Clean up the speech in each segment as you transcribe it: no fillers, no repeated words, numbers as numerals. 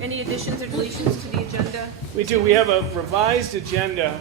Any additions or deletions to the agenda? We do. We have a revised agenda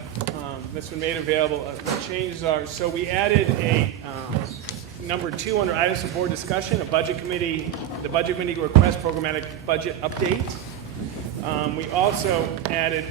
that's been made available. The changes are, so we added a number 2 under items of board discussion, the budget committee request programmatic budget update. We also added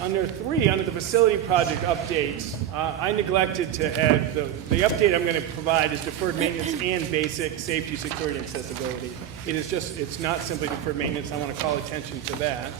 under 3, under the facility project updates, I neglected to add, the update I'm going to provide is deferred maintenance and basic safety, security, and accessibility. It's not simply deferred maintenance. I want to call attention to that.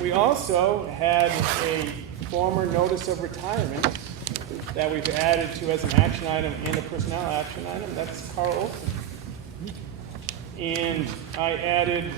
We also had a former notice of retirement that we've added to as an action item and a personnel action item. That's Carl Olson. And I added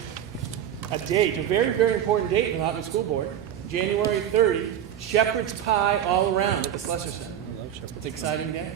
a date, a very, very important date in the Hopkinton School Board, January 30, Shepherd's Pie all around at the Schlesser Center. It's an exciting day.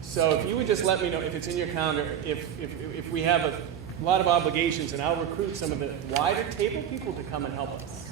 So if you would just let me know if it's in your calendar, if we have a lot of obligations, and I'll recruit some of the wider table people to come and help us,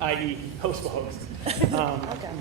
i.e. host for host.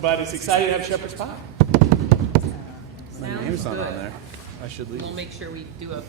But it's exciting to have Shepherd's Pie. My name's not on there. I should leave. We'll make sure we do a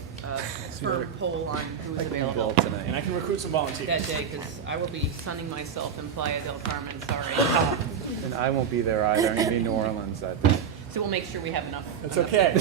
firm poll on who's available Tonight. And I can recruit some volunteers. that day, because I will be sunning myself in Playa del Carmen, sorry. And I won't be there either. I'm going to be in New Orleans that day. So we'll make sure we have enough. That's okay.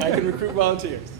I can recruit volunteers.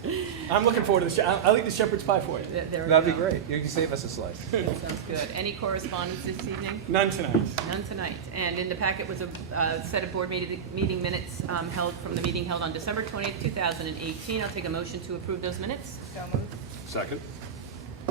I'm looking forward to I'll eat the shepherd's pie for you. There we That'd be go. great. You can save us a slice. Sounds good. Any correspondence this evening? None tonight. None tonight. And in the packet was a set of board meeting minutes held from the meeting held on December 20th, 2018. I'll take a motion to approve those minutes. So moved. Second.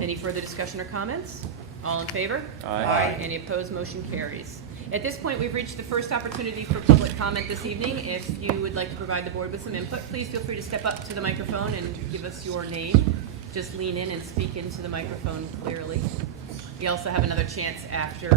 Any further discussion or comments? All in favor? Aye. Any opposed? Motion carries. At this point, we've reached the first opportunity for public comment this evening. If you would like to provide the board with some input, please feel free to step up to the microphone and give us your name. Just lean in and speak into the microphone clearly. We also have another chance after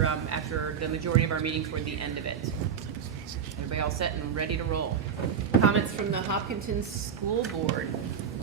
the majority of our meeting toward the end of it. Everybody all set and ready to roll? Comments from the Hopkinton School Board.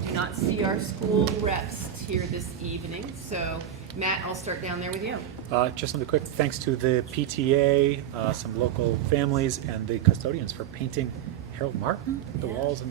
Do not see our school reps here this evening, so Matt, I'll start down there with you. Just another quick thanks to the PTA, some local families, and the custodians for painting Harold Martin, the walls in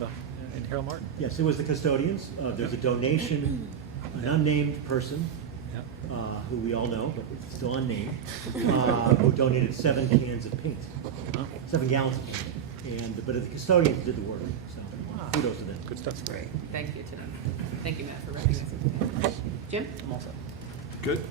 Harold Martin. Yes, it was the custodians. There's a donation, an unnamed person, Yep. who we all know, but it's still unnamed, who donated 7 cans of paint, 7 gallons of paint. But the custodians did the work, so kudos to them. Good stuff. Great. Thank you to them. Thank you, Matt, for recognizing. Jim? I'm all set. Good.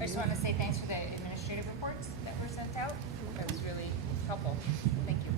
I just want to say thanks for the administrative reports that were sent out. That was really helpful. Thank you.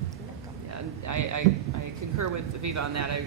Yeah, I concur with Viva on that. I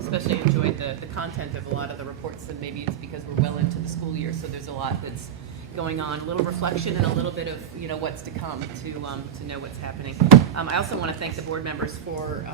especially enjoyed the content of a lot of the reports, and maybe it's because we're well into the school year, so there's a lot that's going on, a little reflection and a little bit of what's to come to know what's happening. I also want to thank the board members for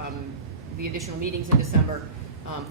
the additional meetings in December,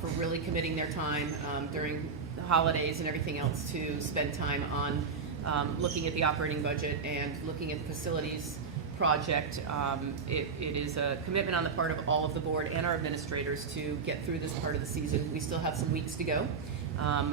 for really committing their time during the holidays and everything else to spend time on looking at the operating budget and looking at the facilities project. It is a commitment on the part of all of the board and our administrators to get through this part of the season. We still have some weeks to go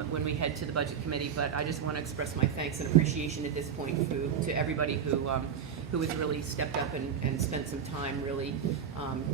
when we head to the budget committee, but I just want to express my thanks and appreciation at this point to everybody who has really stepped up and spent some time really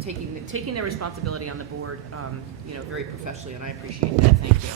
taking their responsibility on the board very professionally, and I appreciate that. Thank you.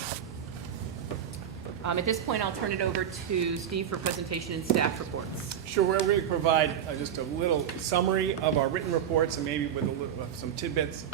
At this point, I'll turn it over to Steve for presentation and staff reports. Sure, we're going to provide just a little summary of our written reports and maybe with some tidbits.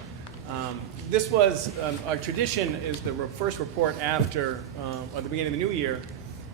This was our tradition is the first report after at the beginning of the new year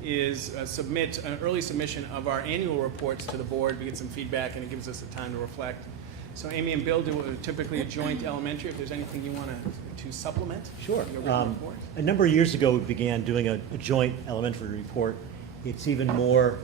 is submit an early submission of our annual reports to the board. We get some feedback and it gives us the time to reflect. So Amy and Bill do typically a joint elementary. If there's anything you want to supplement? Sure. Your written report. A number of years ago, we began doing a joint elementary report. It's even more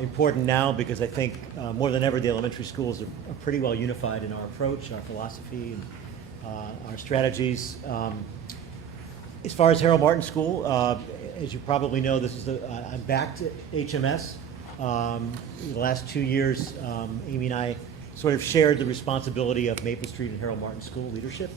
important now because I think more than ever the elementary schools are pretty well unified in our approach, our philosophy, and our strategies. As far as Harold Martin School, as you probably know, this is I'm back to HMS. The last 2 years, Amy and I sort of shared the responsibility of Maple Street and Harold Martin School leadership.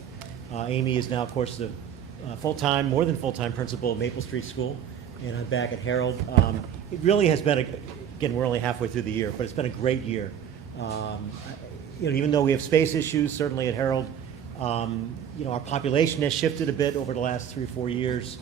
Amy is now, of course, the full-time, more than full-time principal of Maple Street School, and I'm back at Harold. It really has been, again, we're only halfway through the year, but it's been a great year. Even though we have space issues, certainly at Harold, our population has shifted a bit over the last 3 or 4 years.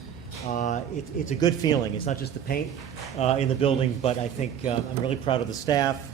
It's a good feeling. It's not just the paint in the building, but I think I'm really proud of the staff,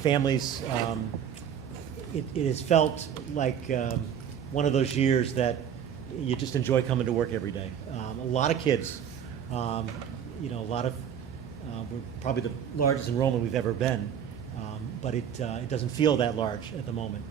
families. It has felt like one of those years that you just enjoy coming to work every day. A lot of kids, you know, a lot of, we're probably the largest enrollment we've ever been, but it doesn't feel that large at the moment.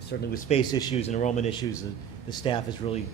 Certainly with space issues and enrollment issues, the staff has really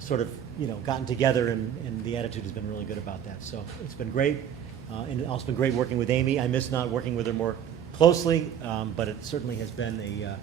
sort of, you know, gotten together, and the attitude has been really good about that. So it's been great, and it's also been great working with Amy. I miss not working with her more closely, but it certainly has been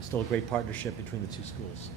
still a great partnership between the two schools.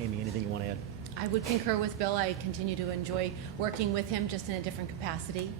Amy, anything you want to add? I would concur with Bill. I continue to enjoy working with him, just in a different capacity.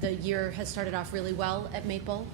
The year has started off really well at Maple.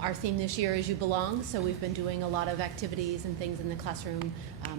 Our theme this year is You Belong, so we've been doing a lot of activities and things in the classroom.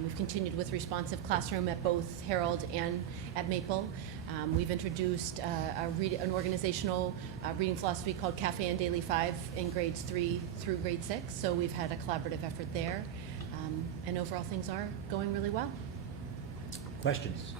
We've continued with responsive classroom at both Herald and at Maple. We've introduced an organizational reading philosophy called Cafe and Daily 5 in grades 3 through grade 6, so we've had a collaborative effort there. And overall things are going really well. Questions?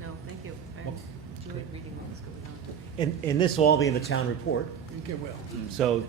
No, thank you. I Well, enjoyed reading what was going on. And this will all be in the town report, I think it will. so,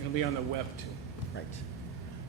It'll be on the web too. right.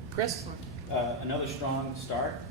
Chris? Another strong start.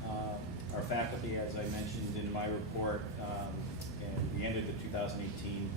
Our faculty, as I mentioned in my report, and we ended the 2018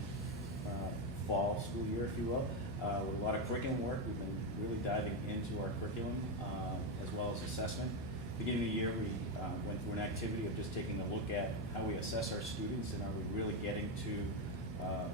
fall school year, if you will, with a lot of curriculum work. We've been really diving into our curriculum as well as assessment. Beginning of the year, we went through an activity of just taking a look at how we assess our students, and are we really getting to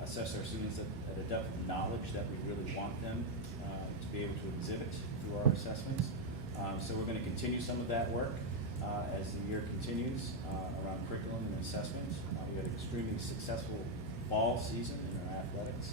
assess our students at a depth of knowledge that we really want them to be able to exhibit through our assessments. So we're going to continue some of that work as the year continues around curriculum and assessment. We had an extremely successful fall season in our athletics,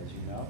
as you know.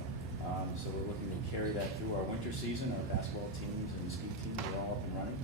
So we're looking to carry that through our winter season. Our basketball teams and ski teams are all up and running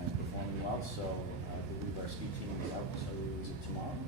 and performing well. So I believe our ski team is out, so we lose it tomorrow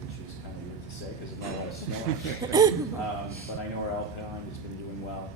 which is kind of weird to say because there's not a lot of snow out there. But I know our Alpine has been doing well.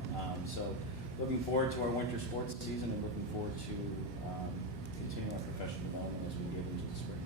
So looking forward to our winter sports season and looking forward to continuing our professional development as we get into the spring.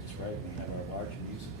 That's right, we have our large music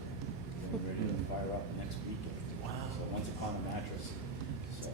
getting ready to fire up next weekend. Wow. So Once Upon a Mattress. So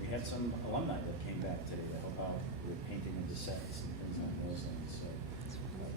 we had some alumni that came back today to help out with painting of the sets and things like those things. So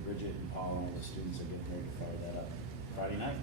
Bridget and Paul and all the students are getting ready to fire that up Friday night.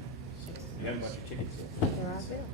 So you haven't got your tickets yet.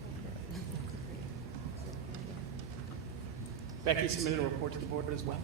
Becky submitted a report to the board as well.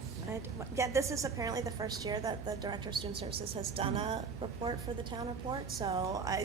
Yeah, this is apparently the first year that the Director of Student Services has done a report for the town report, so I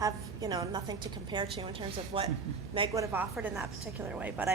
have, you know, nothing to compare to in terms of what Meg would have offered in that particular way, but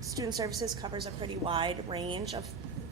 Student Services covers a pretty wide range of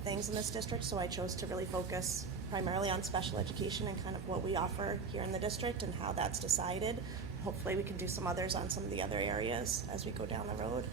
things in this district, so I chose to really focus primarily on special education and kind of what we offer here in the district and how that's decided. Hopefully we can do some others on some of the other areas as we go down the road.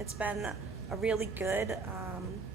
It's been a really good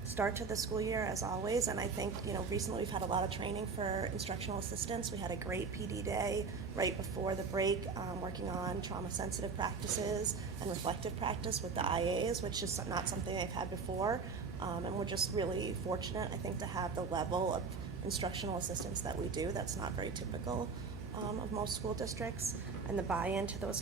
start to the school year, as always, and I think, recently we've had a lot of training for instructional assistants. We had a great PD day right before the break, working on trauma-sensitive practices and reflective practice with the IAs, which is not something they've had before, and we're just really fortunate, I think, to have the level of instructional assistance that we do. That's not very typical of most school districts, and the buy-in to those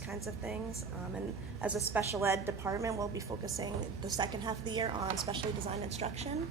kinds of things. And as a special ed department, we'll be focusing the second half of the year on specially designed instruction,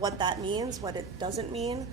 what that means, what it doesn't mean,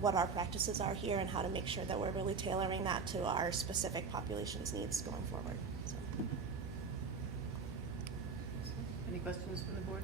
what our practices are here, and how to make sure that we're really tailoring that to our specific population's needs going forward. So. Any questions from the board?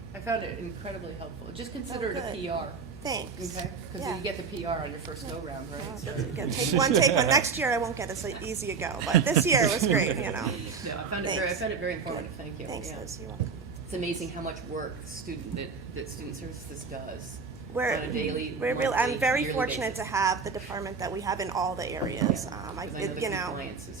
I found it incredibly helpful. Just consider it a good. PR. Thanks. Okay, because Yeah. you get the PR on your first go-round, right? Well, So- take one. Next year I won't get as easy a go, but this year was great, No, I found it very informative, thank you. Thanks, Yeah. Liz, you're welcome. It's amazing how much work that Student Services does We're on a daily, I'm monthly, very yearly fortunate basis. to have the department that we have in all the areas. Yeah, 'cause I know the compliance is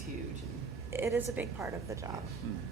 huge. It is a big part of the job.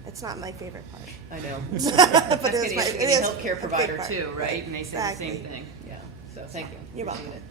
It's not my favorite part. I know. But That's it is getting my- into it the is a healthcare big provider part. too, right? And they say the same Exactly. thing, yeah. So thank you. You're Appreciate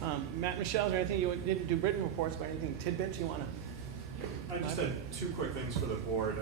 welcome. it. Matt, Michelle, is there anything you didn't do written reports, but anything tidbits you want to I just had two quick things for the board.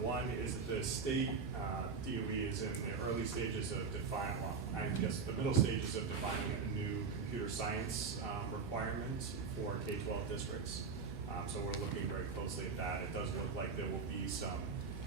One is that the state DOE is in the early stages of I guess the middle stages of defining a new computer science requirement for K-12 districts. So we're looking very closely at that. It does look like there will be some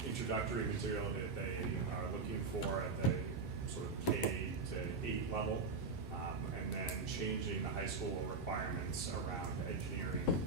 introductory material that they are looking for at the sort of K to 8 level, and then changing the high school requirements around engineering,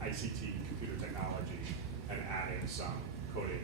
ICT, computer technology, and adding some coding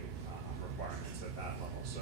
requirements at that level. So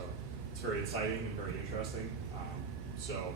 it's very exciting and very interesting. So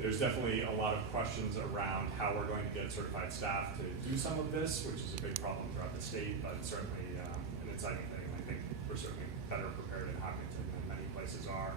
there's definitely a lot of questions around how we're going to get certified staff to do some of this, which is a big problem throughout the state, but it's certainly an exciting thing. I think we're certainly better prepared in Hopkinton than many places are,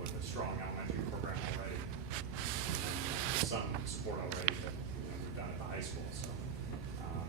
with a strong elementary program already, and some support already that we've done at the high school. So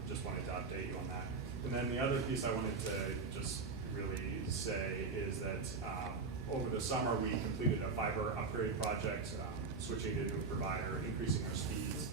just wanted to update you on that. And then the other piece I wanted to just really say is that over the summer we completed a fiber upgrade project, switching to a new provider, increasing our speeds.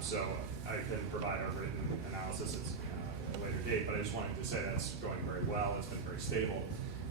So I can provide our written analysis at a later date, but I just wanted to say that's going very well. It's been very stable,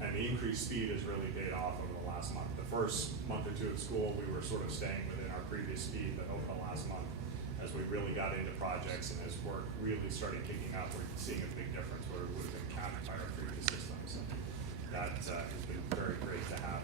and the increased speed has really paid off over the last month. The first month or two of school, we were sort of staying within our previous speed, but over the last month, as we really got into projects and as work really started kicking up, we're seeing a big difference where it would have been countered by our previous systems. And that has been very great to have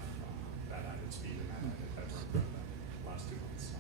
that added speed and that added work for the last 2 months. So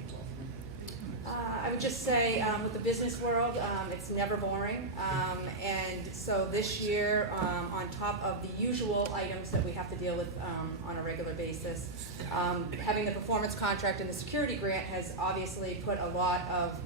that's all for me. I would just say, with the business world, it's never boring. And so this year, on top of the usual items that we have to deal with on a regular basis, having the performance contract and the security grant has obviously put a lot of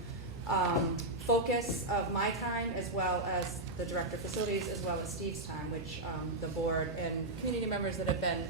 focus of my time, as well as the director of facilities, as well as Steve's time, which the board and community members that have been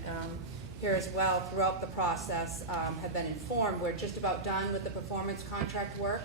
here as well throughout the process have been informed. We're just about done with the performance contract work.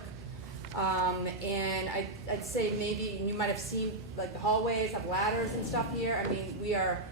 And I'd say maybe you might have seen, like, the hallways have ladders and stuff here. I mean, we are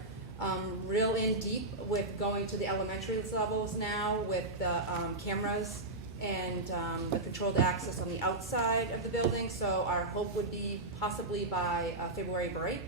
real in deep with going to the elementary levels now with the cameras and the controlled access on the outside of the building. So our hope would be possibly by February break.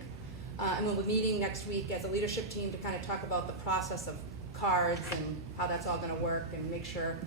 And we'll be meeting next week as a leadership team to kind of talk about the process of cards and how that's all going to work, and make sure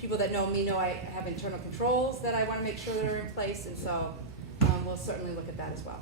people that know me know I have internal controls that I want to make sure that are in place, and so we'll certainly look at that as well.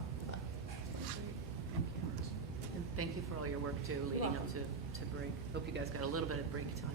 And thank you for all your work too, leading up to break. Hope you guys got a little bit of break time.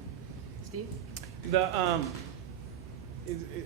Steve?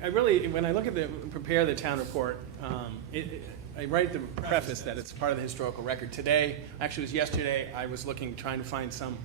I really, when I look at prepare the town report, I write the preface that it's part of the historical record. Today, actually it was yesterday, I was trying to find some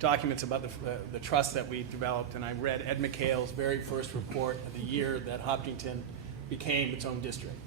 documents about the trust that we developed, and I read Ed McHale's very first report of the year that Hopkinton became its own district.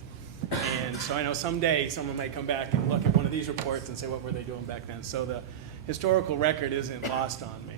And so I know someday someone might come back and look at one of these reports and say, what were they doing back then? So the historical record isn't lost on me.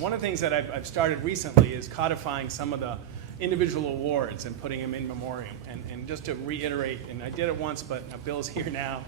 One of the things that I've started recently is codifying some of the individual awards and putting them in memoriam. And just to reiterate, and I did it once, but Bill's here now.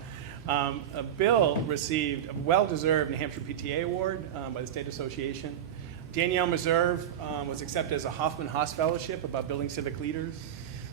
Bill received a well-deserved New Hampshire PTA award by the State Association. Danielle Meserve was accepted as a Hoffman Haas Fellowship about building civic leaders.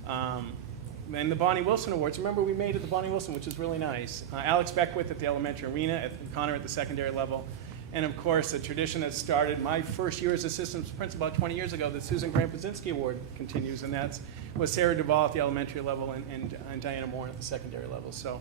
And the Bonnie Wilson Awards, remember we made it the Bonnie Wilson, which is really nice. Alex Beckwith at the elementary arena, Connor at the secondary level. And of course, a tradition that started my first year as assistant principal about 20 years ago, the Susan Grant-Pazinski Award continues, and that was Sarah Duvall at the elementary level and Diana Moore at the secondary level. So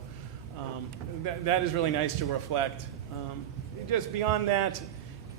that is really nice to reflect. Just beyond that,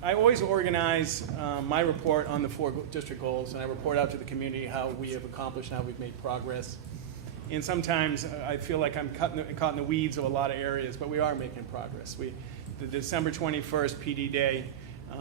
I always organize my report on the 4 district goals, and I report out to the community how we have accomplished and how we've made progress. And sometimes I feel like I'm caught in the weeds of a lot of areas, but we are making progress. The December 21st PD Day,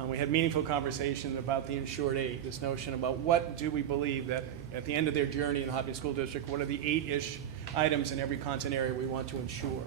we had meaningful conversation about the insured 8, this notion about what do we believe that at the end of their journey in the Hopkinton School District, what are the 8-ish items in every content area we want to insure.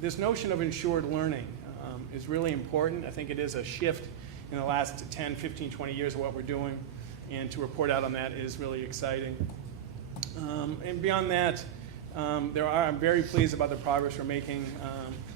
This notion of insured learning is really important. I think it is a shift in the last 10, 15, 20 years of what we're doing, and to report out on that is really exciting. And beyond that, I'm very pleased about the progress we're making.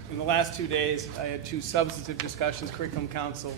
In the last 2 days, I had 2 substantive discussions, curriculum council,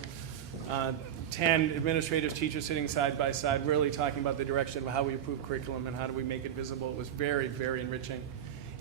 10 administrators, teachers sitting side by side, really talking about the direction of how we improve curriculum and how do we make it visible. It was very, very enriching.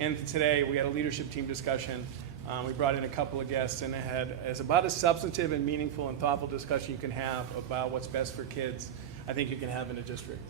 And today, we had a leadership team discussion. We brought in a couple of guests, and it had as about as substantive and meaningful and thoughtful discussion you can have about what's best for kids, I think you can have in a district.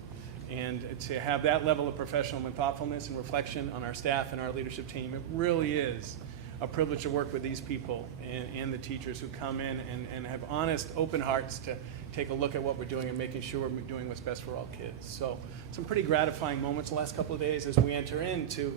And to have that level of professional and thoughtfulness and reflection on our staff and our leadership team, it really is a privilege to work with these people and the teachers who come in and have honest, open hearts to take a look at what we're doing and making sure we're doing what's best for all kids. So some pretty gratifying moments the last couple of days as we enter into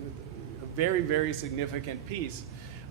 a very, very significant piece,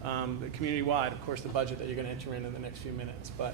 the community-wide, of course, the budget that you're going to enter in the next few minutes. But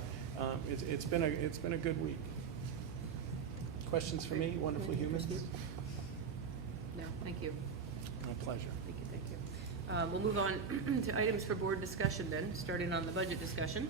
it's been a good week. Questions for me, wonderful humans? No, thank you. My pleasure. Thank you. We'll move on to items for board discussion then, starting on the budget discussion.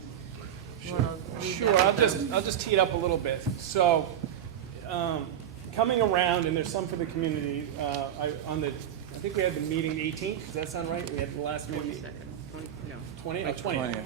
Sure, I'll just tee it up a little bit. So, coming around, and there's some for the community, I think we had the meeting the 18th, does that sound right? We had the last meeting. 20th.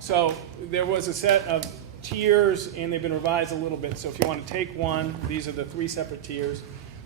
So there was a set of tiers, and they've been revised a little bit. So if you want to take one, these are the 3 separate tiers.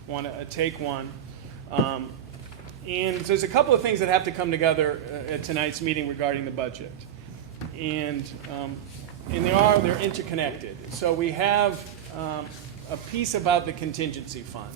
Want to take one. And there's a couple of things that have to come together at tonight's meeting regarding the budget. And they're interconnected. So we have a piece about the contingency fund.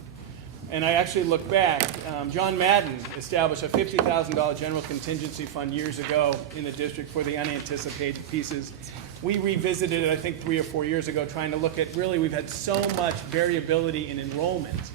And I actually look back. John Madden established a $50,000 general contingency fund years ago in the district for the unanticipated pieces. We revisited it, I think, 3 or 4 years ago, trying to look at, really, we've had so much variability in enrollment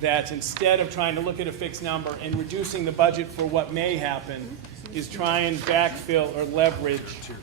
that instead of trying to look at a fixed number and reducing the budget for what may happen, is try and backfill or leverage. Should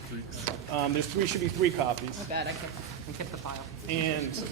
be 3 copies. My bad, I kept the file. And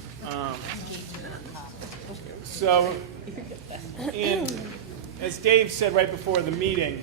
so, and as Dave said right before the meeting,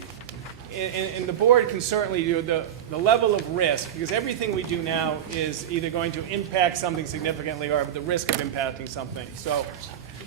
and the board can certainly do the level of risk, because everything we do now is either going to impact something significantly or have the risk of impacting something. So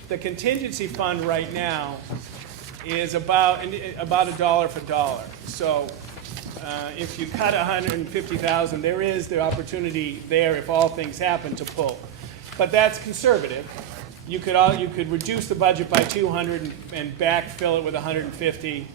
the contingency fund right now is about $1 for dollar. So if you cut $150,000, there is the opportunity there, if all things happen, to pull. But that's conservative. You could reduce the budget by 200 and backfill it with 150,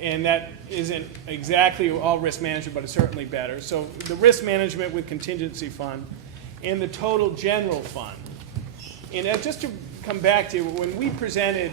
and that isn't exactly all risk management, but it's certainly better. So the risk management with contingency fund and the total general fund. And just to come back to, when we presented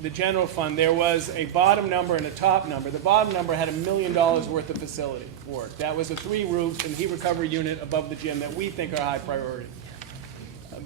the general fund, there was a bottom number and a top number. The bottom number had $1 million worth of facility work. That was the 3 roofs and heat recovery unit above the gym that we think are high priority.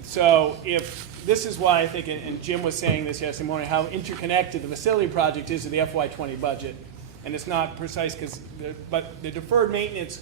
So if this is why I think, and Jim was saying this yesterday morning, how interconnected the facility project is to the FY20 budget. And it's not precise but the deferred maintenance,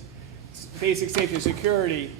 basic safety and security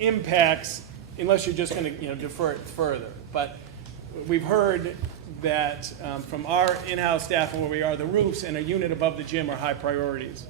impacts, unless you're just going to defer it further. But we've heard that from our in-house staff and where we are, the roofs and a unit above the gym are high priorities.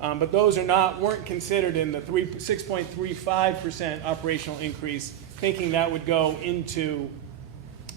But those weren't considered in the 6.35% operational increase, thinking that would go into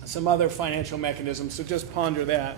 some other financial mechanisms. So just ponder that.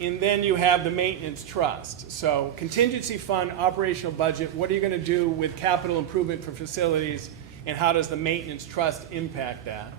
And then you have the maintenance trust. So contingency fund, operational budget, what are you going to do with capital improvement for facilities, and how does the maintenance trust impact that?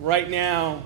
Right now,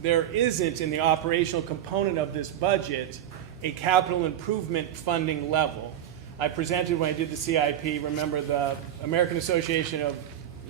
there isn't in the operational component of this budget a capital improvement funding level. I presented when I did the CIP, remember the American Association of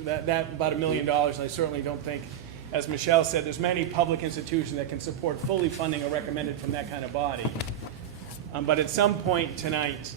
that about $1 million, and I certainly don't think, as Michelle said, there's many public institutions that can support fully funding a recommended from that kind of body. But at some point tonight,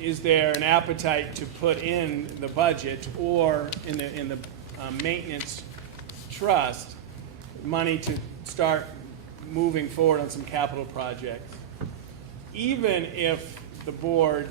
is there an appetite to put in the budget or in the maintenance trust money to start moving forward on some capital projects, even if the board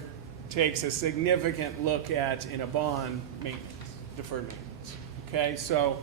takes a significant look at in a bond maintenance, deferred maintenance. Okay, so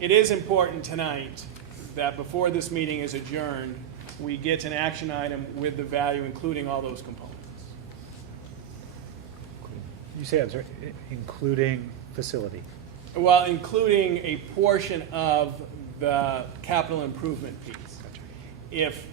it is important tonight that before this meeting is adjourned, we get an action item with the value, including all those components. You say, I'm sorry, including facility. Well, including a portion of the capital improvement piece. If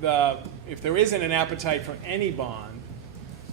there isn't an appetite for any bond,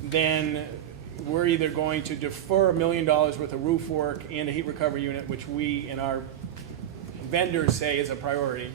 then we're either going to defer $1 million worth of roof work and a heat recovery unit, which we and our vendors say is a priority,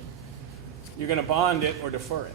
you're gonna bond it or defer it.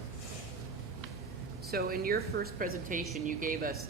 So in your first presentation, you gave us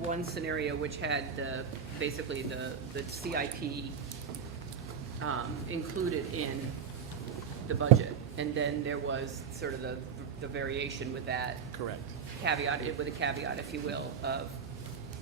one scenario which had basically the CIP included in the budget. And then there was sort of the variation with that Correct. caveat, with a caveat, if you will, of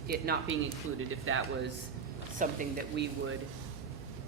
it not being included if that was something that we would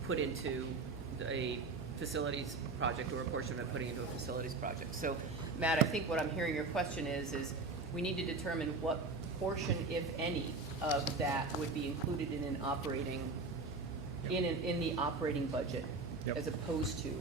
put into a facilities project or a portion of it putting into a facilities project. So Matt, I think what I'm hearing your question is we need to determine what portion, if any, of that would be included in an operating, in the operating budget, Yep. as opposed to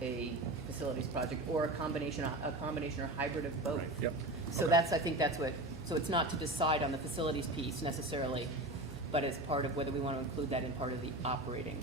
a facilities project, or a combination or hybrid of both. Right. Yep. So I think that's what, so it's not to decide on the facilities piece necessarily, but as part of whether we want to include that in part of the operating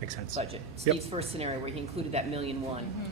Makes sense. budget. Yep. Steve's first scenario where he included that $1.1 million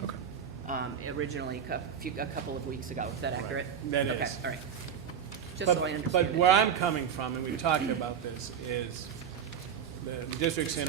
Okay. originally a couple of weeks ago. Is that accurate? That Okay, is. all right. Just But, so I understand. but it. where I'm coming from, and we've talked about this, is the district's in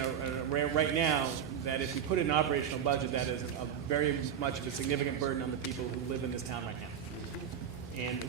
right now, that if you put it in operational budget, that is very much of a significant burden on the people who live in this town right now. And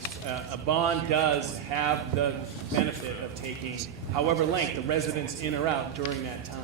a bond does have the benefit of taking however length the residents in or out during that time.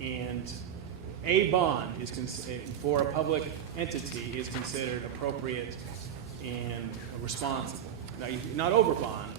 And a bond is, for a public entity, is considered appropriate and responsible. Now, not over bond,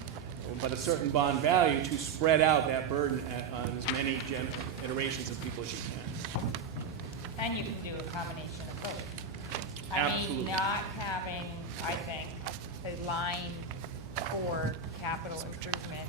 but a certain bond value to spread out that burden on as many iterations of people as you can. And you can do a combination of both. I Absolutely. mean, not having, I think, a line for capital improvement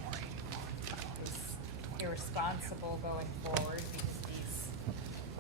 is irresponsible going forward because these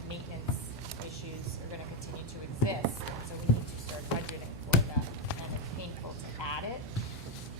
maintenance issues are gonna continue to exist. And so we need to start budgeting for that. And it's painful to add it,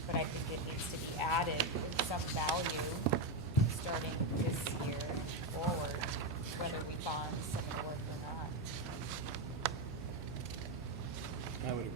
but I think it needs to be added with some value starting this year forward, whether we bond some of the work or not. I would agree.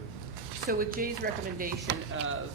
So with Jay's recommendation of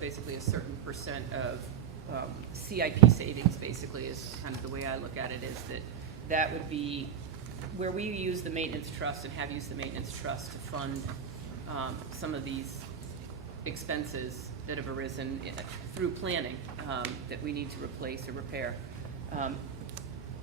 basically a certain percent of CIP savings, basically, is kind of the way I look at it, is that would be where we use the maintenance trust and have used the maintenance trust to fund some of these expenses that have arisen through planning that we need to replace or repair.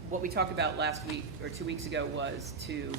What we talked about last week or 2 weeks ago was to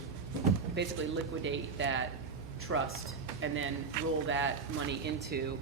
basically liquidate that trust and then roll that money into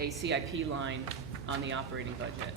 a CIP line on the operating budget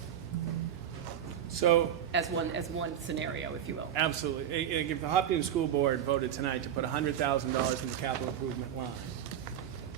So, as one scenario, if you will. absolutely. If the Hopkinton School Board voted tonight to put $100,000 in the capital improvement line,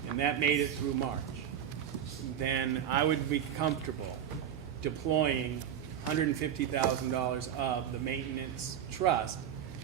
and that made it through March, then I would be comfortable deploying $150,000 of the maintenance trust,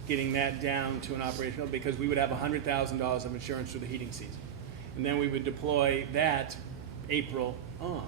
getting that down to an operational, because we would have $100,000 of insurance for the heating season. And then we would deploy that April on.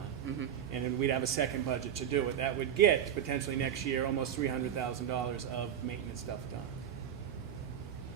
And then we'd have a second budget to do it. That would get potentially next year almost $300,000 of maintenance stuff done.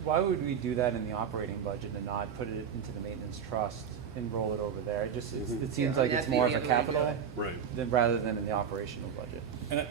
Why would we do that in the operating budget and not put it into the maintenance trust and roll it over there? It just, it seems Yeah, like that'd it's be more the of a other way to go. capital Right. than, rather than in the operational budget.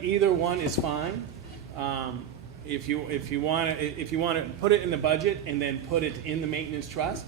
Either one is fine. If you want to put it in the budget and then put it in the maintenance trust,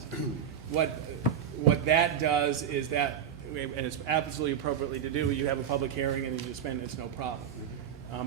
what that does is that, and it's absolutely appropriately to do, you have a public hearing and then you spend it, it's no problem.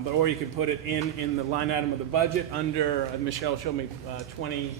Or you could put it in the line item of the budget under, Michelle showed me, 20,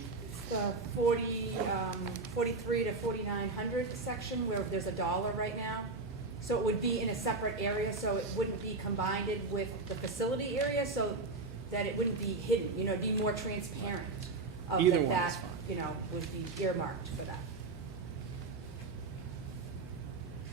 43 to 4,900 section where there's $1 right now. So it would be in a separate area, so it wouldn't be combined with the facility area, so that it wouldn't be hidden, it'd be more transparent. Of Either that one is that, fine. would be earmarked for that.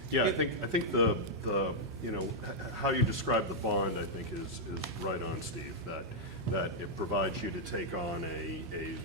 Yeah, I think the how you describe the bond, I think is right on, Steve, that it provides you to take on a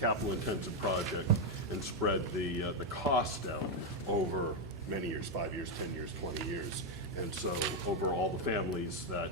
capital intensive project and spread the cost out over many years, 5 years, 10 years, 20 years. And so over all the families that,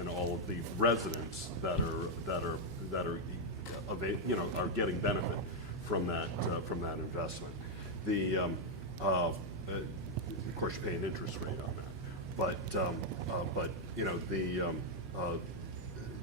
and all of the residents that are are getting benefit from that investment. Of course, you pay an interest rate on that, but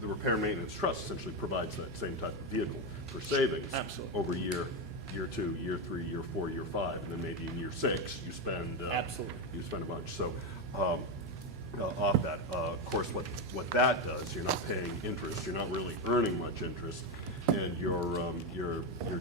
the repair maintenance trust essentially provides that same type of vehicle for savings. Absolutely. Over year year 2, year 3, year 4, year 5, and then maybe in year 6, you spend. Absolutely. You spend a bunch, so, off that, of course, what that does, you're not paying interest, you're not really earning much interest, and you're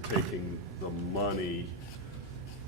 taking the money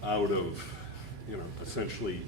out of, essentially,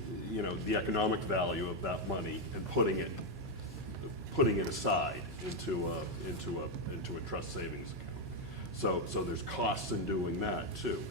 the economic value of that money and putting it aside into a trust savings account. So there's costs in doing that too.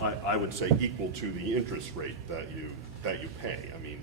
I would say equal to the interest rate that you pay. I mean,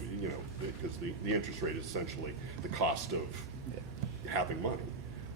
because the interest rate is essentially the cost of having money.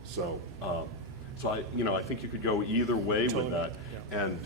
So I think you could go either way with that, and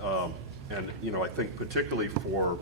I think particularly for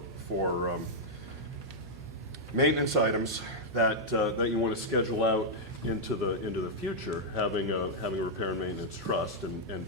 maintenance items that you want to schedule out into the future, having a repair and maintenance trust, and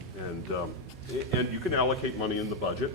you can allocate money in the budget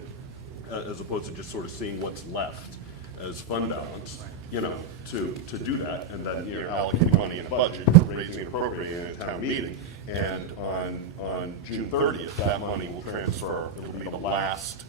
as opposed to just sort of seeing what's left as fund balance, to do that, and then allocating money in a budget, raising and appropriating in a town meeting. And on June 30th, that money will transfer. It will be the last,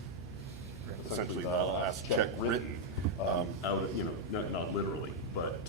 essentially the last check written out of, not literally, but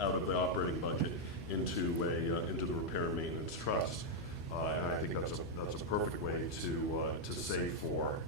out of the operating budget into the repair and maintenance trust. And I think that's a perfect way to save for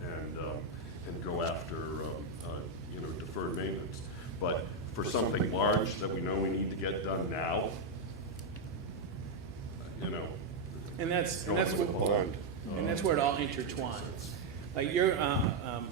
and go after deferred maintenance. But for something large that we know we need to get done now, And that's going with a bond. and that's where it all intertwines. Like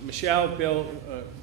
Michelle, Bill,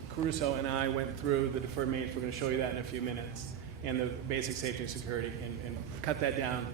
Caruso, and I went through the deferred maintenance. We're going to show you that in a few minutes, and the basic safety and security, and cut that down.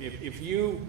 If you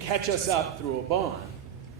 catch us up through a bond,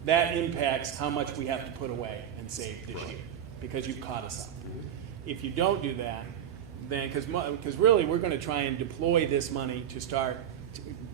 that impacts how much we have to put away and save this year, because you've caught us up. If you don't do that, then because really we're going to try and deploy this money to start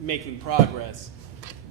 making progress.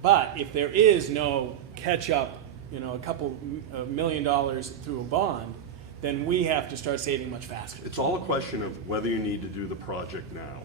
But if there is no catch up, a couple $1 million through a bond, then we have to start saving much faster. It's all a question of whether you need to do the project now.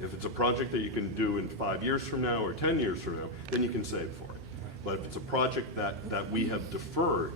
If it's a project that you can do in 5 years from now or 10 years from now, then you can save for it. But if it's a project that we have deferred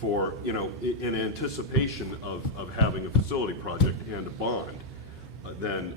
for, in anticipation of having a facility project and a bond, then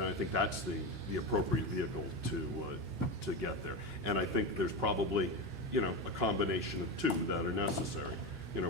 I think that's the appropriate vehicle to get there. And I think there's probably, a combination of two that are necessary.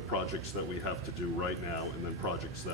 Projects that we have to do right now, and then projects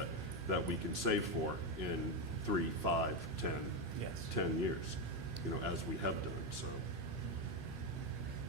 that we can save for in 3, 5, 10, Yes. 10 years, as we have done, so.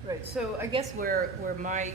Right, so I guess where my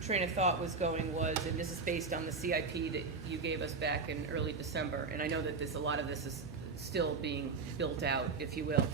train of thought was going was, and this is based on the CIP that you gave us back in early December, and I know that a lot of this is still being built out, if you will,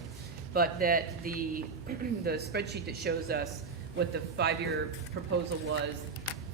but that the spreadsheet that shows us what the 5-year proposal was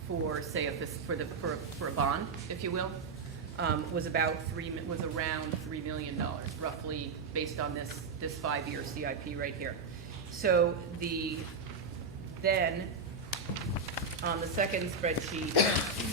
for, say, for a bond, if you will, was around $3 million, roughly, based on this 5-year CIP right here. So then on the second spreadsheet,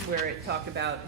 where it talked about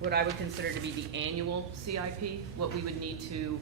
what I would consider to be the annual CIP, what we would need to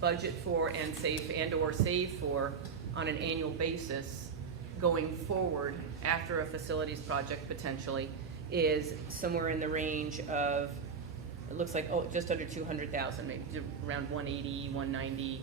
budget for and save for on an annual basis going forward after a facilities project potentially, is somewhere in the range of, it looks like, just under 200,000, maybe around 180, 190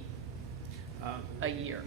a year.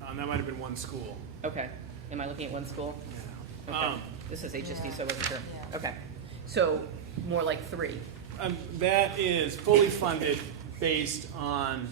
That might have been one school. Okay. Am I looking at one school? Yeah. Okay. This is HSD, Yeah. so I wasn't sure. Yeah. Okay. So more like 3. That is fully funded based on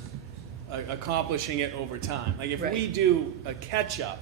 accomplishing it over time. Like if Right. we do a catch-up,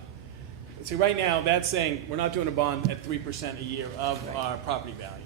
see, right now, that's saying we're not doing a bond at 3% a year of Right. our property value.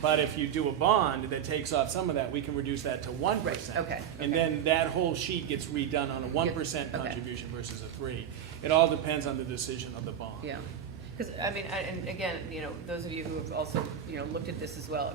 But if you do a bond that takes off some of that, we can reduce that to 1%. Okay, And okay. then that whole sheet gets redone on a 1% okay. contribution versus a 3. It all depends on the decision of the bond. Yeah. Because, and again, those of you who have also, looked at this as well,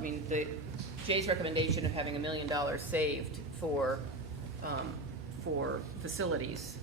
Jay's recommendation of having $1 million saved for facilities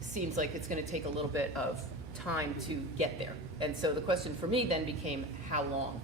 seems like it's going to take a little bit of time to get there. And so the question for me then became, how long?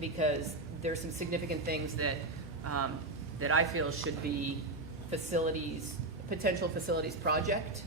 Because there's some significant things that I feel should be facilities potential facilities project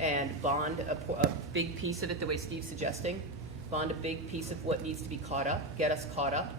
and bond a big piece of it, the way Steve's suggesting, bond a big piece of what needs to be caught up, get us caught up,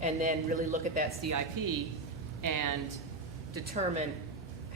and then really look at that CIP and determine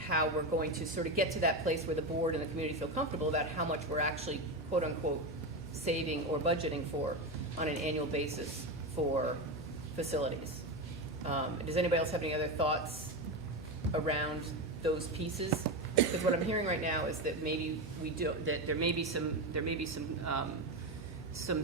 how we're going to sort of get to that place where the board and the community feel comfortable about how much we're actually, quote unquote, saving or budgeting for on an annual basis for facilities. Does anybody else have any other thoughts around those pieces? Because what I'm hearing right now is that maybe that there may be some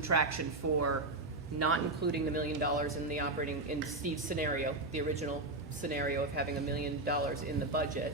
traction for not including the $1 million in the operating, in Steve's scenario, the original scenario of having $1 million in the budget,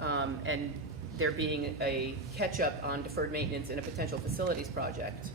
and there being a catch-up on deferred maintenance in a potential facilities project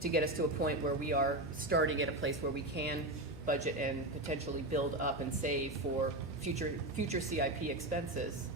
to get us to a point where we are starting at a place where we can budget and potentially build up and save for future CIP expenses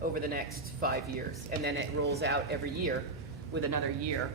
over the next 5 years. And then it rolls out every year with another year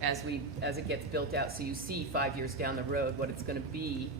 as it gets built out. So you see 5 years down the road what it's gonna be,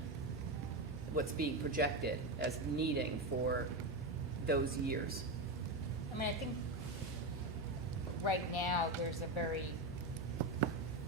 what's being projected as needing for those years. I mean, I think right now, there's a very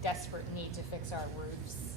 desperate need to fix our roofs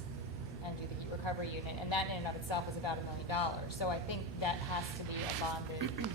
and do the heat recovery unit, and that in and of itself is about $1 million. So I think that has to be a bonded,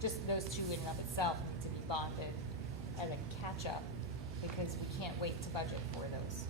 just those two in and of itself need to be bonded as a catch-up, because we can't wait to budget for those.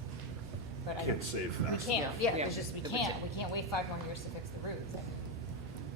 But Can't save fast. We can't, Yeah. yeah, it's just, we can't wait 5 more years to fix the roofs. I mean,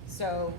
so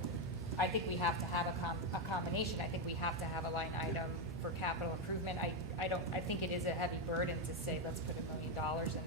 I think we have to have a combination. I think we have to have a line item for capital improvement. I think it is a heavy burden to say, let's put $1 million in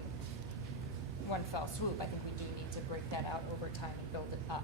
one fell swoop. I think we do need to break that out over time and build it up.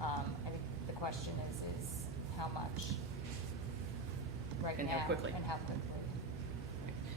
I think the question is how much right And now. how quickly. And how quickly.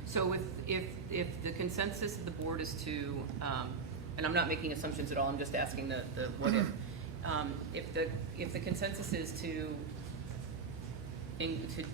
So if the consensus of the board is to, and I'm not making assumptions at all, I'm just asking the what if. If the consensus is to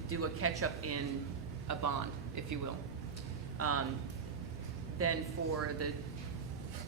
do a catch-up in a bond, if you will, then for the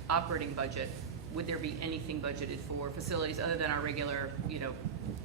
operating budget, would there be anything budgeted for facilities other than our regular,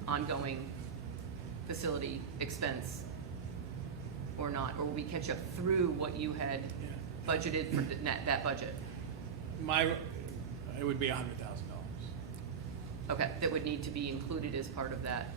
ongoing facility expense? Or not, or will we catch up through what you had budgeted for that budget? It would be $100,000. Okay, that would need to be included as part of that.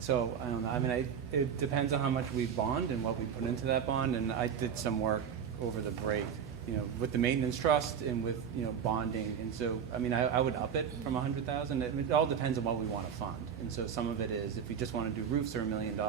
So, I don't know, I mean, it depends on how much we bond and what we put into that bond, and I did some work over the break, with the maintenance trust and with, bonding, and so, I mean, I would up it from 100,000. It all depends on what we want to fund, and so some of it is, if we just want to do roofs, are $1 million,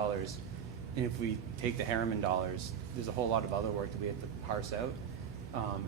and if we take the Harriman dollars, there's a whole lot of other work that we have to parse out,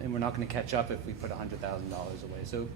and we're not going to catch up if we put $100,000 away. So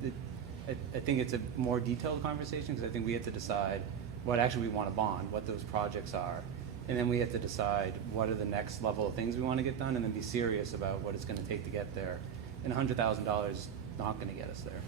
I think it's a more detailed conversation, because I think we have to decide what actually we want to bond, what those projects are, and then we have to decide what are the next level of things we want to get done, and then be serious about what it's going to take to get there. And $100,000 is not going to get us there.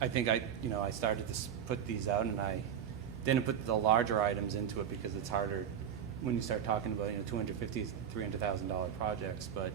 I think I started to put these out, and I didn't put the larger items into it because it's harder when you start talking about $250,000, $300,000 projects. But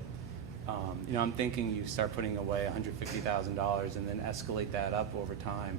I'm thinking you start putting away $150,000 and then escalate that up over time.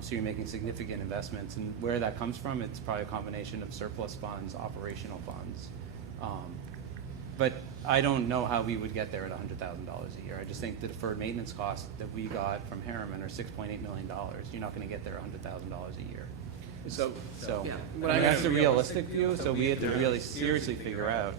So you're making significant investments, and where that comes from, it's probably a combination of surplus funds, operational funds. But I don't know how we would get there at $100,000 a year. I just think the deferred maintenance costs that we got from Harriman are $6.8 million. You're not going to get there $100,000 a year. So Yeah. What I'm that's gonna the do- realistic view. So we have to really seriously figure out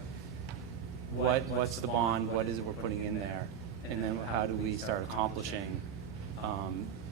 what's the bond, what is it we're putting in there, and then how do we start accomplishing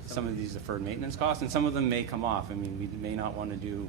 some of these deferred maintenance costs, and some of them may come off. I mean, we may not want to do,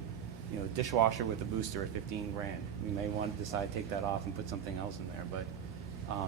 dishwasher with a booster at 15 grand. We may want to decide to take that off and put something else in there. But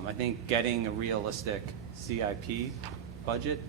I think getting a realistic CIP budget,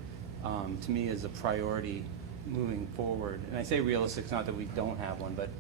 to me, is a priority moving forward. And I say realistic, it's not that we don't have one, but,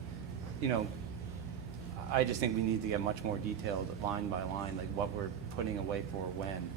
I just think we need to get much more detailed, line by line, like what we're putting away for when.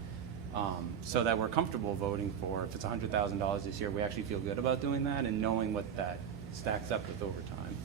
So that we're comfortable voting for, if it's $100,000 this year, we actually feel good about doing that and knowing what that stacks up with over time.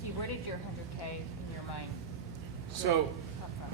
See, where did your 100K in your mind So come from?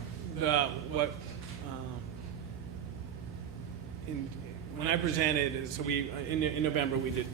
when I presented, so in November, we did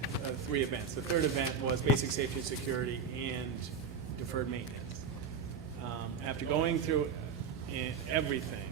3 events. The third event was basic safety and security and deferred maintenance. After going through everything,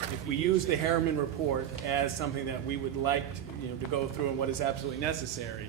if we use the Harriman report as something that we would like to go through and what is absolutely necessary,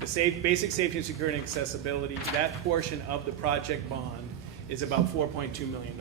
the basic safety and security and accessibility, that portion of the project bond is about $4.2 million.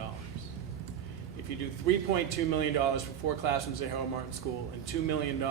If you do $3.2 million for 4 classrooms at Harold Martin School and $2 million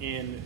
in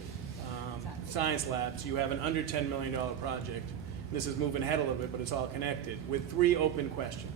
science labs, you have an under $10 million project. This is moving ahead a little bit, but it's all connected, with 3 open questions.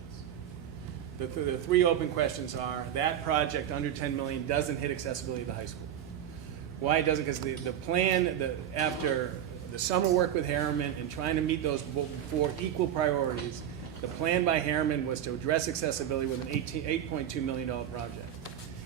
The 3 open questions are, that project under 10 million doesn't hit accessibility of the high school. Why it doesn't? Because the plan, after the summer work with Harriman and trying to meet those 4 equal priorities, the plan by Harriman was to address accessibility with an $8.2 million project.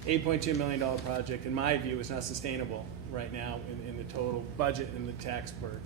$8.2 million project, in my view, is not sustainable right now in the total budget and the tax burden.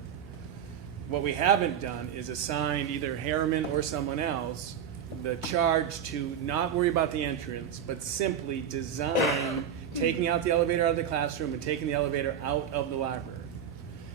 What we haven't done is assigned either Harriman or someone else the charge to not worry about the entrance, but simply design taking out the elevator out of the classroom and taking the elevator out of the library.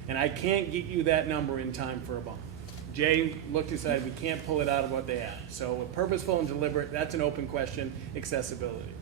And I can't get you that number in time for a bond. Jay looked and said we can't pull it out of what they have. So purposeful and deliberate, that's an open question, accessibility.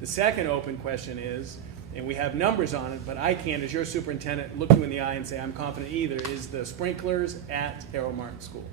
The second open question is, and we have numbers on it, but I can't, as your superintendent, look you in the eye and say I'm confident either, is the sprinklers at Harold Martin School.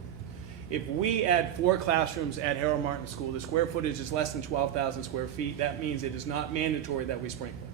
If we add 4 classrooms at Harold Martin School, the square footage is less than 12,000 square feet. That means it is not mandatory that we sprinkle.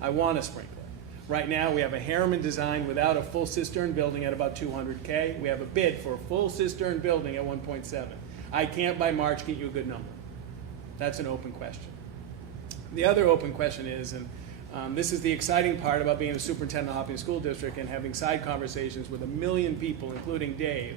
I want to sprinkle. Right now, we have a Harriman design without a full cistern building at about $200K. We have a bid for a full cistern building at 1.7. I can't by March get you a good number. That's an open question. The other open question is, and this is the exciting part about being a superintendent of the Hopkinton School District and having side conversations with 1 million people, including Dave.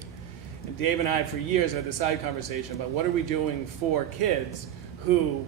And Dave and I, for years, had the side conversation about what are we doing for kids who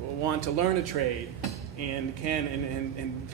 want to learn a trade and can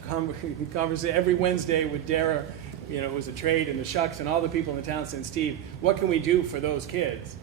conversate every Wednesday with Dara, it was a trade, and the Shucks and all the people in the town saying, Steve, what can we do for those kids?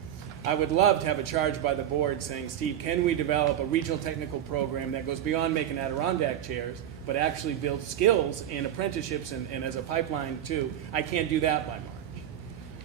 I would love to have a charge by the board saying, Steve, can we develop a regional technical program that goes beyond making Adirondack chairs, but actually builds skills and apprenticeships and as a pipeline too? I can't do that by March.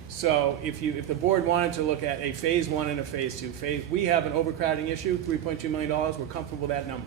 So if the board wanted to look at a phase 1 and a phase 2, we have an overcrowding issue, $3.2 million, we're comfortable with that number.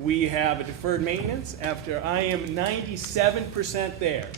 We have a deferred maintenance after I am 97% there,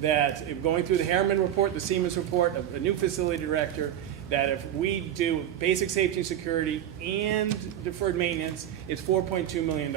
that if going through the Harriman report, the Siemens report, a new facility director, that if we do basic safety and security and deferred maintenance, it's $4.2 million.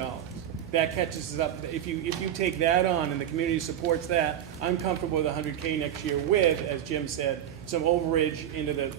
That catches us up. If you take that on and the community supports that, I'm comfortable with $100K next year with, as Jim said, some overage into the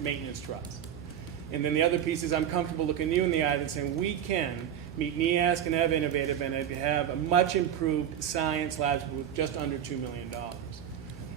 maintenance trust. And then the other piece is I'm comfortable looking you in the eye and saying we can meet NEASC and have innovative and have a much improved science labs with just under $2 million.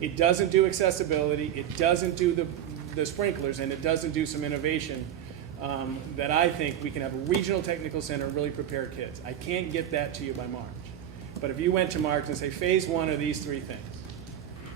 It doesn't do accessibility, it doesn't do the sprinklers, and it doesn't do some innovation that I think we can have a regional technical center and really prepare kids. I can't get that to you by March. But if you went to March and say phase 1 of these 3 things,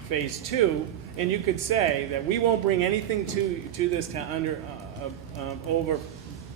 phase 2, and you could say that we won't bring anything to this town under over,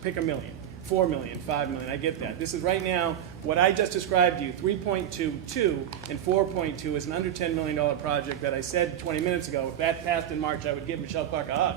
pick $1 million, $4 million, $5 million, I get that. This is right now, what I just described to you, 3.22 and 4.2 is an under $10 million project that I said 20 minutes ago, if that passed in March, I would give Michelle Clark a hug.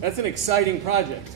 That's an exciting project.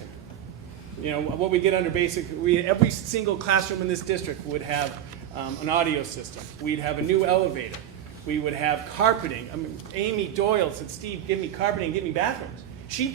What we get under basic, every single classroom in this district would have an audio system. We'd have a new elevator. We would have carpeting. I mean, Amy Doyle said, Steve, give me carpeting, give me bathrooms. She'd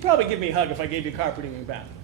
probably give me a hug if I gave you carpeting and bathrooms.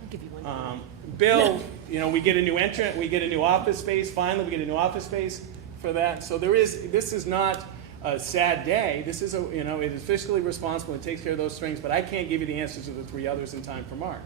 I'll give you one. Bill, we get a new entrant, we get a new office space. Finally, we get a new office space for that. So this is not a sad day. This is it is fiscally responsible and takes care of those things, but I can't give you the answers to the 3 others in time for March.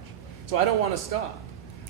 So I don't want to stop.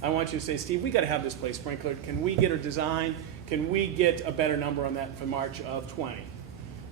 I want you to say, Steve, we got to have this place sprinklered. Can we get a design? Can we get a better number on that for March of 20?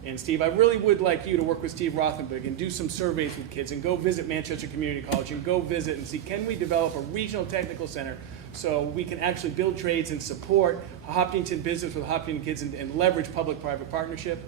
And Steve, I really would like you to work with Steve Rothenberg and do some surveys with kids and go visit Manchester Community College and go visit and see, can we develop a regional technical center so we can actually build trades and support Hopkinton business with Hopkinton kids and leverage public-private partnership.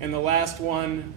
And the last one.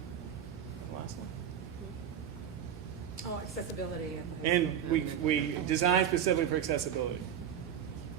Oh, accessibility. And we design specifically for accessibility.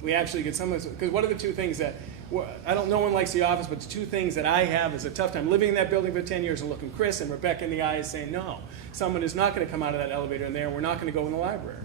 We actually get some of this, because what are the two things that, no one likes the office, but the two things that I have is a tough time living in that building for 10 years and looking Chris and Rebecca in the eyes saying, no, someone is not going to come out of that elevator in there, and we're not going to go in the library.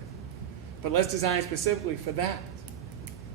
But let's design specifically for that.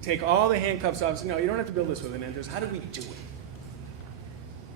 Take all the handcuffs off, say, no, you don't have to build this with an entrance. How do we do it?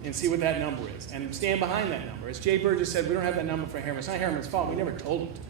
And see what that number is, and stand behind that number. As Jay Burgess said, we don't have that number for Harriman. It's not Harriman's fault. We never told him to do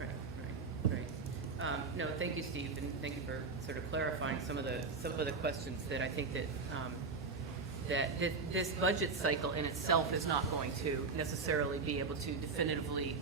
it. Right. No, thank you, Steve, and thank you for sort of clarifying some of the questions that I think that this budget cycle in itself is not going to necessarily be able to definitively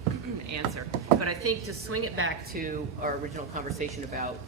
answer. But I think to swing it back to our original conversation about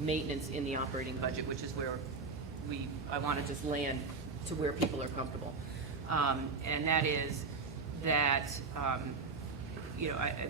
maintenance in the operating budget, which is where I want to just land to where people are comfortable. And that is that,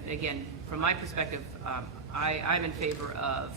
again, from my perspective, I'm in favor of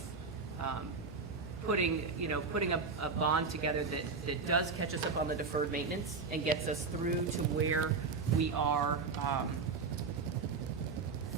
putting a bond together that does catch us up on the deferred maintenance and gets us through to where we are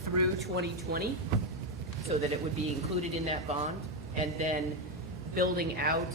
through 2020, so that it would be included in that bond, and then building out,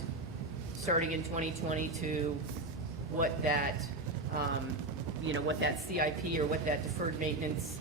starting in 2020, to what that CIP or what that deferred maintenance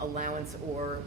allowance or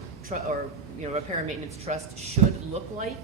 repair and maintenance trust should look like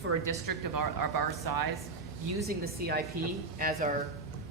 for a district of our size, using the CIP as our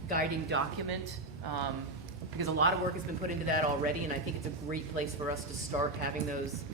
guiding document, because a lot of work has been put into that already, and I think it's a great place for us to start having those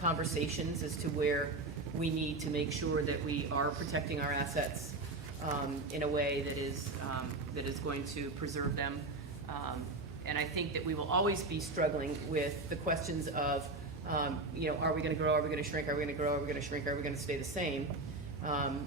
conversations as to where we need to make sure that we are protecting our assets in a way that is going to preserve them. And I think that we will always be struggling with the questions of, are we going to grow, are we going to shrink, are we going to grow, are we going to shrink, are we going to stay the same?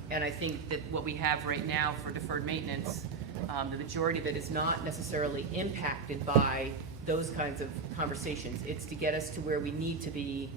And I think that what we have right now for deferred maintenance, the majority of it is not necessarily impacted by those kinds of conversations. It's to get us to where we need to be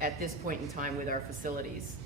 at this point in time with our facilities,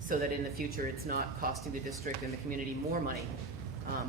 so that in the future it's not costing the district and the community more money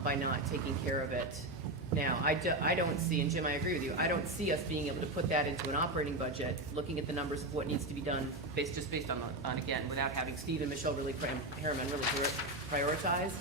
by not taking care of it now. I don't see, and Jim, I agree with you, I don't see us being able to put that into an operating budget, looking at the numbers of what needs to be done based on again, without having Steve and Michelle Harriman really prioritize.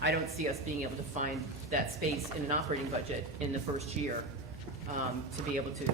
I don't see us being able to find that space in an operating budget in the first year to be able to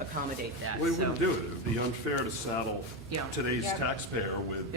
accommodate that. We wouldn't do it. It would be unfair to saddle today's taxpayer with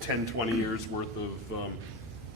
10, 20 years worth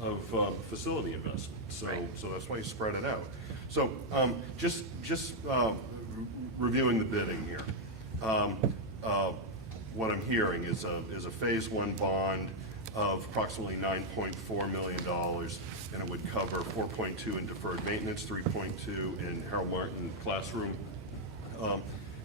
of facility investment. So that's why you spread it out. So just reviewing the bidding here. What I'm hearing is a phase one bond of approximately $9.4 million, and it would cover 4.2 in deferred maintenance, 3.2 in Harold Martin classroom,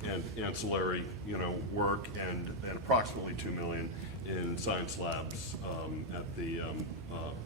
and ancillary, work, and approximately $2 million in science labs at the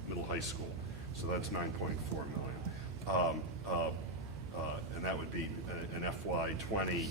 middle high school. So that's $9.4 million, and that would be an FY20.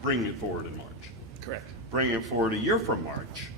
Bringing it forward in March. Correct. Bringing it forward a year from March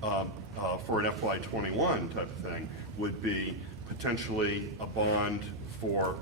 for an FY21 type of thing would be potentially a bond for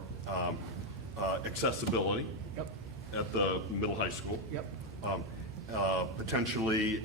accessibility. Yep. At the middle high school. Yep. Potentially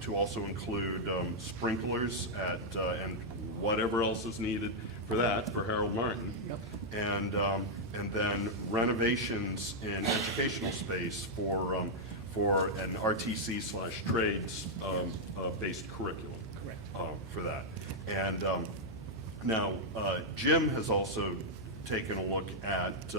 to also include sprinklers at and whatever else is needed for that for Harold Martin. Yep. And then renovations in educational space for an RTC/trades based curriculum. Correct. For that. And now Jim has also taken a look at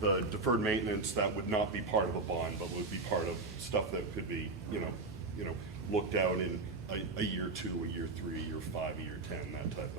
the deferred maintenance that would not be part of a bond, but would be part of stuff that could be, looked out in a year 2, a year 3, a year 5, a year 10, that type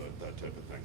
of thing,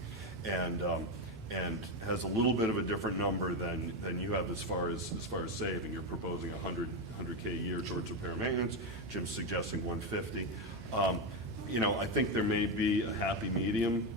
and has a little bit of a different number than you have as far as saving. You're proposing $100K a year towards repair and maintenance. Jim's suggesting $150. I think there may be a happy medium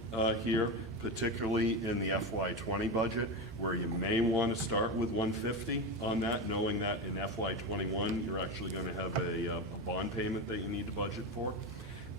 here, particularly in the FY20 budget, where you may want to start with $150 on that, knowing that in FY21 you're actually going to have a bond payment that you need to budget for,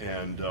and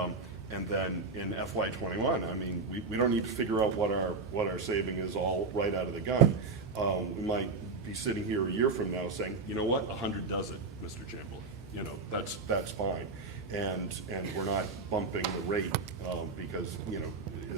then in FY21, I mean, we don't need to figure out what our saving is all right out of the gun. We might be sitting here a year from now saying, you know what, 100 does it, Mr. Chamberlain. That's fine. and we're not bumping the rate, because,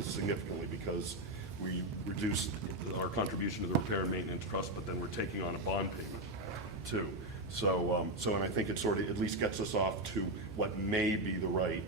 significantly, because we reduced our contribution to the repair and maintenance trust, but then we're taking on a bond payment too. So, and I think it sort of at least gets us off to what may be the right,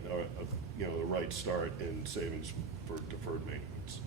the right start in savings for deferred maintenance.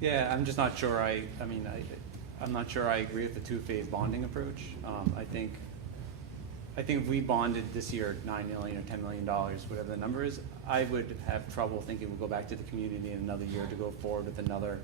Yeah, I'm just not sure I'm not sure I agree with the two-phase bonding approach. I think if we bonded this year $9 million or $10 million, whatever the number is, I would have trouble thinking we'll go back to the community in another year to go forward with another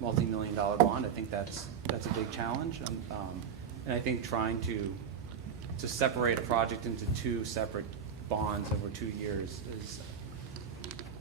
multi-million-dollar bond. I think that's a big challenge. And I think trying to separate a project into two separate bonds over 2 years is,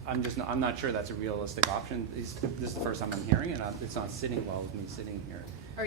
I'm not sure that's a realistic option. This is the first time I'm hearing it. It's not sitting well with me sitting here. What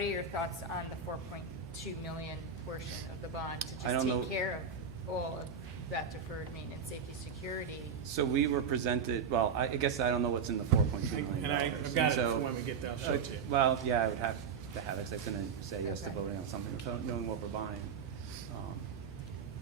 are your thoughts on the 4.2 million portion of the bond to I just don't take care of all of that deferred maintenance, safety, security? So we were presented, well, I guess I don't know what's in the $4.2 million. And I've got it for when we get down, show it to you. Well, yeah, I would have to have it, 'cause I couldn't say yes to voting on something without knowing what we're buying.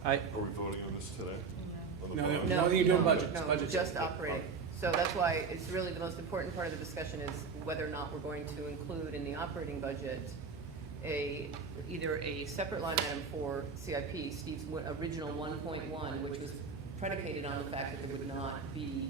Are we voting on this today? On the No, bond? no, you're doing budget. It's No, budget. just operating. So that's why it's really the most important part of the discussion is whether or not we're going to include in the operating budget either a separate line item for CIP, Steve's original 1.1, which was predicated on the fact that there would not be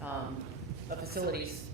a facilities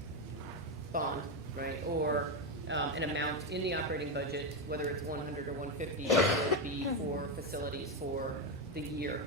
bond, right? Or an amount in the operating budget, whether it's 100 or 150, would be for facilities for the year,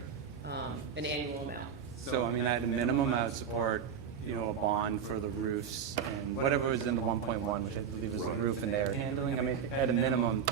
an annual amount. So, at a minimum, I would support, a bond for the roofs and whatever was in the 1.1, which I believe was the roof and air handling. At a minimum,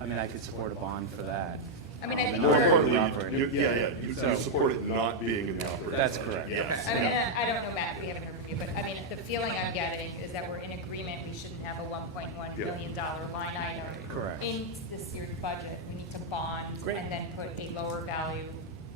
I could support a bond for that. I think More we're, importantly, you support it not being in the operating. That's budget. correct. Yes. I don't know, Matt, we haven't heard from you, but the feeling I'm getting is that we're in agreement, we shouldn't have a $1.1 million line item Correct. in this year's budget. We need to bond Great. and then put a lower value,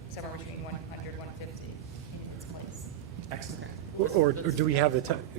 somewhere between 100, 150 in its place. Excellent. Or do we have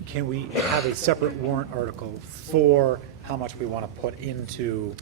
can we have a separate warrant article for how much we want to put into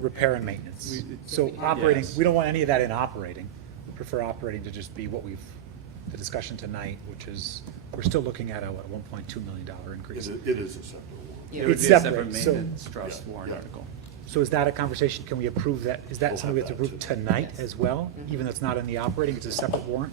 repair and maintenance? So operating, Yes. we don't want any of that in operating. We prefer operating to just be the discussion tonight, which is, we're still looking at a $1.2 million increase. It is a separate one. It would It's be a separate, separate so- maintenance trust Yeah, warrant yeah. article. So is that a conversation, can we approve that? Is that We'll something we have have to that approve too. tonight Yes. as well? Even though it's not in the operating, it's a separate warrant?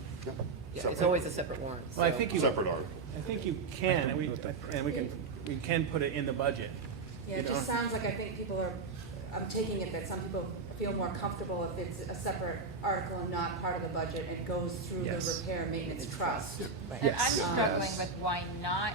Yeah, it's always a separate warrant. Well, I so- think you, Separate article. I think you can, and we can put it in the budget. Yeah, it just sounds like I think people are, I'm taking it that some people feel more comfortable if it's a separate article and not part of the budget. It goes through the Yes. repair and maintenance trust. And I'm Yes. struggling with why not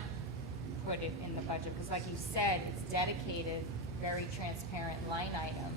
put it in the budget, because like you said, it's dedicated, very transparent line item.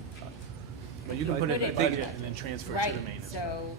But you can put it in the Put it- budget and then transfer it Right, to the maintenance. so,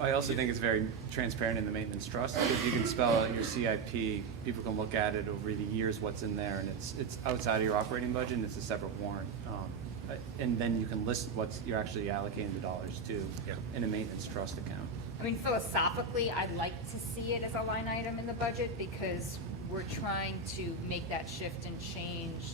I also think it's very transparent in the maintenance trust, because you can spell out your CIP, people can look at it over the years, what's in there, and it's outside of your operating budget, and it's a separate warrant. And then you can list what you're actually allocating the dollars to Yeah. in a maintenance trust account. philosophically, I'd like to see it as a line item in the budget, because we're trying to make that shift and change,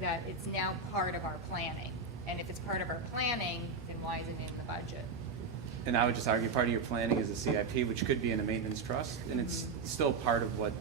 that it's now part of our planning. And if it's part of our planning, then why is it in the budget? And I would just argue part of your planning is a CIP, which could be in a maintenance trust, and it's still part of what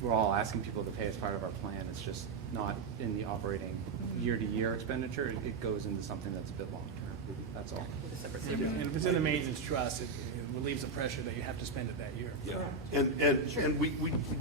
we're all asking people to pay as part of our plan. It's just not in the operating year-to-year expenditure. It goes into something that's a bit long-term, that's all. With a separate And if it's in the maintenance trust, it relieves the pressure that you have to spend it that year. Yeah, and we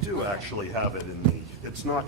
do actually have it in the, it's not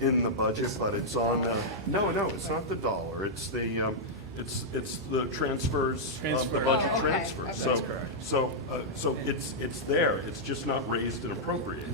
in the budget, but it's on, no, it's not the dollar, it's the, it's the transfers, the Transfer. budget Oh, okay. transfers. Okay. So, That's correct. so it's there, it's just not raised and appropriated.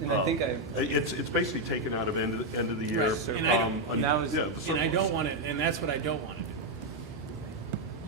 And I think It's basically taken out of end of the year. Right. And I don't- and that was- yeah, the And I surplus. don't want it, and that's what I don't want to do.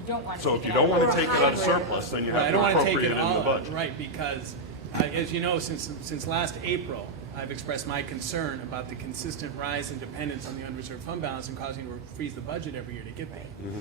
You don't want to So take if it you don't out. want to take it out of surplus, then you Right, I have don't to want to take appropriate it it in the all, budget. right, because, as you know, since last April, I've expressed my concern about the consistent rise in dependence on the unreserved fund balance and causing to freeze the budget every year to get there.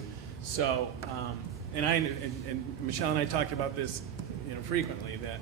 So, and Michelle and I talked about this, frequently, that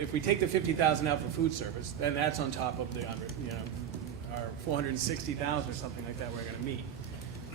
if we take the 50,000 out for food service, then that's on top of the, our 460,000 or something like that we're gonna meet.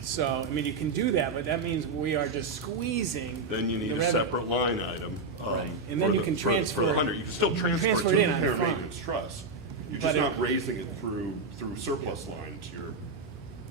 So, I mean, you can do that, but that means we are just squeezing. Then you need the a revenue. separate line item. Right. And then for you the- can for the- For transfer- the 100, you can still transfer it to transfer it the in on the repair front. maintenance trust. You're But just it- not raising it through surplus lines,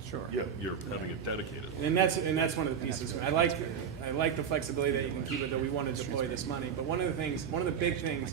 Sure. you're having it dedicated. And that's one of the pieces. I like the flexibility that you can keep it, though we want to deploy this money. But one of the big things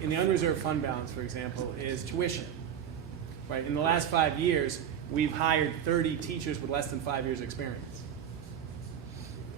in the unreserved fund balance, for example, is tuition. Right, in the last 5 years, we've hired 30 teachers with less than 5 years' experience.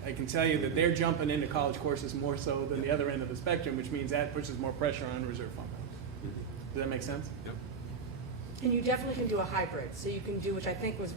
I can tell you that they're jumping into college courses more so than the other end of the spectrum, which means that pushes more pressure on unreserved fund balance. Does that make sense? Yep. And you definitely can do a hybrid, so you can do, which I think was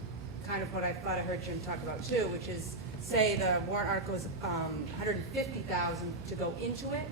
kind of what I thought I heard Jim talk about too, which is, say the warrant article is $150,000 to go into it,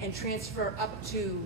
and transfer up to,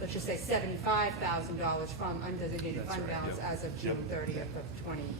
let's just say $75,000 from undesignated fund balance as of June 30th of 2019.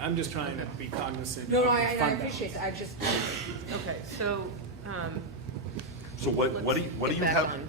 I'm just trying to be cognizant No, of no, the I fund appreciate balance. that, I just, Okay, so, So what do Let's you get have, back on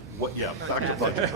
back to task. budget.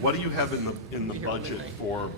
What do you have in the budget for,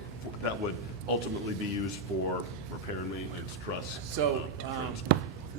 that would ultimately be used for repair and maintenance trust? So,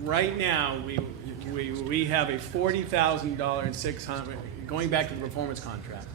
right now, we have a $40,000 and $600, going back to the performance contract.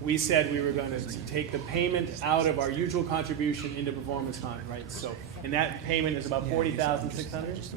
We said we were gonna take the payment out of our usual contribution into performance contract, right? So, and that payment is about $40,600.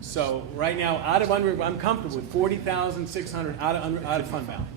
So, right now, I'm comfortable with $40,600 out of fund balance.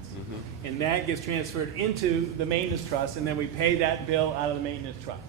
And that gets transferred into the maintenance trust, and then we pay that bill out of the maintenance trust.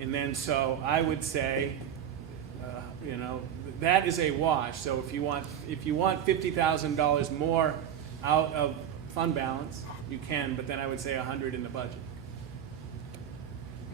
And then, so I would say, that is a wash. So if you want $50,000 more out of fund balance, you can, but then I would say 100 in the budget.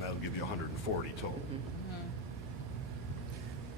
That'll give you 140 total.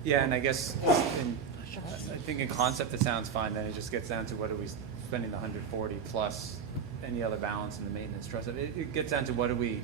Yeah, and I guess, I think in concept it sounds fine, then it just gets down to what are we spending the 140 plus any other balance in the maintenance trust. It gets down to what are we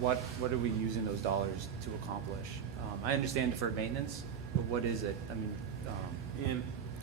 using those dollars to accomplish? I understand deferred maintenance, but what is it? I mean,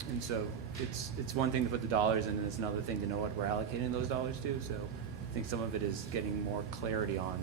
and so it's one thing to put the dollars in, and it's another thing to know what we're allocating those dollars to. So I think some of it is getting more clarity on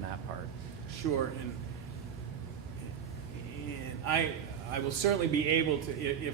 that part. Sure, and I will certainly be able to,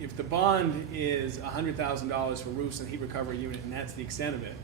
if the bond is $100,000 for roofs and heat recovery unit, and that's the extent of it,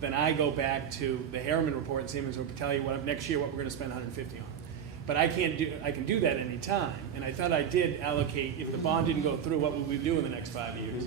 then I go back to the Harriman report and Siemens will tell you next year what we're gonna spend 150 on. But I can do that any time, and I thought I did allocate, if the bond didn't go through, what would we do in the next 5 years?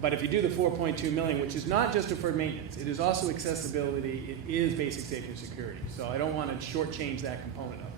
But if you do the 4.2 million, which is not just deferred maintenance, it is also accessibility, it is basic safety and security. So I don't want to shortchange that component of it.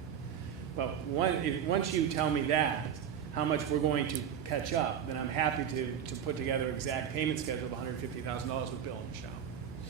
But once you tell me that, how much we're going to catch up, then I'm happy to put together exact payment schedule of $150,000 with Bill and Michelle.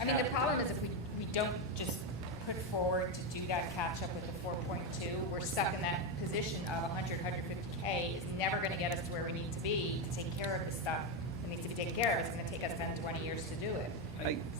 I mean, the problem is if we don't just put forward to do that catch up with the 4.2, we're stuck in that position of 150K is never gonna get us to where we need to be to take care of the stuff that needs to be taken care of. It's gonna take us 10, 20 years to do it.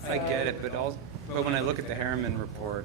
I get it, but when I look at the Harriman report,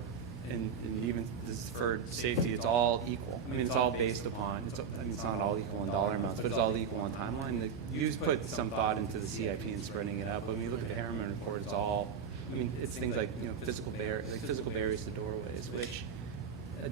and even this for safety, it's all equal. I mean, it's all based upon, it's not all equal in dollar amounts, but it's all equal in timeline. You put some thought into the CIP and spreading it out, but when you look at the Harriman report, it's all, I mean, it's things like, physical barriers to doorways, which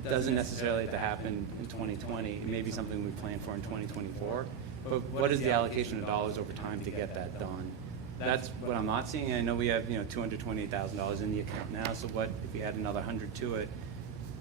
doesn't necessarily have to happen in 2020. It may be something we plan for in 2024, but what is the allocation of dollars over time to get that done? That's what I'm not seeing. I know we have, $228,000 in the account now, so what if we add another 100 to it?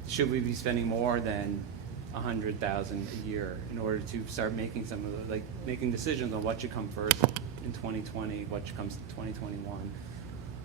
Should we be spending more than 100,000 a year in order to start making some of the, making decisions on what should come first in 2020, what should come in 2021?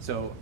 So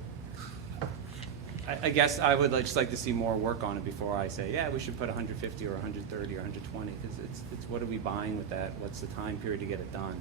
I guess I would just like to see more work on it before I say, yeah, we should put 150 or 130 or 120, because it's what are we buying with that? What's the time period to get it done?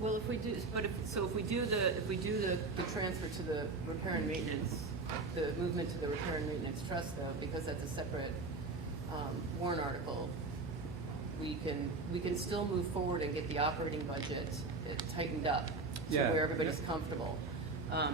well, if we do the transfer to the repair and maintenance, the movement to the repair and maintenance trust though, because that's a separate warrant article, we can still move forward and get the operating budget tightened up to Yeah. where everybody's comfortable.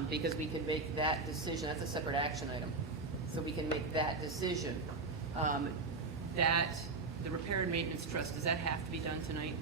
Because we can make that decision, that's a separate action item, so we can make that decision. The repair and maintenance trust, does that have to be done tonight?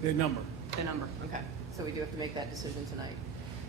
The number. The number, okay, so we do have to make that decision tonight.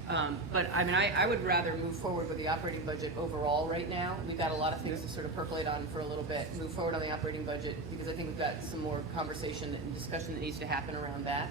But I mean, I would rather move forward with the operating budget overall right now. We've got a lot of things to sort of percolate on for a little bit, move forward on the operating budget, because I think we've got some more conversation and discussion that needs to happen around that.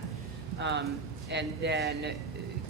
And then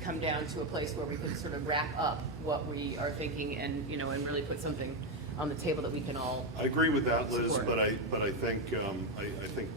come down to a place where we can sort of wrap up what we are thinking and, and really put something on the table that we can all I agree with that, Liz, support. but I think, I think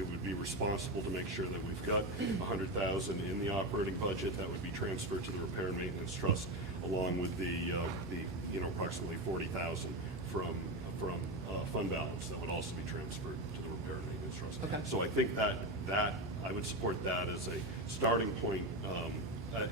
it would be responsible to make sure that we've got $100,000 in the operating budget that would be transferred to the repair and maintenance trust, along with the approximately $40,000 from fund balance that would also be transferred to the repair and maintenance trust. Okay. So I think that I would support that as a starting point,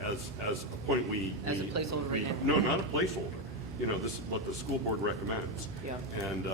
as a point we. As a placeholder right No, now. not a placeholder. This is what the school board recommends. Yeah. And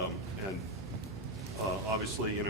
obviously,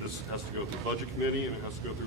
this has to go through budget committee and it has to go through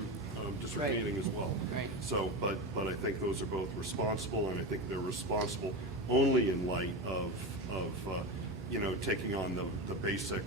district Right. meeting as well. Right. So, but I think those are both responsible, and I think they're responsible only in light of taking on the basic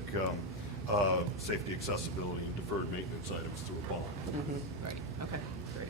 safety, accessibility, and deferred maintenance items through a bond. Right, okay, great,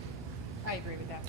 I agree with that.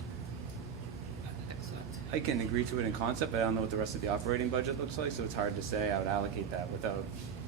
excellent. I can agree to it in concept, but I don't know what the rest of the operating budget looks like, so it's hard to say I would allocate that without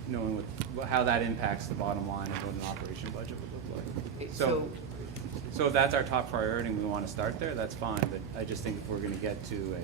knowing how that impacts the bottom line of what an operation budget would look like. So if that's our top priority and we want to start there, that's fine, but I just think if we're going to get to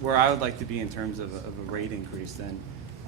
where I would like to be in terms of a rate increase, then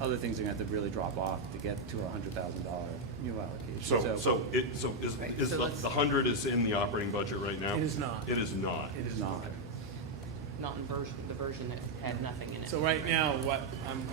other things are going to have to really drop off to get to a $100,000 new allocation. So is Right, the so let's- 100 is in the operating budget right now? It is not. It is not. It is not. Not in the version that had nothing in it. So right now,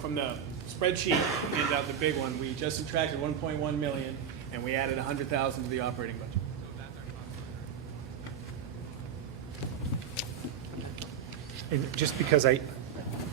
from the spreadsheet, hands out the big one, we just subtracted 1.1 million, and we added 100,000 to the operating budget. And just because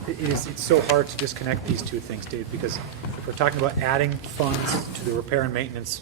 it's so hard to disconnect these two things, Dave, because if we're talking about adding funds to the repair and maintenance,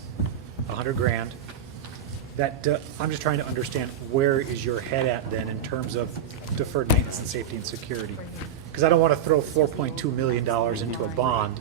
$100,000, I'm just trying to understand where is your head at then in terms of deferred maintenance and safety and security? Because I don't want to throw $4.2 million into a bond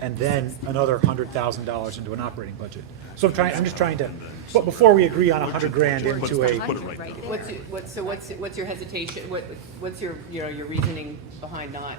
and then another $100,000 into an operating budget. So I'm just trying to, but before we agree on $100,000 into a, Put it right there. What's your hesitation, what's your reasoning behind not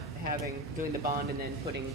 doing the bond and then putting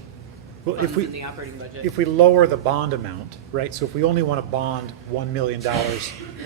well, funds in the operating budget? if we lower the bond amount, right, so if we only want to bond $1 million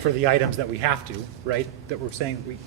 for the items that we have to, right, that we're saying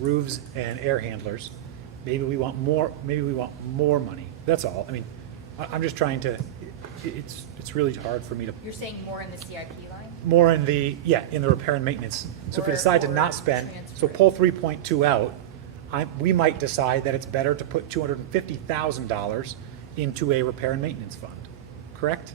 roofs and air handlers, maybe we want more money, that's all. I mean, I'm just trying to, it's really hard for me to, You're saying more in the CIP line? more in the repair and maintenance. So if we decide to not spend, so pull 3.2 out, we might decide that it's better to put $250,000 into a repair and maintenance fund, correct?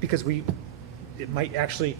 Because it might actually,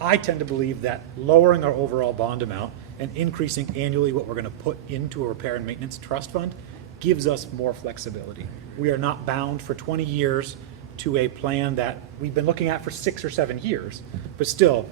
I tend to believe that lowering our overall bond amount and increasing annually what we're gonna put into a repair and maintenance trust fund gives us more flexibility. We are not bound for 20 years to a plan that we've been looking at for 6 or 7 years. But still,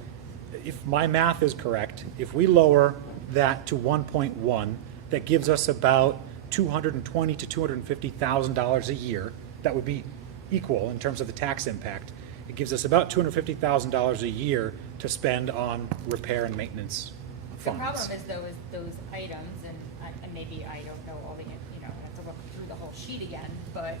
if my math is correct, if we lower that to 1.1, that gives us about $220,000 to $250,000 a year. That would be equal in terms of the tax impact. It gives us about $250,000 a year to spend on repair and maintenance The funds. problem is though, is those items, and maybe I don't know all the, I have to look through the whole sheet again, but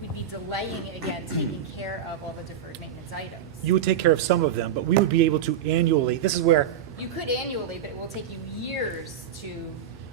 we'd be delaying it again, taking care of all the deferred maintenance items. You would take care of some of them, but we would be able to annually, this is where, You could annually, but it will take you years to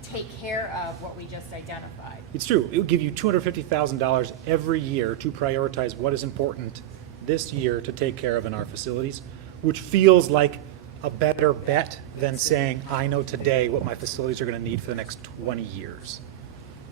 take care of what we just identified. it's true, it would give you $250,000 every year to prioritize what is important this year to take care of in our facilities, which feels like a better bet than saying, I know today what my facilities are gonna need for the next 20 years.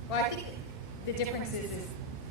Well, I think the difference is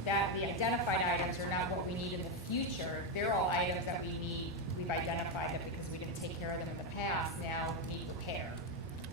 that the identified items are not what we need in the future. They're all items that we need, we've identified that because we didn't take care of them in the past, now we need repair.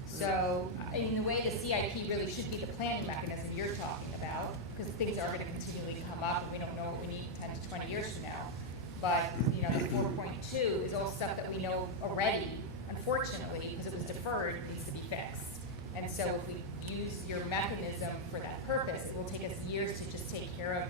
So, in the way the CIP really should be the planning mechanism you're talking about, because things are gonna continually come up, and we don't know what we need 10 to 20 years from now. But, the 4.2 is all stuff that we know already, unfortunately, because it was deferred, needs to be fixed. And so if we use your mechanism for that purpose, it will take us years to just take care of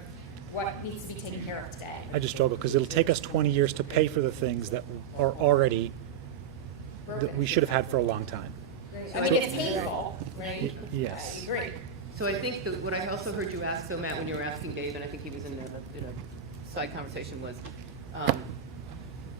what needs to be taken care of today. I just struggle, because it'll take us 20 years to pay for the things that are already, that we should have had for a long time. I mean, it's painful, right? Yes. I agree. So I think that what I also heard you ask, so Matt, when you were asking Dave, and I think he was in there, in a side conversation, was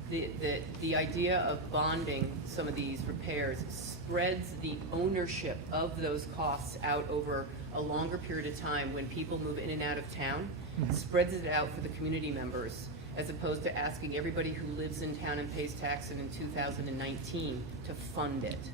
the idea of bonding some of these repairs spreads the ownership of those costs out over a longer period of time when people move in and out of town, spreads it out for the community members, as opposed to asking everybody who lives in town and pays taxes in 2019 to fund it.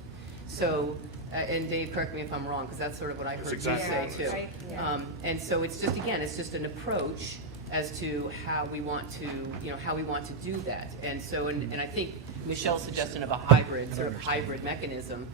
So, and Dave, correct me if I'm wrong, because that's sort of what I heard you say exactly too. right. Yeah. And so it's just, again, it's just an approach as to how we want to, how we want to do that. And so, and I think Michelle's suggestion of a hybrid, sort of hybrid mechanism,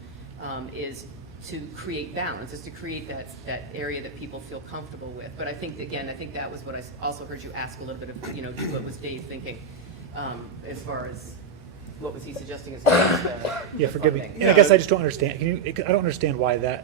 is to create balance, is to create that area that people feel comfortable with. But I think, again, I think that was what I also heard you ask a little bit of, what was Dave thinking, as far as, what was he suggesting as far as the Forgive me. funding? And I guess I just don't understand, I don't understand why that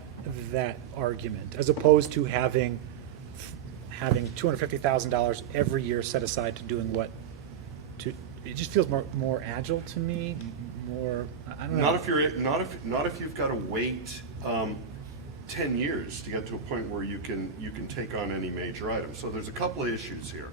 argument, as opposed to having $250,000 every year set aside to doing what, it just feels more agile to me, more, I don't know. Not if you've got to wait 10 years to get to a point where you can take on any major item. So there's a couple of issues here.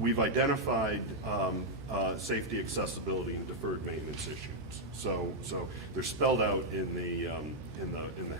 We've identified safety, accessibility, and deferred maintenance issues. So they're spelled out in the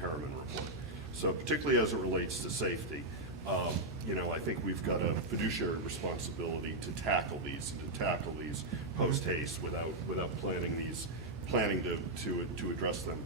Harriman report. So particularly as it relates to safety, I think we've got a fiduciary responsibility to tackle these post haste without planning to address them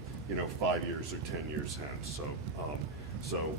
5 years or 10 years hence. So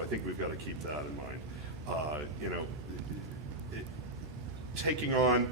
I think we've got to keep that in mind. Taking on,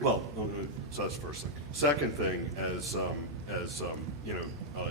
so that's the first thing. Second thing, as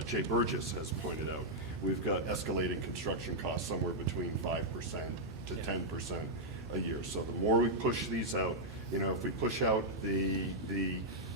Jay Burgess has pointed out, we've got escalating construction costs somewhere between 5% to 10% a year. So the more we push these out, if we push out the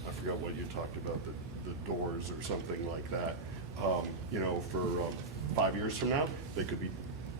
I forgot what you talked about, the doors or something like that, for 5 years from now, they could be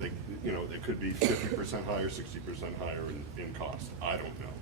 50% higher, 60% higher in cost. I don't know,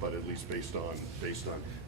but at least based on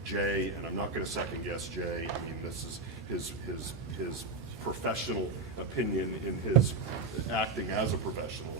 Jay, and I'm not going to second guess Jay. I mean, this is his professional opinion in his acting as a professional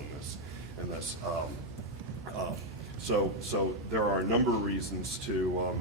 in this. So there are a number of reasons to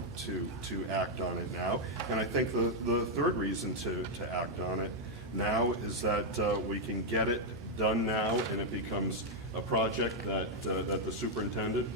act on it now, and I think the third reason to act on it now is that we can get it done now, and it becomes a project that the superintendent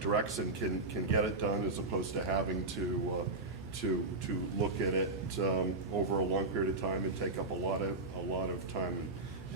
directs and can get it done, as opposed to having to look at it over a long period of time and take up a lot of time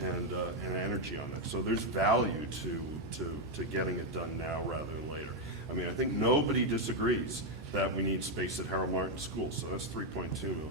and energy on that. So there's value to getting it done now rather than later. I mean, I think nobody disagrees that we need space at Harold Martin School, so that's $3.2 million.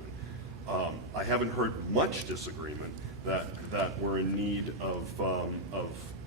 I haven't heard much disagreement that we're in need of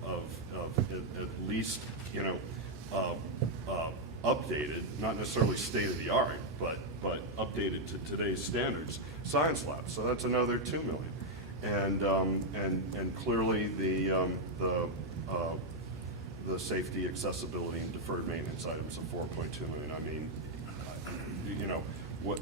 at least updated, not necessarily state of the art, but updated to today's standards, science lab. So that's another $2 million, and clearly the safety, accessibility, and deferred maintenance items of $4.2 million. I mean,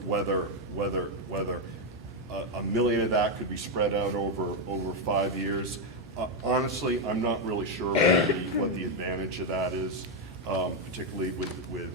whether $1 million of that could be spread out over 5 years. Honestly, I'm not really sure what the advantage of that is, particularly with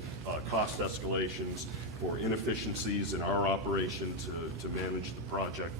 cost escalations or inefficiencies in our operation to manage the project.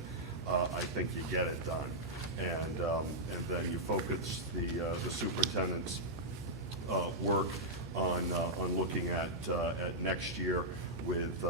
I think you get it done, and then you focus the superintendent's work on looking at next year with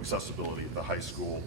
accessibility at the high school,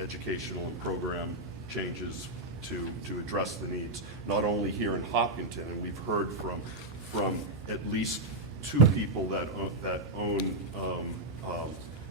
educational and program changes to address the needs, not only here in Hopkinton, and we've heard from at least 2 people that own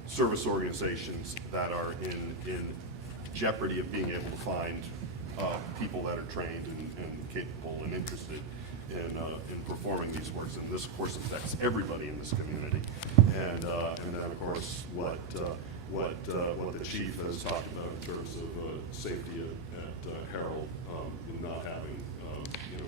service organizations that are in jeopardy of being able to find people that are trained and capable and interested in performing these works. And this, of course, affects everybody in this community. And then, of course, what the chief has talked about in terms of safety at Harold, not having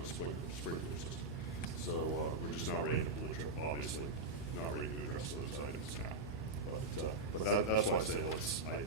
sprinkler system. So we're just not ready to pull the trip, obviously, not ready to address those items now. that's why I say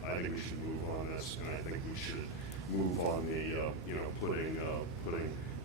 I think we should move on this, and I think we should move on the, you know, putting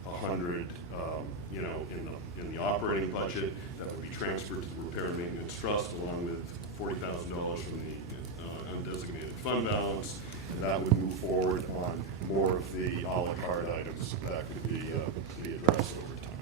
100, you know, in the operating budget that would be transferred to the repair and maintenance trust, along with $40,000 from the undesignated fund balance. And that would move forward on more of the a la carte items that could be addressed over time.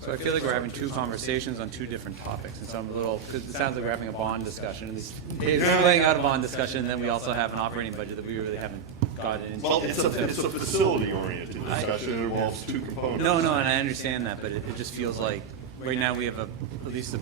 So I feel like we're having two conversations on two different topics, and so I'm a little, because it sounds like we're having a bond discussion, and it's laying out a bond discussion, and then we also have an operating budget that we really haven't gotten into. Well, it's a facility-oriented discussion, it involves two components. No, and I understand that, but it just feels like, right now, we have at least a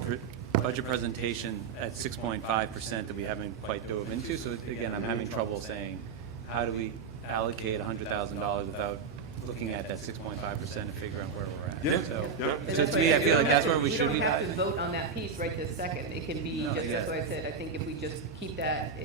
budget presentation at 6.5% that we haven't quite dove into, so again, I'm having trouble saying, how do we allocate $100,000 without looking at that 6.5% and figuring out where we're at? Yeah, So, yeah. so to me, I feel like that's where we should be. We don't have to vote on that piece right this second. It can be, No, just yeah. as I said, I think if we just keep that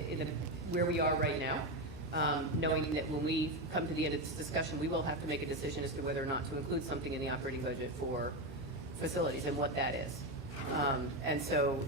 where we are right now, knowing that when we come to the end of this discussion, we will have to make a decision as to whether or not to include something in the operating budget for facilities and what that is. And so,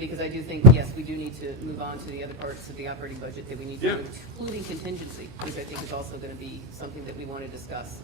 because I do think, yes, we do need to move on to the other parts of the operating budget that we need to, Yeah. including contingency, which I think is also going to be something that we want to discuss.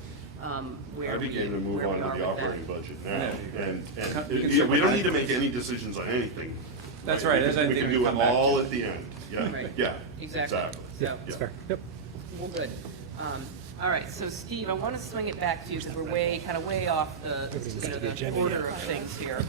Where I began to move where we on to are the with that. operating budget now, Yeah. and We can yeah, circle we don't back. need to make any decisions on anything. That's right, that's what I We think can we do it come back to. all at the end, yeah, Right. yeah, Exactly. exactly. So, That's fair. Yep. well, good. All right, so Steve, I want to swing it back to you because we're kind of way off the order of things here.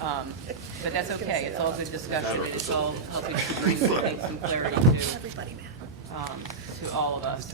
But that's okay, it's all good discussion, and it's all helping to bring, I think, some clarity to all of us.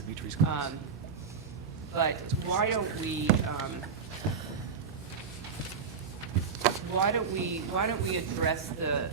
But why don't we address the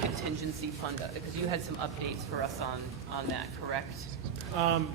contingency fund, because you had some updates for us on that, correct?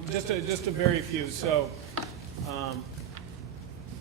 Just a very few. So,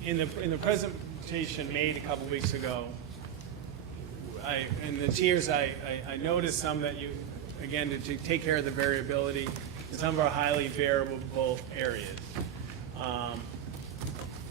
in the presentation made a couple weeks ago, in the tiers, I noticed some that you, again, to take care of the variability in some of our highly variable areas.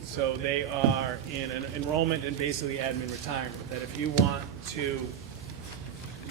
So they are in an enrollment and basically admin retirement, that if you want to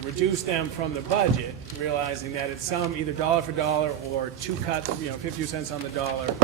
reduce them from the budget, realizing that it's some either dollar for dollar or two cuts, 50 cents on the dollar.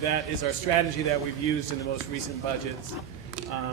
That is our strategy that we've used in the most recent budgets.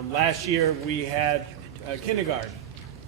Last year, we had kindergarten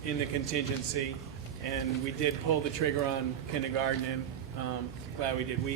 in the contingency, and we did pull the trigger on kindergarten, and glad we did. We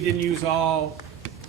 didn't use all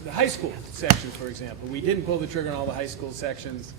the high school sections, for example. We didn't pull the trigger on all the high school sections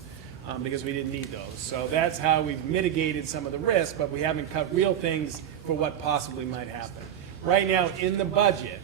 because we didn't need those. So that's how we've mitigated some of the risk, but we haven't cut real things for what possibly might happen. Right now, in the budget,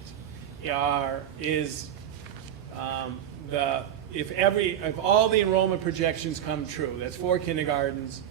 if all the enrollment projections come true, that's 4 kindergartens,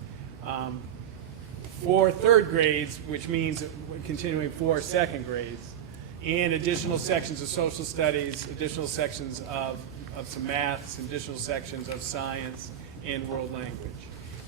4 third grades, which means continuing 4 second grades, and additional sections of social studies, additional sections of some maths, additional sections of science and world language,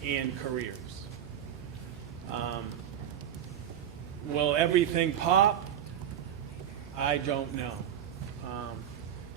and careers. Will everything pop? I don't know.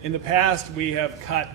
In the past, we have cut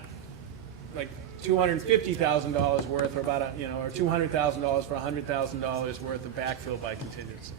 like $250,000 worth, or about or $200,000 for $100,000 worth of backfill by contingency.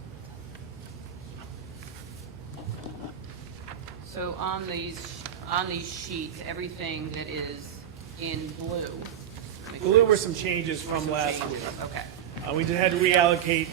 So on these sheets, everything that is in blue. Blue were some changes from last week. Okay. We just had to reallocate,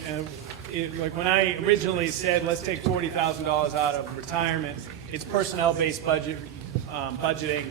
like when I originally said, let's take $40,000 out of retirement, it's personnel-based budgeting,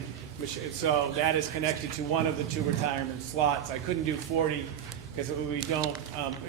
so that is connected to one of the 2 retirement slots. I couldn't do 40 because we don't,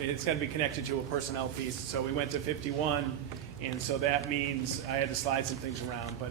it's got to be connected to a personnel piece, so we went to 51, and so that means I had to slide some things around, but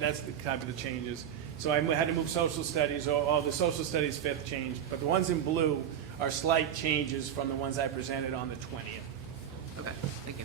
that's the type of the changes. So I had to move social studies, or the social studies 5th changed, but the ones in blue are slight changes from the ones I presented on the 20th. Okay, thank you.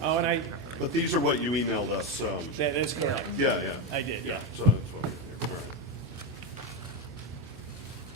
Oh, and But these are what you emailed us, that is correct. yeah. I did, yeah. So that's what, all right.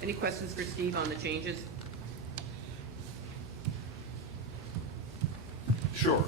Any questions for Steve on the changes? Sure.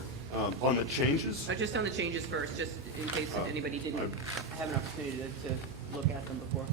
On the changes, Just on the changes first, just in case anybody didn't have an opportunity to look at them before.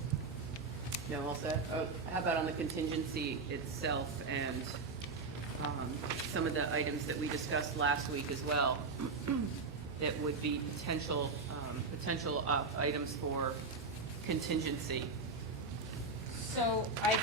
No, all set? How about on the contingency itself and some of the items that we discussed last week as well, that would be potential items for contingency. So I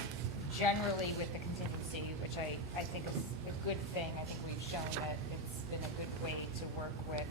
generally with the contingency, which I think is a good thing, I think we've shown that it's been a good way to work with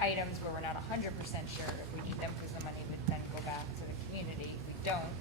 items where we're not 100% sure if we need them because the money would then go back to the community. If we don't,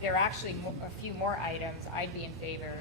there are actually a few more items I'd be in favor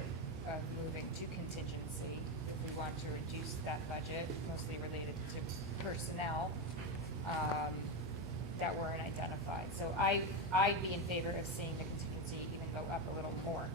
of moving to contingency if we want to reduce that budget, mostly related to personnel that weren't identified. So I'd be in favor of seeing the contingency even go up a little more.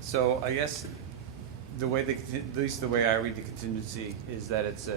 So I guess the way at least the way I read the contingency is that it's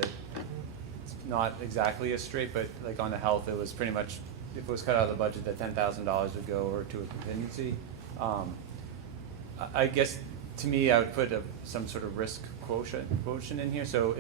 not exactly a straight, but like on the health, it was pretty much, if it was cut out of the budget, that $10,000 would go over to a contingency. I guess to me, I would put some sort of risk quotient in here. So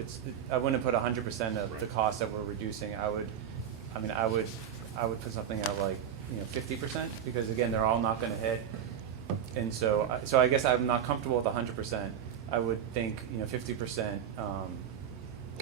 I wouldn't put 100% of the cost that we're reducing. I would put something at like 50%, because again, they're all not going to hit. And so I guess I'm not comfortable with 100%. I would think 50%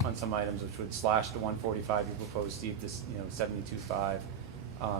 on some items, which would slash the 145 you proposed, Steve, this 72.5.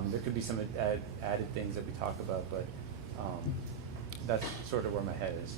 There could be some added things that we talk about, but that's sort of where my head is.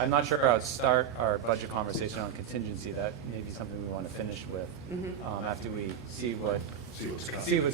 I'm not sure I'd start our budget conversation on contingency. That may be something we want to finish with after we see what's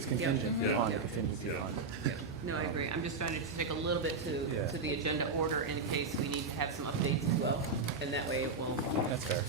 contingent on the contingency fund. Yeah. No, I agree. I'm just trying to stick a little bit to the agenda order in case we need to have some updates as well, and that way it will That's fair.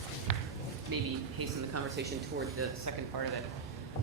maybe hasten the conversation toward the second part of it.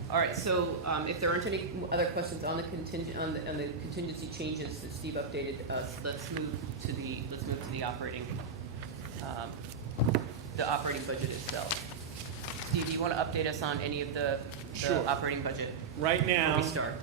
All right, so if there aren't any other questions on the contingency changes that Steve updated us, let's move to the operating budget itself. Steve, do you want to update us on any of the Sure. operating budget Right now, before we start?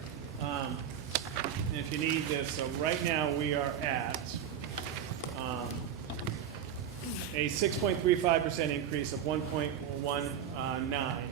if you need this, so right now we are at a 6.35% increase of $1.19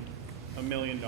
million.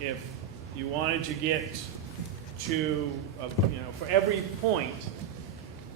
If you wanted to get to, for every point,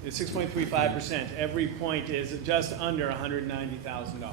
it's 6.35%, every point is just under $190,000.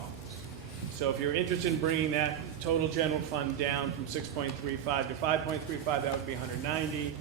So if you're interested in bringing that total general fund down from 6.35 to 5.35, that would be 190.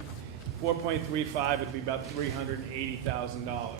4.35 would be about $380,000.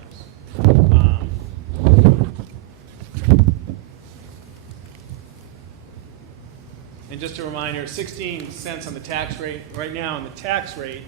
And just a reminder, 16 cents on the tax rate. Right now on the tax rate,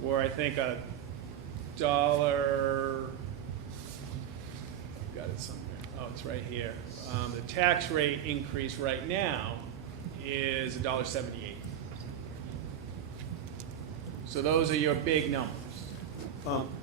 we're I think $1. I've got it somewhere. Oh, it's right here. The tax rate increase right now is $1.78. So those are your big numbers.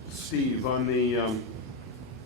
Steve, on the,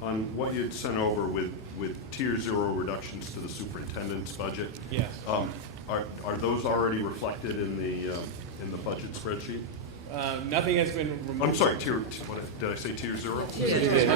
on what you'd sent over with tier 0 reductions to the superintendent's budget. Yes. Are those already reflected in the budget spreadsheet? Nothing has been removed. I'm sorry, what, did I say tier 0? Tier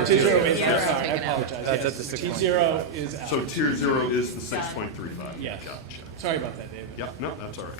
0 is, Yeah. sorry, I apologize. That's Yes. at the Tier 6.3. 0 is out. So tier 0 is the 6.35? Yes. Gotcha. Sorry about that, David. Yeah, no, that's all right.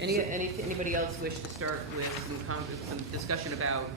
Anybody else wish to start with some discussion about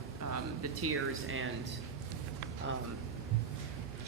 the tiers and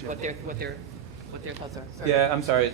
what their thoughts are? Sorry. Yeah, I'm sorry.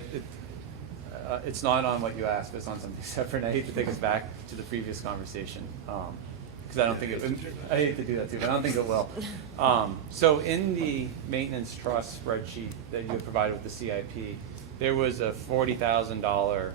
It's not on what you asked, but it's on something separate. I hate to take us back to the previous conversation, because I don't think I hate to do that too, but I don't think it will. So in the maintenance trust spreadsheet that you had provided with the CIP, there was a $40,000,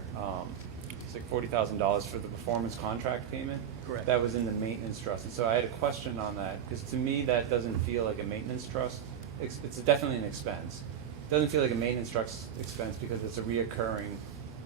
it's like $40,000 for the performance contract payment. Correct. That was in the maintenance trust. And so I had a question on that, because to me, that doesn't feel like a maintenance trust. It's definitely an expense. It doesn't feel like a maintenance trust expense because it's a reoccurring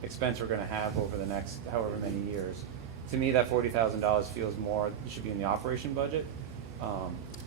expense we're gonna have over the next however many years. To me, that $40,000 feels more, it should be in the operation budget,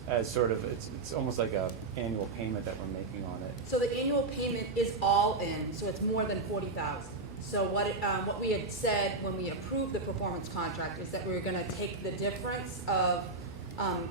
as sort of, it's almost like a annual payment that we're making on it. So the annual payment is all in, so it's more than 40,000. So what we had said when we approved the performance contract is that we were gonna take the difference of,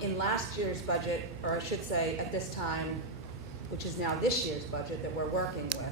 in last year's budget, or I should say at this time, which is now this year's budget that we're working with.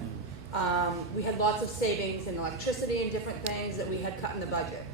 We had lots of savings in electricity and different things that we had cut in the budget.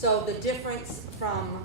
So the difference from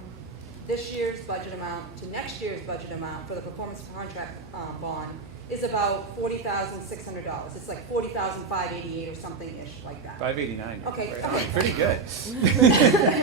this year's budget amount to next year's budget amount for the performance contract bond is about $40,600. It's like $40,588 or something-ish like that. 589. Okay, Right okay. on. Pretty good.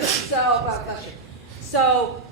So, well, bless you. So,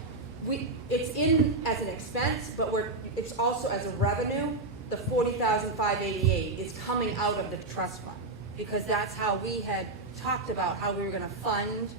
it's in as an expense, but it's also as a revenue. The $40,588 is coming out of the trust fund, because that's how we had talked about how we were gonna fund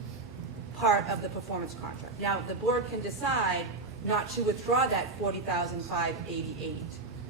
part of the performance contract. Now, the board can decide not to withdraw that $40,588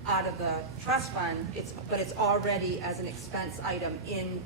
out of the trust fund, but it's already as an expense item in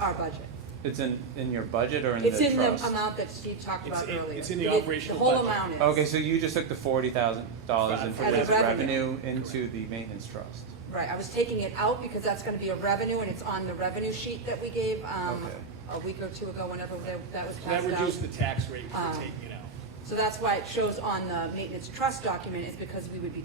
our budget. It's in your budget or in the It's trust? in the amount that Steve talked about earlier. It's in the It is- operational The whole budget. amount is. Okay, so you just took the $40,000 and put it As as a revenue revenue. into the maintenance trust. Right, I was taking it out because that's gonna be a revenue, and it's on the revenue sheet that we gave, Okay. a week or two ago, whenever that was So that passed out. reduced the tax rate for Um, taking it out. So that's why it shows on the maintenance trust document, is because we would be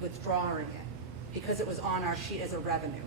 withdrawing it, because it was on our sheet as a revenue.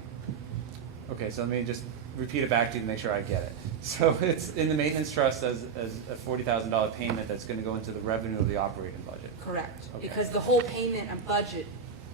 Okay, so let me just repeat it back to you to make sure I get it. So it's in the maintenance trust as a $40,000 payment that's gonna go into the revenue of the operating budget. Correct, Okay. because the whole payment and budget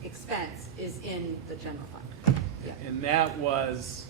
expense is in the general fund. Yeah. And that was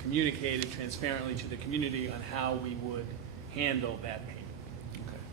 communicated transparently to the community on how we would handle that payment.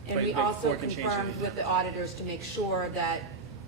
And But we the also board can change confirmed anything. with the auditors to make sure that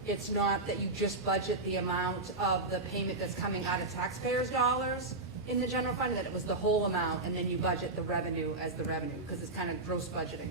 it's not that you just budget the amount of the payment that's coming out of taxpayers' dollars in the general fund, that it was the whole amount, and then you budget the revenue as the revenue, because it's kind of gross budgeting.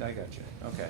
I got you, okay.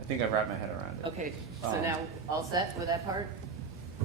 I think I've wrapped my head around it. Okay, so Um, now, all set with that part?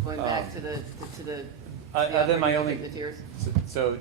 Going back to the Other than my only, the tiers? so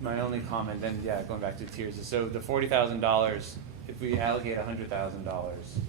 my only comment, then, yeah, going back to tiers, is so the $40,000, if we allocate $100,000,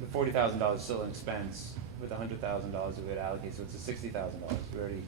the $40,000 is still an expense with $100,000 of it allocated, so it's a $60,000. We already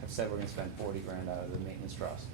have said we're gonna spend 40 grand out of the maintenance trust.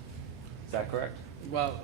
Is that correct? Well,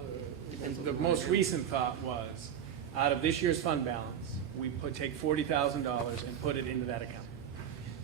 the most recent thought was, out of this year's fund balance, we take $40,000 and put it into that account.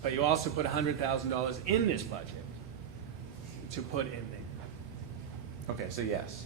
But you also put $100,000 in this budget to put in there. Okay, so yes.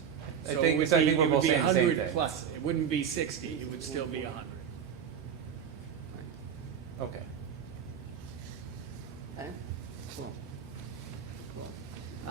I So think it would we're be both saying the same 100 thing. plus, it wouldn't be 60, it would still be 100. Okay. Okay, cool. Cool.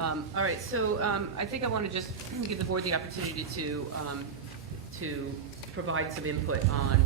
All right, so I think I want to just give the board the opportunity to provide some input on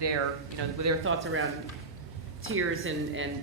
their, their thoughts around tiers and,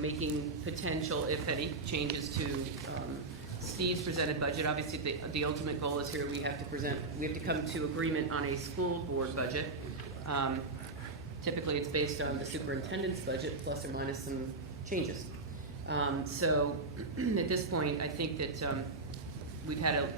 making potential, if any, changes to Steve's presented budget. Obviously, the ultimate goal is here, we have to come to agreement on a school board budget. Typically, it's based on the superintendent's budget, plus or minus some changes. So, at this point, I think that we've had a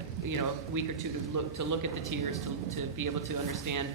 week or two to look at the tiers, to be able to understand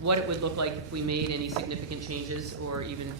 what it would look like if we made any significant changes, or even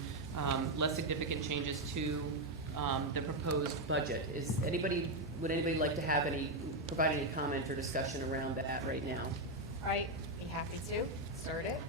less significant changes to the proposed budget. Would anybody like to provide any comment or discussion around that right now? I'd be happy to start it.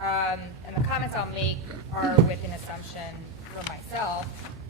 And the comments I'll make are with an assumption for myself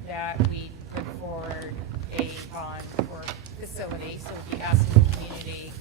that we put forward a bond for facility, so we'd be asking the community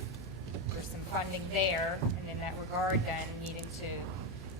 for some funding there, and in that regard, then needing to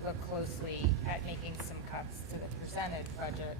look closely at making some cuts to the percentage budget.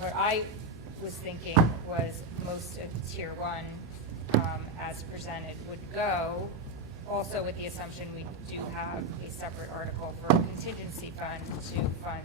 What I was thinking was most of tier one, as presented, would go, also with the assumption we do have a separate article for a contingency fund to fund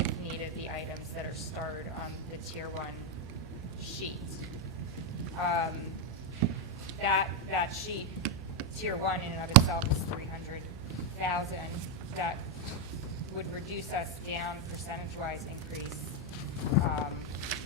if needed the items that are starred on the tier one sheet. That sheet, tier one in and of itself is 300,000. That would reduce us down percentage-wise increase.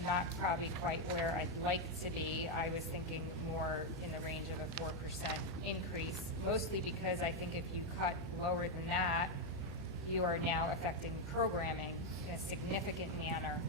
Not probably quite where I'd like to be. I was thinking more in the range of a 4% increase, mostly because I think if you cut lower than that, you are now affecting programming in a significant manner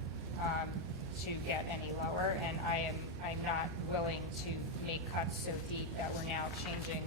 to get any lower, and I'm not willing to make cuts so deep that we're now changing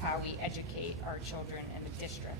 how we educate our children in the district.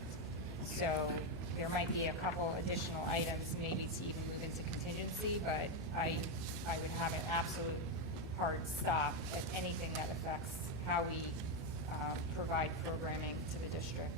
So there might be a couple additional items maybe to even move into contingency, but I would have an absolute hard stop at anything that affects how we provide programming to the district.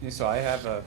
Yeah, so I have a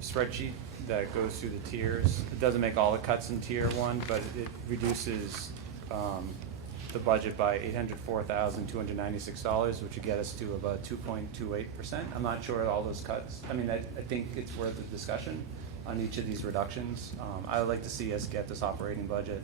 spreadsheet that goes through the tiers. It doesn't make all the cuts in tier one, but it reduces the budget by $804,296, which would get us to about 2.28%. I'm not sure all those cuts. I mean, I think it's worth a discussion on each of these reductions. I would like to see us get this operating budget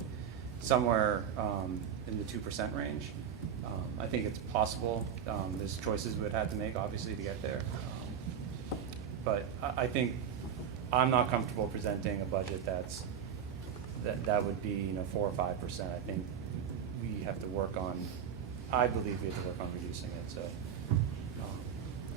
somewhere in the 2% range. I think it's possible. There's choices we'd have to make, obviously, to get there. But I think I'm not comfortable presenting a budget that would be 4 or 5%. I think we have to work on. I believe we have to work on reducing it. So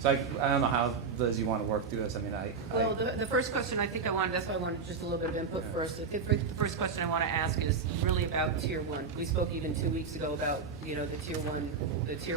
I don't know how, Liz, you want to work through this. I mean, Well, the first question I think that's why I wanted just a little bit of input first. The first question I want to ask is really about tier one. We spoke even 2 weeks ago about, the tier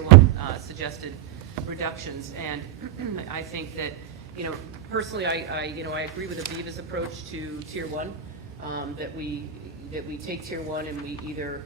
one suggested reductions. And I think that, personally, I agree with Aviva's approach to tier one, that we take tier one and we either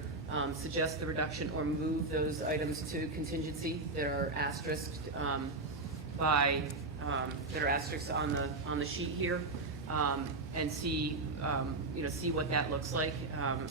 suggest the reduction or move those items to contingency that are asterisked that are asterisks on the sheet here, and see see what that looks like.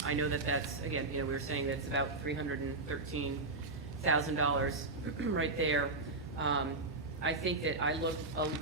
I know that's, again, we were saying that it's about $313,000 right there. I think that I look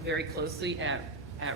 very closely at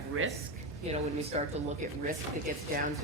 risk. When we start to look at risk, it gets down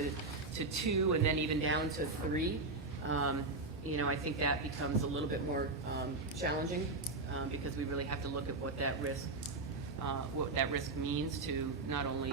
to 2 and then even down to 3. I think that becomes a little bit more challenging because we really have to look at what that risk means to not only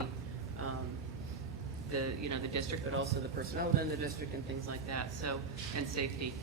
the district, but also the personnel within the district and things like that. So, and safety.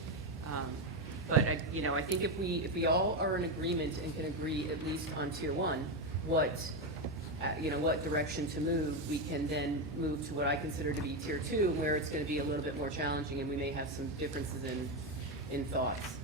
But I think if we all are in agreement and can agree at least on tier one, what direction to move, we can then move to what I consider to be tier two, where it's going to be a little bit more challenging, and we may have some differences in thoughts.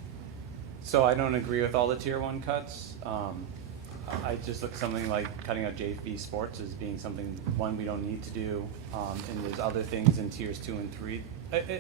So I don't agree with all the tier one cuts. I just look at something like cutting out JV sports as being something, one, we don't need to do, and there's other things in tiers 2 and 3.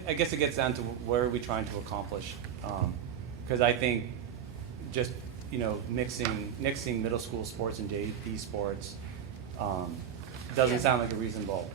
I guess it gets down to what are we trying to accomplish, because I think just mixing middle school sports and JV sports doesn't sound like a reasonable.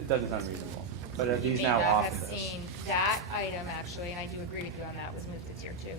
It doesn't sound reasonable. But if he's now off of this. Seen that item actually, and I do agree with you on that, was moved to tier 2.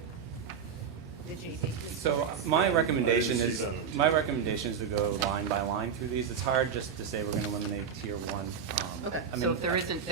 The JV. So my recommendation is to go line by line through these. It's hard just to say we're going to eliminate tier 1. Okay. So if there isn't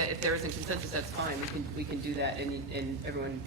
consensus, that's fine. We can do that, and everyone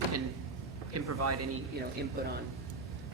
can provide any input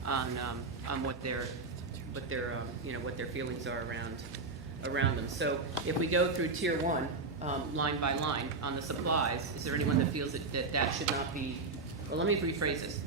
on what their feelings are around them. So if we go through tier 1 line by line on the supplies, is there anyone that feels that should not be? Well, let me rephrase this.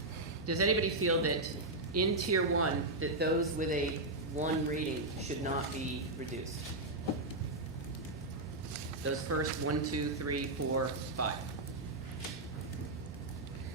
Does anybody feel that in tier 1 that those with a 1 rating should not be reduced? Those first 1, 2, 3, 4, 5.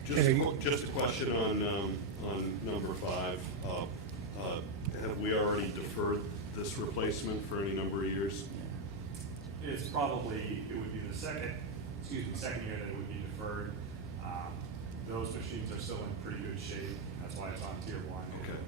Just a question on number 5. Have we already deferred this replacement for any number of years? It would be the second year that it would be deferred. Those machines are still in pretty good shape. That's why it's on tier 1. Okay.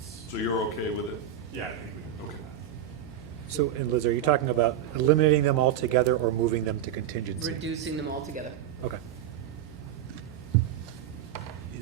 So you're okay with it? Yeah, I think we can do that. So, and Liz, are you talking about eliminating them altogether or moving them to contingency? Reducing them all together. Okay.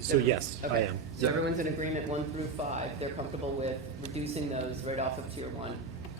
So yes, I Okay. am. So everyone's in agreement 1 through 5. They're comfortable with reducing those right off of tier 1.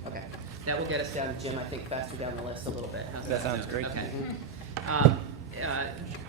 Okay. That will get us down, Jim, I think, faster down the list a little bit. How's That sounds great to Okay. me.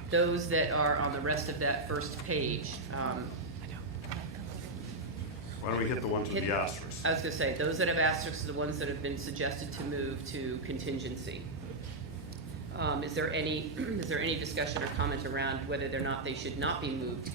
Those that are on the rest of that first page, Why don't we hit the ones with the asterisks? I was going to say, those that have asterisks are the ones that have been suggested to move to contingency. Is there any discussion or comment around whether or not they should not be moved to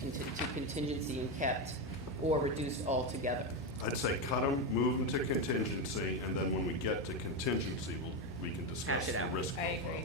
contingency and kept, or reduced altogether? I'd say cut them, move them to contingency, and then when we get to contingency, we can discuss Hash it the out. risk I profile. agree.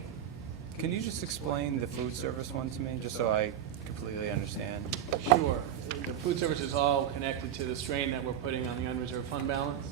Can you just explain the food service one to me, just so I completely understand? Sure. The food service is all connected to the strain that we're putting on the unreserved fund balance.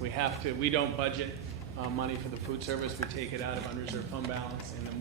We don't budget money for the food service, we take it out of unreserved fund balance, and the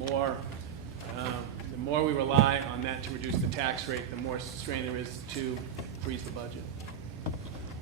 more we rely on that to reduce the tax rate, the more strain there is to freeze the budget.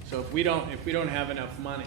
So if we don't have enough money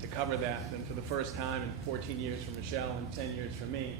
to cover that, then for the first time in 14 years for Michelle and 10 years for me,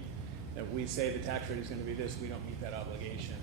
that we say the tax rate is going to be this, we don't meet that obligation.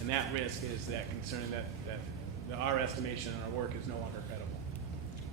And that risk is that concern that our estimation and our work is no longer credible.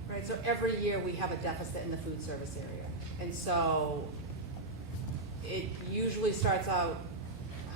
Right, so every year we have a deficit in the food service area. And so it usually starts out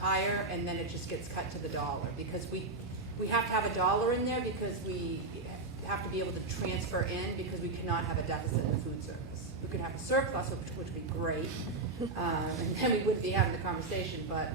higher and then it just gets cut to the dollar because we have to have a dollar in there because we have to be able to transfer in because we cannot have a deficit in the food service. We could have a surplus, which would be great, and then we wouldn't be having the conversation, but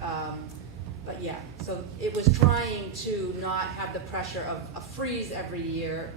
yeah. So it was trying to not have the pressure of a freeze every year,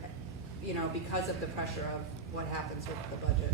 you know, because of the pressure of what happens with the budget.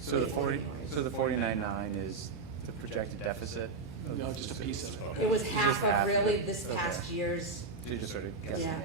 So the 49.9 is the projected deficit? No, just a piece of it. It was Just half half of of really it. this Okay. past year's. So you're just sort of guesstimating? Yeah.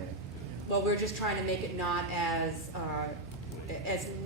Well, we're just trying to make it not as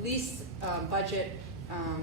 least budget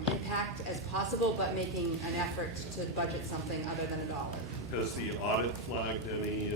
impact as possible, but making an effort to budget something other than a dollar. Has the audit flagged any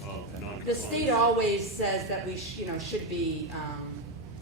non-compliance? The state always says that we should be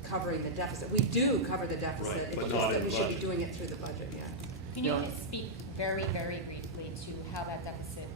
covering the deficit. We do cover the deficit. Right, It's but just not that in we should be budget. doing it through the budget, yeah. Can you Yeah. just speak very, very briefly to how that deficit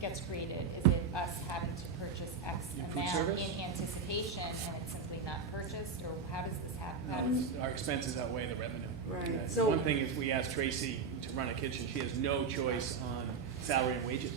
gets created? Is it us having to purchase X In food amount service? in anticipation and it's simply not purchased, or how does this happen? How does- Our expenses outweigh the revenue. Right. And So- one thing is, we asked Tracy to run a kitchen, she has no choice on salary and wages.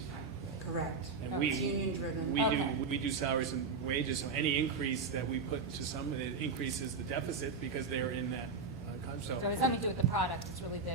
Correct. And Oh, we, It's union driven. we do salaries and wages, so any increase that we put to some, it increases the deficit because they're in that, so. So it has nothing to do with the product, it's really the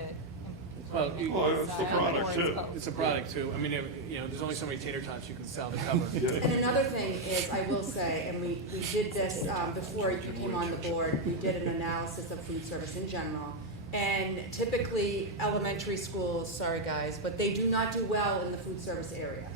Well, employment Well, it's the side, product, or too. both? It's a product too, I mean, there's only so many tater tots you can sell to cover. And another thing is, I will say, and we did this before you came on the board, we did an analysis of food service in general. And typically, elementary schools, sorry guys, but they do not do well in the food service area.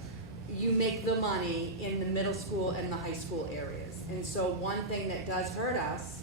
You make the money in the middle school and the high school areas. And so one thing that does hurt us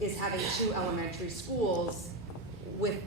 is having 2 elementary schools with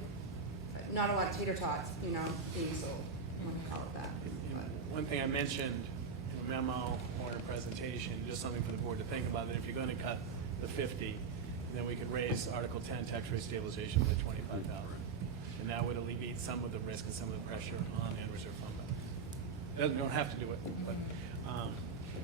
not a lot of tater tots, being sold, you want to call it that. One thing I mentioned in a memo or in a presentation, just something for the board to think about, that if you're gonna cut the 50, then we could raise Article 10 tax rate stabilization by $25. And that would alleviate some of the risk and some of the pressure on the unreserved fund balance. You don't have to do it, but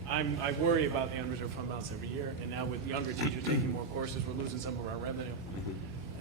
I worry about the unreserved fund balance every year, and now with younger teachers taking more courses, we're losing some of our revenue.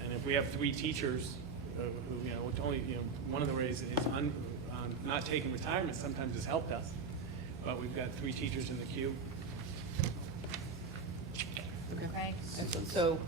And if we have 3 teachers who, only, one of the ways is not taking retirement sometimes has helped us, but we've got 3 teachers in the queue. Okay. Excellent. So,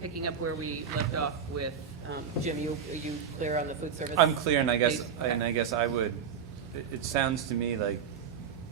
picking up where we left off with, Jim, are you clear on the food service? I'm clear, and I guess, Okay. I would, it sounds to me like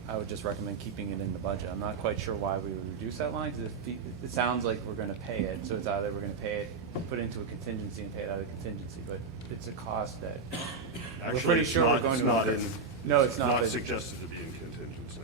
I would just recommend keeping it in the budget. I'm not quite sure why we would reduce that line, because it sounds like we're gonna pay it, so it's either we're gonna pay it, put it into a contingency and pay it out of contingency, but it's a cost that we're Actually, pretty it's sure not- we're going it's to. not invest. in- No, it's not. Not but- suggested to be in contingency.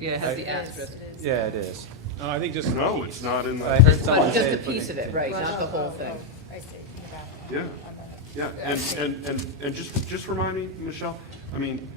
Yeah, it has the It is, asterisk. it is. Yeah, it is. No, I think just. No, it's not in I the, heard someone But say. just a put piece of it, in- right, not the whole Oh, thing. I see, yeah, on the- yeah. And just remind me, Michelle, I mean,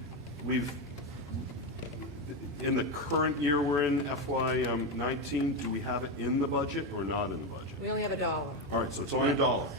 in the current year we're in, FY '19, do we have it in the budget or not in the budget? We only have $1. All right, so it's only $1.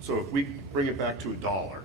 So if we bring it back to $1,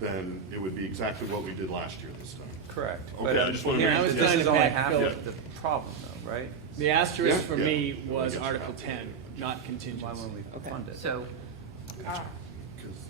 then it would be exactly what we did last year this time. Correct. Okay, But, I just wanna here, make I was this trying is to only back half Phil. of the problem though, right? The asterisk Yeah, for yeah. me was I get you. Article 10, not contingency. Why wouldn't we Okay, fund it? so,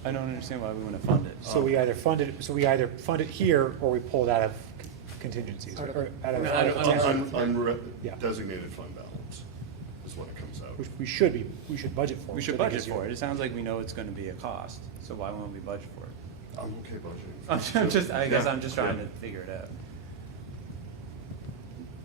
I don't understand why we want to fund it. So we either fund it here, or we pull it out of contingencies, or out of. No, I don't- Yeah. Undesignated fund balance is what it comes out. Which we should budget for. We should instead of budget just- for it. It sounds like we know it's going to be a cost, so why won't we budget for it? I'm okay budgeting. I guess Yeah, I'm just trying yeah. to figure it out.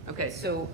okay, so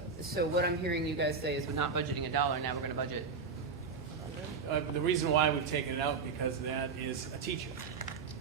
what I'm hearing you guys say is we're not budgeting $1, now we're gonna budget. The reason why we've taken it out, because that is a teacher.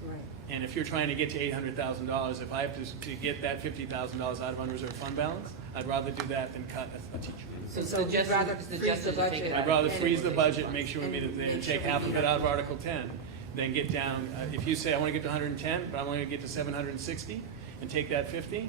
Right. And if you're trying to get to $800,000, if I have to get that $50,000 out of unreserved fund balance, I'd rather do that than cut a teacher. So So you'd suggestion, rather freeze the suggestion to take budget. it out. I'd rather And- freeze the budget and make sure we and meet it there, and make sure take we half of meet it it. out of Article 10, then get down, if you say, I wanna get to 110, but I'm only gonna get to 760, and take that 50,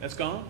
that's gone.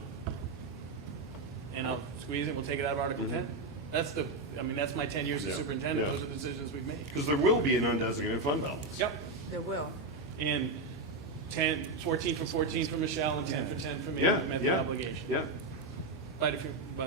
And I'll squeeze it, we'll take it out of Article 10. That's that's my 10 years as Yeah. superintendent, Yeah. those are the decisions we've made. Because there will be an undesignated fund balance. Yep. There will. And 14 for 14 for Michelle, and 10 for 10 for me, Yeah, we met the yeah, obligation. yeah.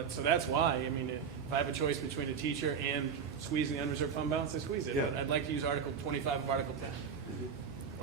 So that's why, if I have a choice between a teacher and squeezing the unreserved fund balance, I squeeze it. Yeah. But I'd like to use Article 25 of Article 10,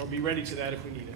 or be ready to that if we need it.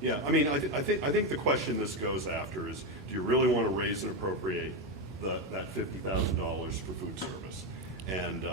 Yeah, I think the question this goes after is, do you really want to raise and appropriate that $50,000 for food service? And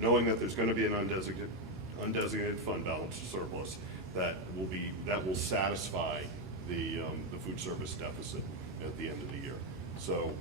knowing that there's going to be an undesignated fund balance surplus that will satisfy the food service deficit at the end of the year. So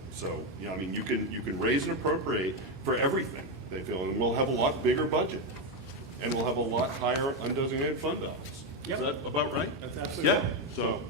you can raise and appropriate for everything, they feel, and we'll have a lot bigger budget, and we'll have a lot higher undesignated fund balance. Yep. Is that about right? That's absolutely Yeah, right. so,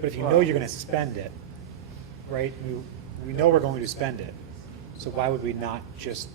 But if you know you're gonna spend it, right, we know we're going to spend it, so why would we not just,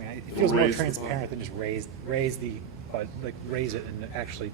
it feels more Raise the transparent than just raise the, raise it and actually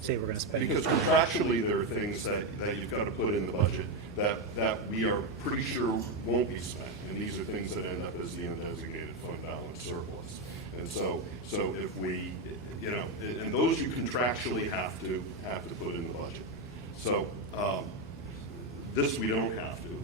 say we're gonna spend it. because contractually, there are things that you've got to put in the budget that we are pretty sure won't be spent, and these are things that end up as the undesignated fund balance surplus. And so if we, and those you contractually have to put in the budget. So, this we don't have to,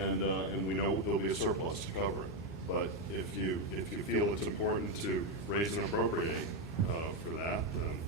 and we know there'll be a surplus to cover it. But if you feel it's important to raise and appropriate, for that, then,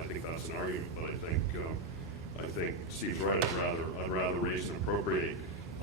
I think that's an argument, but I think Steve's right, I'd rather raise and appropriate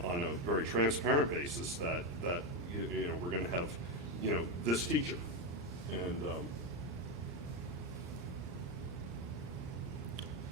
on a very transparent basis that we're gonna have, this teacher. And,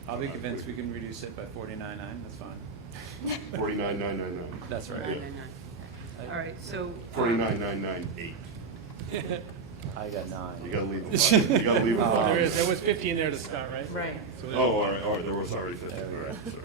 I'll be convinced we can reduce it by 49.9, that's fine. 49,999. That's right. 999. All right, so. 49,998. I got 9. You gotta leave the budget, you gotta leave the budget. There was 50 in there to start, right? Right. Oh, all right, there was already 50, all right, sorry.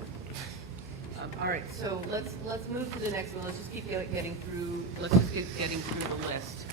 All right, so let's move to the next one. Let's just keep getting through, let's just get getting through the list.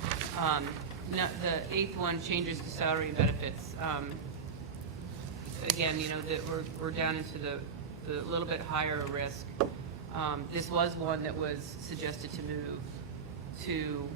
The 8th one, changes to salary and benefits. Again, that we're down into the little bit higher risk. This was one that was suggested to move to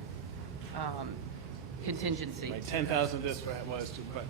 contingency. Right, 10,000 this was, but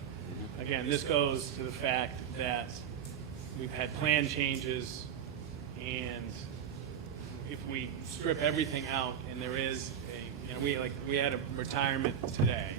again, this goes to the fact that we've had plan changes, and if we strip everything out, and there is we had a retirement today.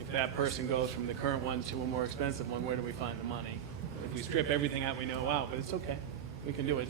If that person goes from the current one to a more expensive one, where do we find the money? If we strip everything out, we know, wow, but it's okay. We can do it,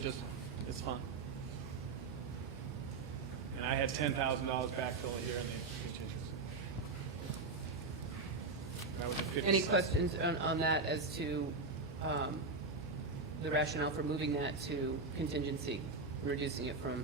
it's fun. And I had $10,000 backfill here in the contingency. That was a 50 Any cents. questions on that as to the rationale for moving that to contingency, reducing it from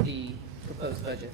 the proposed budget?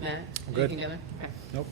Matt? Good. Anything together? Okay. Nope.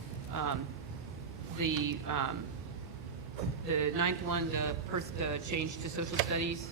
The 9th one, the change to social studies.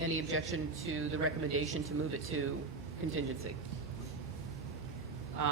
Any objection to the recommendation to move it to contingency?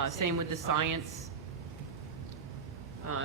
Same with the science.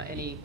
Any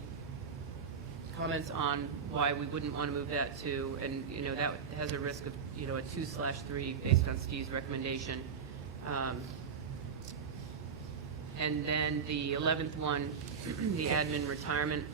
comments on why we wouldn't want to move that to, and that has a risk of, a 2/3 based on Steve's recommendation. And then the 11th one, the admin retirement.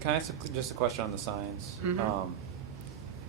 Can I ask just a question on the science? Mhm.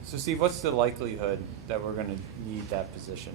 So Steve, what's the likelihood that we're gonna need that position?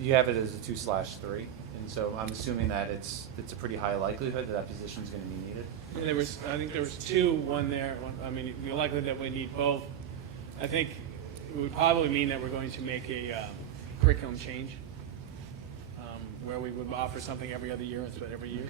You have it as a 2/3, and so I'm assuming that it's a pretty high likelihood that that position's gonna be needed. I think there was one there. The likelihood that we need both. I think it would probably mean that we're going to make a curriculum change, where we would offer something every other year instead of every year.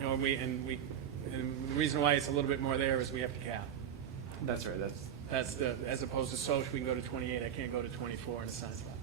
And the reason why it's a little bit more there is we have to cap. That's right, That's as opposed to social, we can go to 28, I can't go to 24 in a science lab.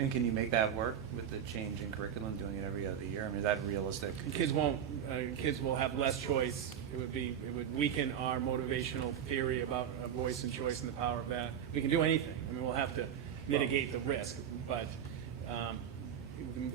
And can you make that work with the change in curriculum, doing it every other year? I mean, is that realistic? Kids will have less choice. It would weaken our motivational theory about voice and choice and the power of that. We can do anything. I mean, we'll have to mitigate the risk, but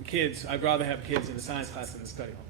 kids, I'd rather have kids in the science class than the study hall.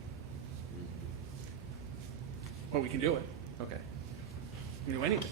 But we can do it. Okay. We can do anything.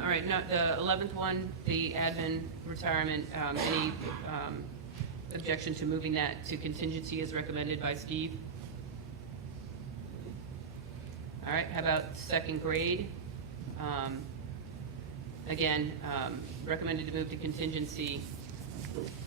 All right, now, the 11th one, the admin retirement, any objection to moving that to contingency as recommended by Steve? All right, how about second grade? Again, recommended to move to contingency,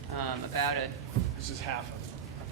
about This is half of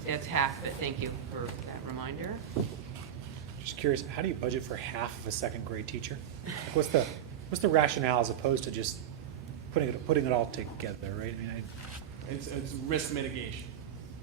it. that's half of it, thank you for that reminder. Just curious, how do you budget for half of a second grade teacher? Like, what's the rationale as opposed to just putting it all together, right? I mean, It's risk mitigation.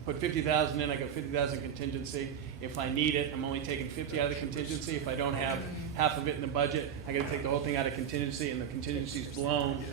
Put 50,000 in, I got 50,000 contingency. If I need it, I'm only taking 50 out of the contingency. If I don't have half of it in the budget, I gotta take the whole thing out of contingency, and the contingency's blown.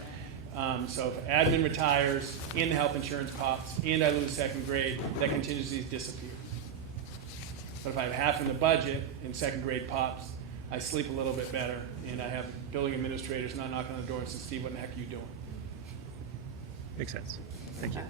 So if admin retires, and the health insurance pops, and I lose second grade, that contingency's disappeared. But if I have half in the budget and second grade pops, I sleep a little bit better, and I have building administrators not knocking on the door and saying, Steve, what the heck are you doing? makes sense. Thank you.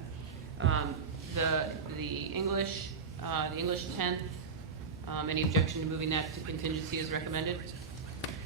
The English 10th, any objection to moving that to contingency as recommended?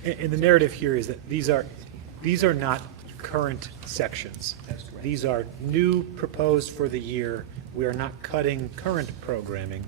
And the narrative here is that these are not current sections. That's correct. These are new proposed for the year. We are not cutting current programming,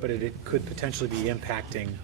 but it could potentially be impacting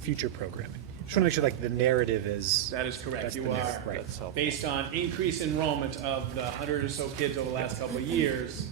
future programming. Just want to make sure like the narrative is. That is correct. that's the You narrative, are, right. That's helpful. based on increased enrollment of the 100 or so kids over the last couple of years,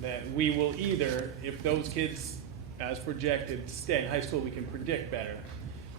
that we will either, if those kids, as projected, stay in high school, we can predict better,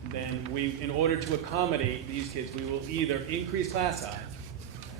then in order to accommodate these kids, we will either increase class size,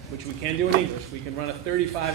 which we can do in English. We can run a 30 class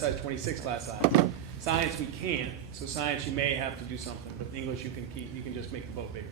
size, 26 class size. Science, we can't. So science, you may have to do something, but English, you can just make the boat bigger.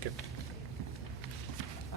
Okay.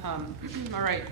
All right,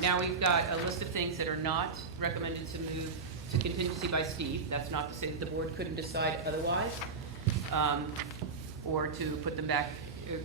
now we've got a list of things that are not recommended to move to contingency by Steve. That's not to say that the board couldn't decide otherwise, or to put them back,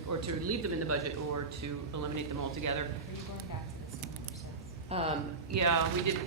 or to leave them in the budget, or to eliminate them altogether. Are you going back to this number? Yeah, we did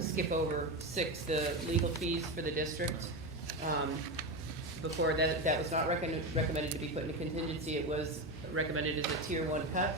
skip over 6, the legal fees for the district. Before that was not recommended to be put into contingency. It was recommended as a tier 1 cut.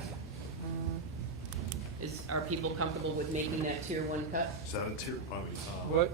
Are people comfortable with making that tier 1 cut? Is that a tier, probably, What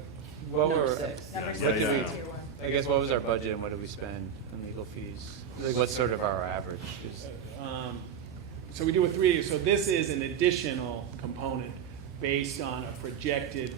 Number were, 6. Number Yeah, six yeah, is yeah. tier 1. I guess what was our budget and what did we spend on legal fees? Like what's sort of our average? So we do a 3, so this is an additional component based on a projected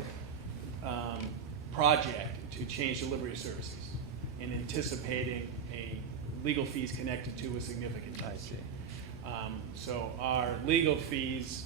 project to change delivery of services and anticipating a legal fees connected to a significant change. I see. So our legal fees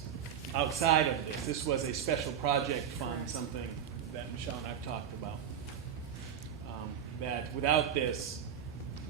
outside of this was a special project fund, something that Michelle and I've talked about. That without this,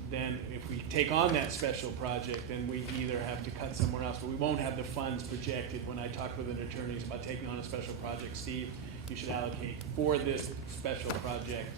then if we take on that special project, then we either have to cut somewhere else, but we won't have the funds projected. When I talk with an attorneys about taking on a special project, Steve, you should allocate for this special project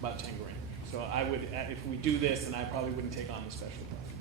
about 10 grand. So I would, if we do this, then I probably wouldn't take on the special project.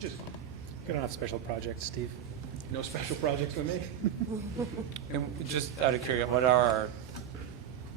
Just fine. We don't have special projects, Steve. No special projects for me? And just out of curiosity, what are our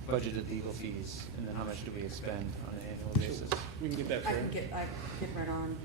budgeted legal fees, and then how much do we expend on an annual basis? We can get that I for can you. get right on.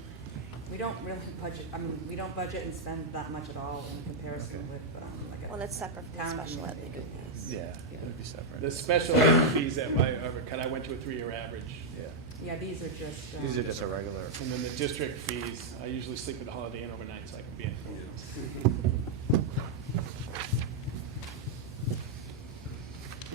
We don't really budget, we don't budget and spend that much at all in comparison Okay. with, like a. Well, it's separate from the town special ed community. legal fees. Yeah, it would be separate. The special ed fees that I ever cut, I went to a 3-year average. Yeah, Yeah, these are just. these are just a regular. And then the district fees, I usually sleep at the Holiday Inn overnight so I can be informed.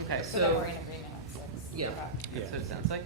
Okay, So then so, we're in agreement on 6. yeah, Okay. that's what it sounds like.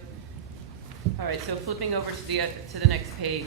All right, so flipping over to the next page,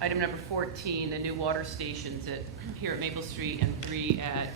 item number 14, the new water stations here at Maple Street and 3 at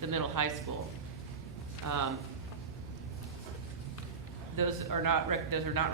the middle high school. Those are not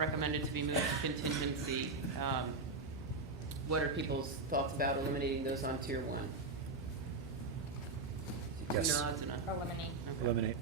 recommended to be moved to contingency. What are people's thoughts about eliminating those on tier 1? Two Yes. nods and a, Eliminate. Eliminate.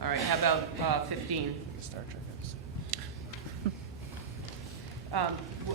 all right, how about 15? Star Trek episode.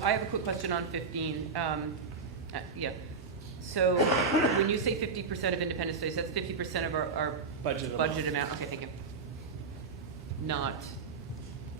I have a quick question on 15. Yeah. So when you say 50% of independent studies, that's 50% of our Budget budget amount? Okay, thank you. Not,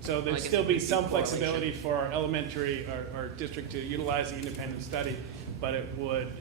So Well, I there'd guess still it be would be some correlation. flexibility for our elementary or district to utilize the independent study, but it would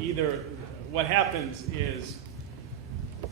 either, what happens is,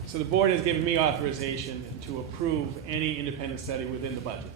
so the board has given me authorization to approve any independent study within the budget.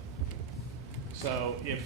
So if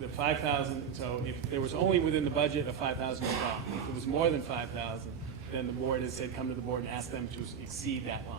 the 5,000, so if there was only within the budget a 5,000 spot, if it was more than 5,000, then the board has said, come to the board and ask them to exceed that line.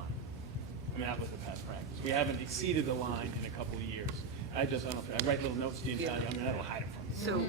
I mean, that was the past practice. We haven't exceeded the line in a couple of years. I don't know, I write little notes to you, I mean, that'll hide it from you.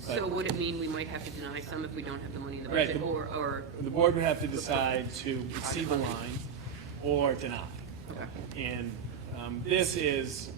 so But would it mean we might have to deny some if we don't have the money in the Right, budget, the- or, the board would have to decide to exceed the line or deny. okay. And this is,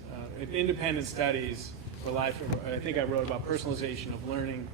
independent studies rely for, I think I wrote about personalization of learning.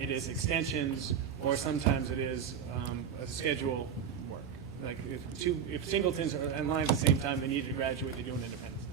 It is extensions, or sometimes it is a schedule work. Like if singletons are in line at the same time, they need to graduate, they do an independent study.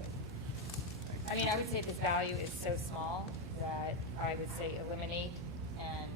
I mean, I would say this value is so small that I would say eliminate, and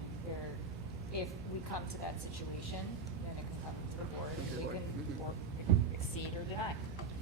if we come to that situation, then it can come to the board, To the we board. can, or we can exceed or deny.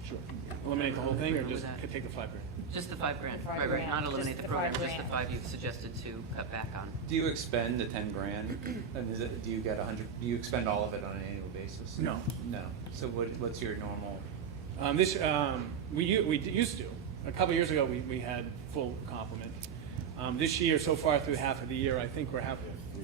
Sure. Eliminate the whole thing, or Agree just with that. take the $5,000? Just the $5,000, The right, right, not $5,000, eliminate just the the program, just the $5,000. 5 you've suggested to cut back on. Do you expend the 10 grand? And is it, do you get 100, do you expend all of it on an annual basis? No. No. So what's your normal? We used to. A couple of years ago, we had full complement. This year, so far through half of the year, I think we're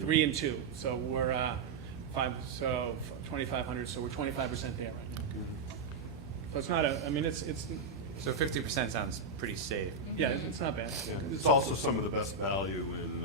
3 and 2. So we're 2,500. So we're 25% there right now. So it's not I mean, it's So 50% sounds pretty safe. yeah, it's not bad. It's also some of the best value in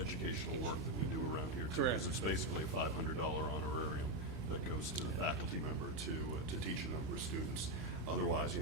educational work that we do around here. too, Correct. because it's basically a $500 honorarium that goes to the faculty member to teach a number of students. Otherwise, a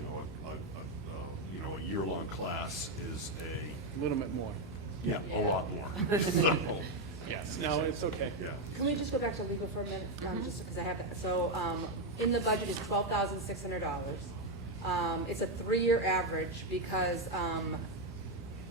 year-long class is A little bit more. a lot more. So, Yes. No, it's okay. yeah. Can we just go back to legal for a minute, just because I have, so, in the budget is $12,600. It's a 3-year average because,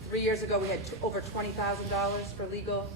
3 years ago, we had over $20,000 for legal.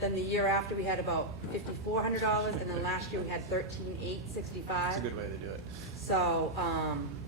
Then the year after, we had about $5,400, and then last year, we had $13,865. That's a good way to do it. So,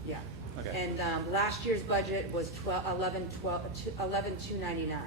yeah. Okay. And last year's budget was $11,299.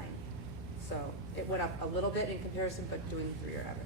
So it went up a little bit in comparison, but doing the 3-year average.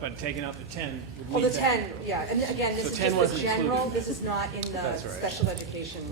But taking out the 10 would Oh, leave the that. 10, yeah, and again, this So is 10 just wasn't the general, included. this is not in the That's right. special education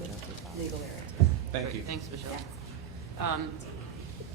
legal area. Thank Great, you. Thanks, Michelle.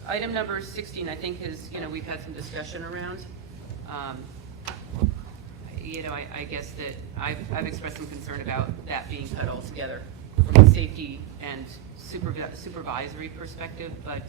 Item number 16, I think is, we've had some discussion around. I guess that I've expressed some concern about that being cut altogether from a safety and supervisory perspective, but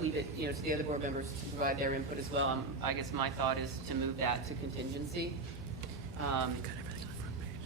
leave it, to the other board members to provide their input as well. I guess my thought is to move that to contingency,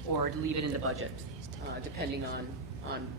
or to leave it in the budget, depending on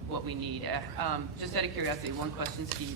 what we need. Just out of curiosity, one question, Steve.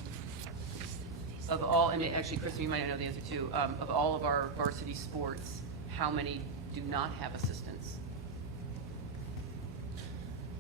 Of all, and actually, Kristen, you might know the answer too, of all of our varsity sports, how many do not have assistants?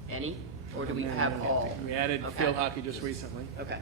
Any? Or do we have all? We added Okay. field hockey just recently. Okay,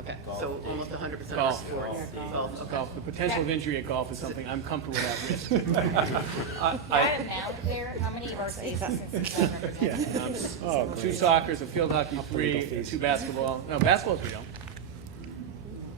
okay, so almost 100% of our Golf. sports. Golf, okay. Golf, the potential of injury at golf is something I'm comfortable with that risk. That amount there, how many varsity assistants is that represented? Oh, 2 soccers, a field hockey, 3, 2 basketball. No, basketball we don't.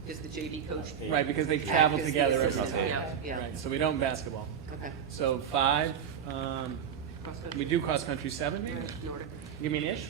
Is the JV coach? Right, because they travel Is the together every assistant, day. yeah, yeah. Right, so we don't basketball. Okay. So 5, Cross-country? we do cross-country 7 maybe? Nordic? Give me an ish?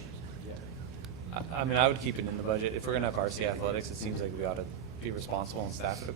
I mean, I would keep it in the budget. If we're gonna have varsity athletics, it seems like we ought to be responsible and staff it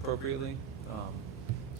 appropriately.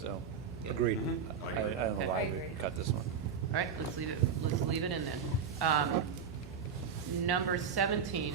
So, Agreed. I don't know why I we agree. cut this one. All right, let's leave it in then. Number 17,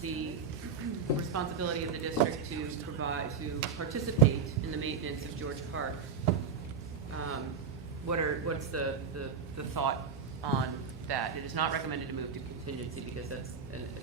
the responsibility of the district to participate in the maintenance of George Park. What's the thought on that? It is not recommended to move to contingency because it's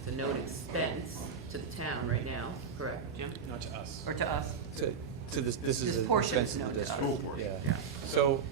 a known expense to the town right now, correct, Jim? Not to us. Or to us? To this is This an portion expense is of the known to us. district. School portion. Yeah. So,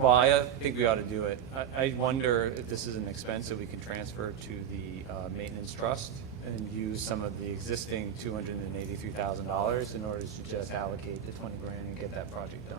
Well, I think we ought to do it. I wonder if this is an expense that we can transfer to the maintenance trust and use some of the existing $283,000 in order to just allocate the 20 grand and get that project done.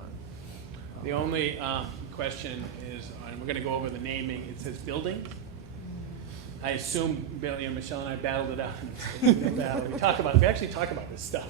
The only question is, and we're gonna go over the naming, it says building. I assume, Bill, Michelle and I battled it out. We actually talk about this stuff.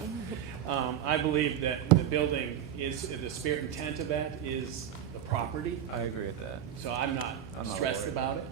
I believe that the building is, the spirit intent of that is the property, I agree with that. so I'm not stressed worried. about it.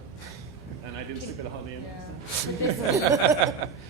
And I didn't sleep at all the end. Would this be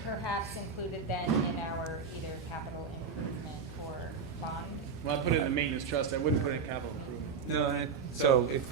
perhaps included then in our either capital improvement or bond? Well, I put it in the maintenance trust, I wouldn't put it in capital improvement. No, so if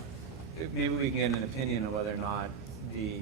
maybe we can get an opinion of whether or not the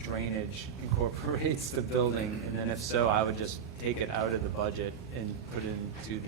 drainage incorporates the building, and then if so, I would just take it out of the budget and put it into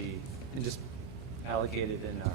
and just allocate it in our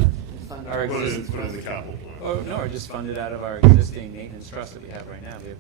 Put it existing. in the capital plan. Oh, no, or just fund it out of our existing maintenance trust that we have right now. We have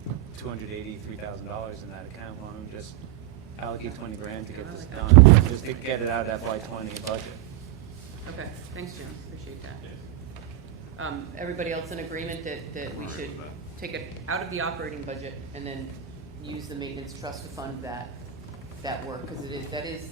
$283,000 in that account. Why don't we just allocate 20 grand to get this done? Just to get it out of FY20 budget. Okay, thanks, Jim, appreciate that. Everybody else in agreement that we should take it out of the operating budget and then use the maintenance trust to fund that work, because that is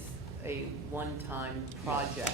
a one-time project.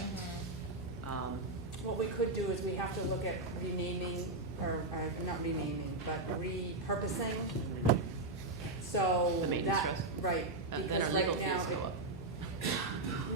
What we could do is we have to look at renaming, or not renaming, but repurposing. So The maintenance that, trust? right, Then because our legal right now, fees go up.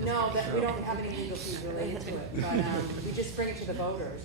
no, that, we don't have any legal fees related to it, but, we just bring it to the voters.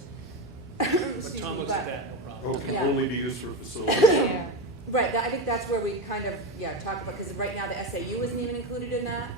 But Excuse Tom me, looks at that, no Oh, problem. can Yeah. only be used for facilities. Yeah. Right, I think that's where we kind of, talk about, because right now the SAU isn't even included in that.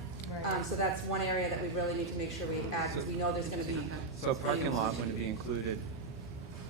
Right. So that's one area that we really need to make sure we add, because we know there's gonna be. So parking lot wouldn't be included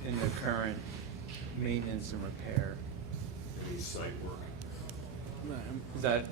in the current maintenance and repair. Any site work.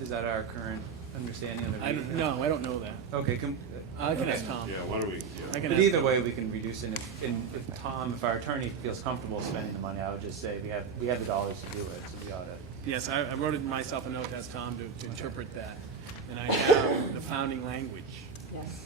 Is that our current understanding of I it? don't know that. Okay, I can ask Tom. Yeah, why don't we, I can but ask either Tom. way, we can reduce it. If our attorney feels comfortable spending the money, I would just say we have the dollars to do it, so we ought to. Yes, I wrote it myself a note to ask Tom to interpret that, and I have the founding language. Yes.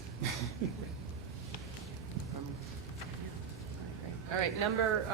All right, number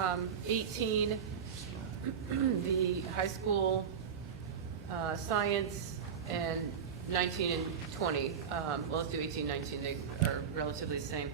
18, the high school science, and 19 and 20. Well, let's do 18, 19, they are relatively the same.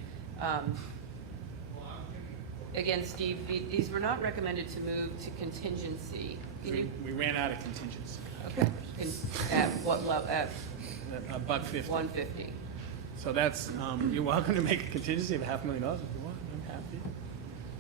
Again, Steve, these were not recommended to move to contingency. Can you, We ran out of contingency, okay, at what level, at $150. 150? So that's, you're welcome to make a contingency of $500,000 if you want, I'm happy.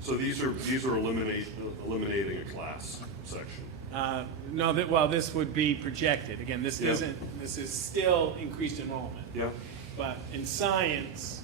so these are eliminating a class section. No, well, this would be projected. Again, this Yeah. this is still increased enrollment. Yeah. But in science,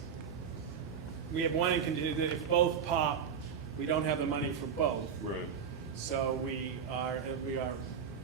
we have one in contingency, if both pop, we don't have the money for both. Right. So we are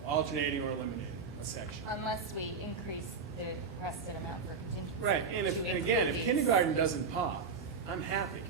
alternating or eliminating a section. Unless we increase the requested amount for contingency. Right, and if, to and again, include if these. kindergarten doesn't pop, I'm happy.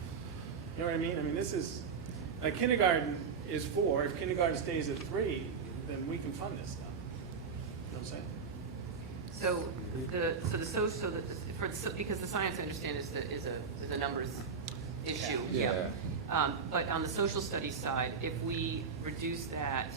You know what I mean? I mean, this is, like, kindergarten is 4, if kindergarten stays at 3, then we can fund this stuff. You know what I'm saying? Because the science, I understand, is a numbers issue. Yeah. But on the social studies side, if we reduce that,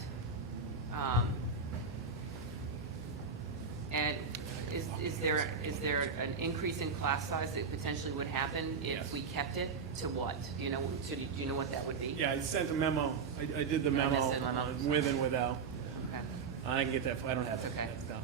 and is there an increase in class size that potentially would happen if Yes. we kept it to what? Do you know what that would be? Yeah, I sent a memo, I did the Yeah, I memo missed the memo. with and without. Okay. I can get that, I don't have Okay. that stuff.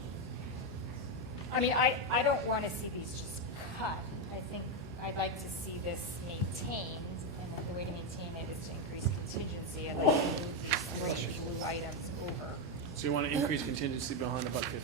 I mean, I don't want to see these just cut. I think I'd like to see this maintained, and the way to maintain it is to increase contingency. I'd like to move these 3 blue items over. So you want to increase contingency behind $150?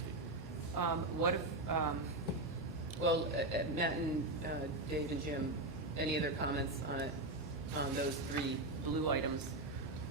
What if, Matt and Dave and Jim, any other comments on it, on those 3 blue items?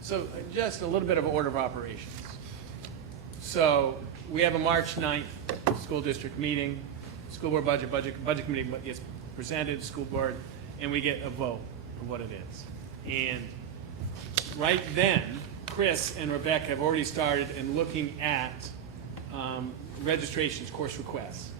So just a little bit of order of operations. So we have a March 9th school district meeting, school board budget committee gets presented, school board, and we get a vote of what it is. And right then, Chris and Rebecca have already started in looking at registrations, course requests.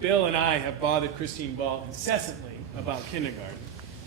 Bill and I have bothered Christine Ball incessantly about kindergarten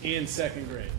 and second grade.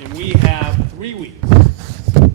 and we have 3 weeks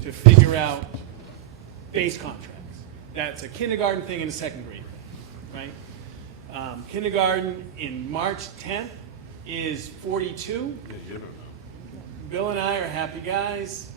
to figure out base contracts. That's a kindergarten thing and a second grade thing, right? Kindergarten in March 10th is 42. Yeah, you don't know. Bill and I are happy guys.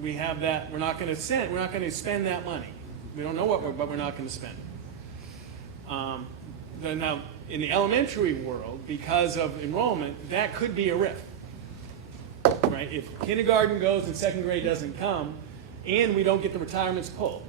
We have that. We're not going to spend that money. We don't know but we're not going to spend it. Then now, in the elementary world, because of enrollment, that could be a rift, right? If kindergarten goes and second grade doesn't come, and we don't get the retirements pulled,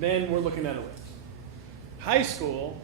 then we're looking at a rift. High school,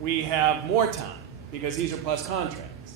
we have more time because these are plus contracts.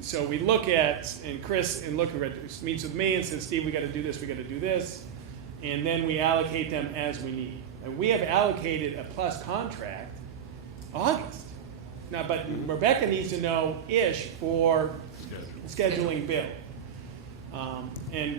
So we look at, and Chris meets with me and says, Steve, we got to do this, we got to do this, and then we allocate them as we need. And we have allocated a plus contract August. Now, but Rebecca needs to know ish for scheduling Bill.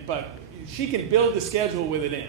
But she can build the schedule with it in.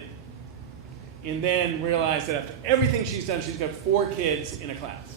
And then realize that after everything she's done, she's got 4 kids in a class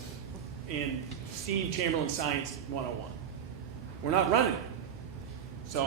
in Steve Chamberlain Science 101. We're not running it. So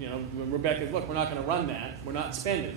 when Rebecca, look, we're not going to run that. We're not spending it.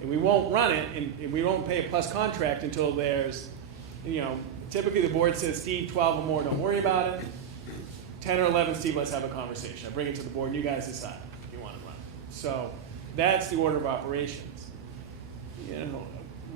And we won't run it, and we won't pay a plus contract until there's, typically the board says, Steve, 12 or more, don't worry about it. 10 or 11, Steve, let's have a conversation. I bring it to the board, and you guys decide if you want to run it. So that's the order of operations.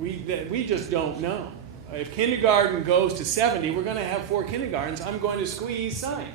We just don't know. If kindergarten goes to 70, we're going to have 4 kindergartens. I'm going to squeeze science.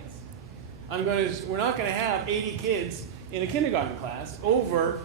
We're not going to have 80 kids in a kindergarten class over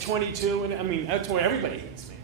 22, and I mean, that's where everybody hates me.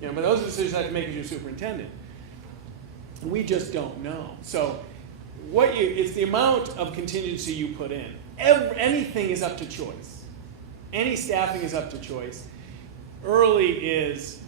But those are decisions I have to make as your superintendent. We just don't know. So it's the amount of contingency you put in. Anything is up to choice. Any staffing is up to choice. Early is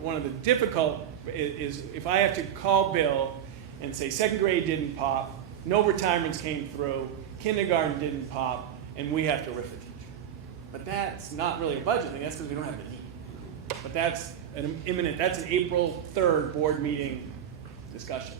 one of the difficult is if I have to call Bill and say second grade didn't pop, no retirements came through, kindergarten didn't pop, and we have to riff a teacher. But that's not really a budget thing, that's because we don't have the need. But that's an April 3rd board meeting discussion.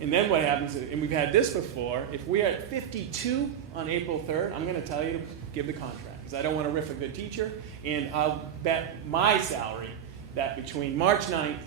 And then what happens, and we've had this before, if we are at 52 on April 3rd, I'm going to tell you to give the contract, because I don't want to riff a good teacher, and I'll bet my salary that between March 9th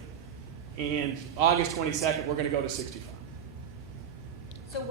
and August 22nd, we're going to go to 65. So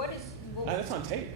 That's on tape.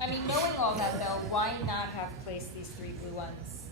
I mean, knowing all that though, why not have placed these 3 blue ones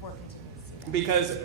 for contingency? Because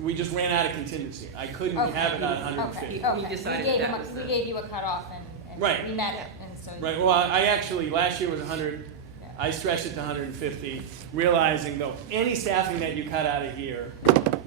we just ran out of contingency. I couldn't have it on 150. Okay. We decided We gave you a cutoff and Right. we met it, and so. Right, well, I actually, last year was 100, I stretched it to 150, realizing though, any staffing that you cut out of here,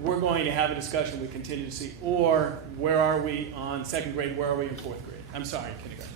we're going to have a discussion with contingency, or where are we on second grade, where are we in 4th grade? I'm sorry, kindergarten.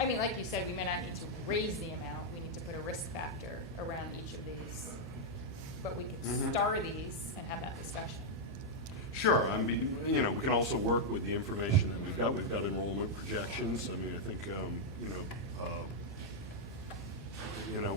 I mean, like you said, we may not need to raise the amount, we need to put a risk factor around each of these. But we could star these and have that discussion. Sure, I mean, we can also work with the information that we've got. We've got enrollment projections. I mean, I think,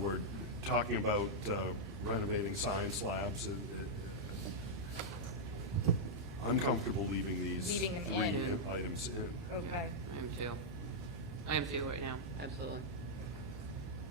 we're talking about renovating science labs. I'm comfortable leaving these Leaving them 3 in. items in. Okay. I am too right now, absolutely.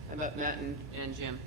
How about Matt and Jim?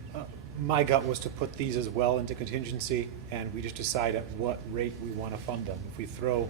My gut was to put these as well into contingency, and we just decide at what rate we want to fund them. If we throw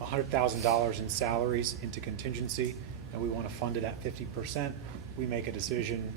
$100,000 in salaries into contingency, and we want to fund it at 50%, we make a decision,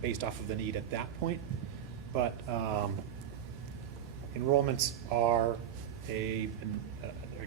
based off of the need at that point. But enrollments are a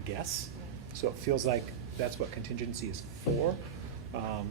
guess, so it feels like that's what contingency is for.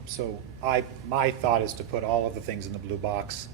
So my thought is to put all of the things in the blue box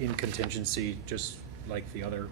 in contingency, just like the other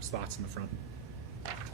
slots in the front.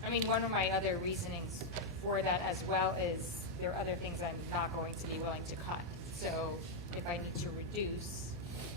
I mean, one of my other reasonings for that as well is there are other things I'm not going to be willing to cut. So if I need to reduce,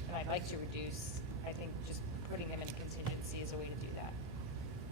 and I'd like to reduce, I think just putting them in contingency is a way to do that.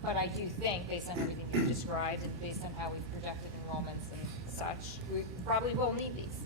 But I do think, based on everything you've described and based on how we've projected enrollments and such, we probably will need these.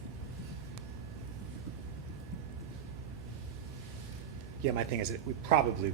Yeah, my thing is that we probably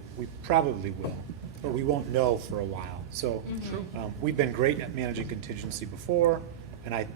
will, but we won't know for a while. So we've been great at managing contingency before, and I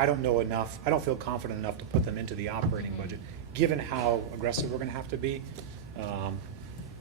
I don't know enough, I don't feel confident enough to put them into the operating budget, given how aggressive we're gonna have to be.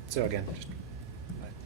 So again, just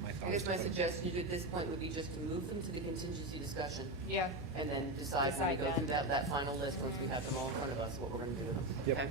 my I thoughts. guess my suggestion at this point would be just to move them to the contingency discussion, Yeah. and then decide when we Decide go then. through that final list, once we have them all in front of us, what we're gonna do with them. Yep. Okay?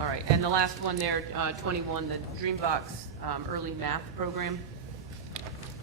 All right, and the last one there, 21, the Dreambox early math program.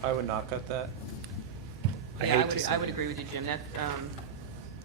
I would not cut that. Yeah, hate to see I would it. agree with you, Jim. That,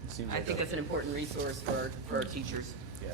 Seems I like think a- that's an important resource for our teachers. Yeah.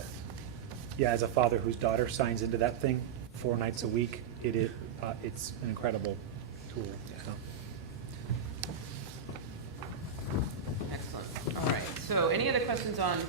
Yeah, as a father whose daughter signs into that thing 4 nights a week, it's an incredible tool, so. Excellent. All right, so any other questions on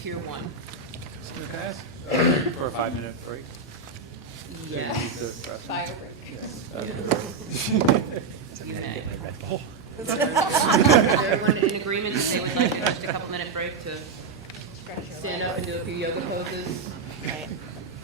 tier 1? Can I ask for a 5-minute break? Yes. Fire break. You may. Is everyone in agreement that they would like just a couple-minute break to stand up and do a few yoga poses? Right.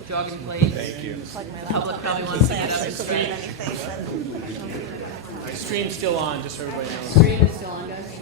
Jog in place? Thank you. Plug my Public laptop probably in wants to case I get up have and to stretch. stream anything, My stream's still on, just so everybody knows. Stream is still on, guys?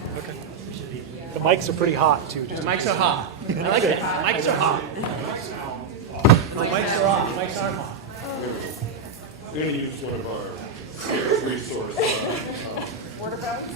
The mics are pretty hot, too. just The mics are hot. I like it. Mics are hot. The mics are off. Mics aren't hot. We're gonna use one of our resource, Water belts?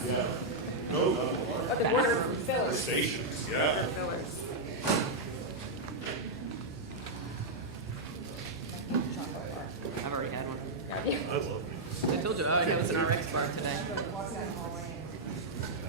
no, Water fillers. stations, yeah. I've already had one. I love I told you, I already was an RX bar today.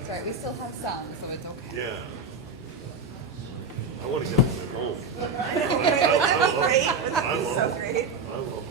It's all right, we still have some, so it's okay. it. Yeah. I wanna get them at home. Great, I wouldn't that be love so it. great? I love them.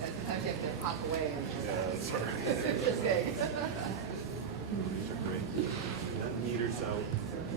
Sometimes you have to hop away. Yeah, that's all right. Just saying. These are great. That meters out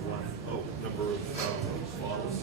what, number of bottles.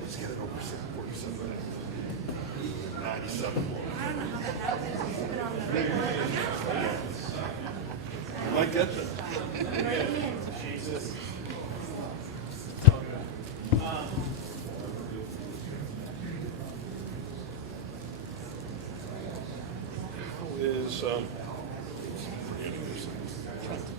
Let's get it over 47. 97 more. You might get that. Jesus. How is,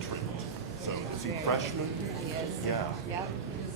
Trent. So is he freshman? He is. Yeah. Yep.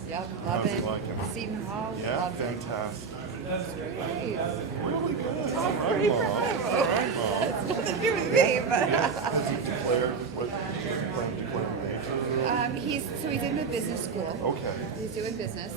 Yep. How's Love he it. like him? Seton Hall. Yeah, Love it. fantastic. Great. Really good. All right, Mom. All right, Mom. Nothing to do with me, but. Has he declared, what, plan to declare a major? He's in the business school. Okay. He's doing business.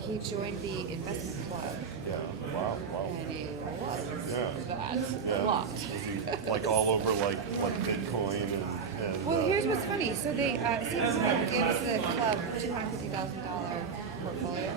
He joined the investment club Yeah, wow, wow. and he loves Yeah. that Yeah. a lot. Is he like all over like Bitcoin and Well, here's what's funny. So they Seton Hall gives the club $250,000 portfolio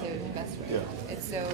to invest with. Yeah. And so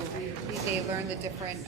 they learn the different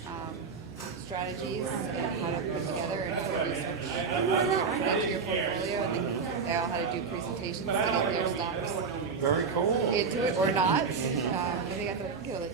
strategies and how to put together and sort of research into your portfolio. And they all how to do presentations, getting their stocks very cool. into it or not. And they got the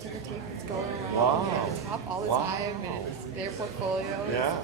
ticker tape that's going around Wow. at the top all the Wow. time, and it's their portfolio. Yeah.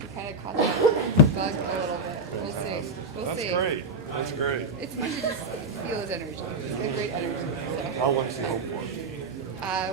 We kind of caught that bug a little bit. We'll see. We'll That's see. great. That's great. It's fun to just feel his energy. He's got great energy. So. How long's he home for?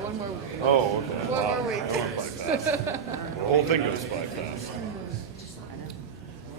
One more week. Oh, okay. One Wow. more week. That went by fast. The whole thing goes by fast.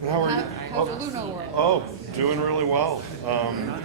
How are you? How's the Luno world? Oh, doing really well.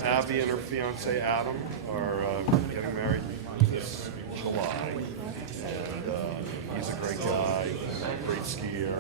Abby and her fiance Adam are getting married this July. And he's a great guy, great skier,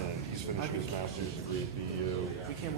and he's finishing his master's degree at BU. And he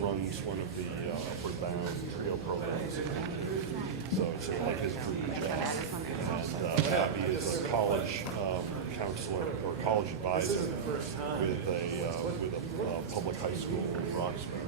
runs one of the Upward Bound trio programs. So it's sort of like his dream job. And Abby is a college counselor or college advisor with a public high school in Roxbury.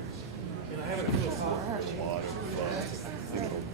So she's worked with a lot of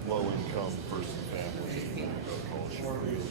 low-income person families that go to college. She really loves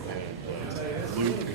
that. And Luke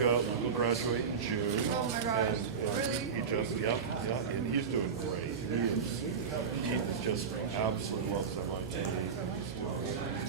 will graduate in June. Oh my gosh, And really? he just, yeah, and he's doing great. He just absolutely loves MIT. He's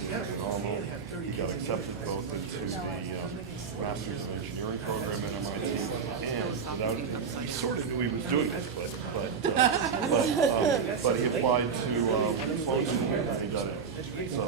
doing phenomenal. He got accepted both into the Masters in Engineering program at MIT, and without, he sort of knew he was doing this, but he applied to flow school and he got it. So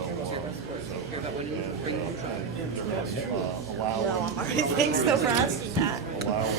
allowing. No, I'm already, thanks though for asking that. Allowing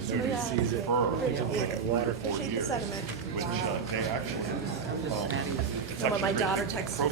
students for Appreciate the sentiment. which they actually. And when my daughter texts me,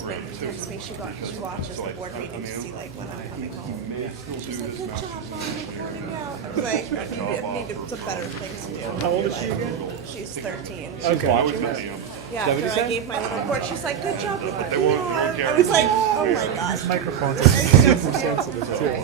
she watches the board meetings to see like when I'm coming home. She's like, good job, Mom, reporting out. I was like, I need some better things to do. How old is she again? She's 13. Okay. I would tell you. Yeah, that what you after I said? gave my little report, she's like, good job with the They won't PR. I was like, oh my gosh. Microphones are super sensitive too.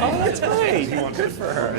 Oh, that's great. Good for her.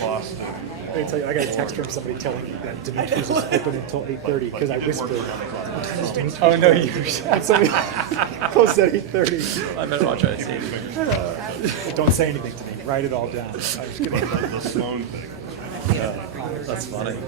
Boston. I can tell you, I got a text from somebody telling me that Dimitri's is open until 8:30 because I whispered. Oh, no, you. Somebody closed at 8:30. I better watch what I say. Don't say anything to me. Write it all down. I'm just kidding. The Sloan thing. That's funny.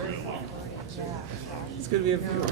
It's good to be a viewer.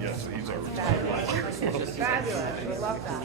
Yes, he's our retired. Fabulous, we love that.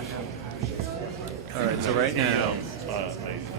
All right, so right now,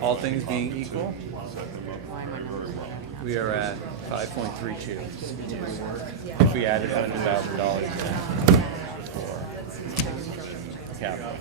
all things being equal, we are at 5.32. If we added $100,000 for capital.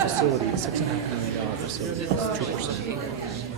Facility, $6.5 million facility, 2%.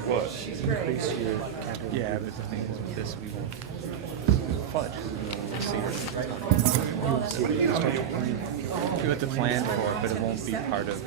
What? Increase your capital. Yeah, but the thing is with this, we won't fudge. We have to plan for it, but it won't be part of the.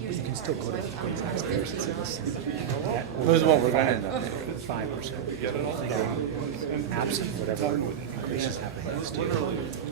You can still go to taxpayers and say this. This is what we're going to end up doing. 5%. Absent whatever increases happen next year.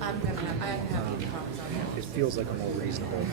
I'm gonna have, I have to have you comments on that. It feels like a more reasonable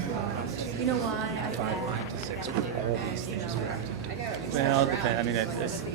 You know why? 5 to 6 with all these things factored into. Well, it depends. I mean,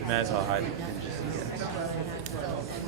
that's how high the contingency is.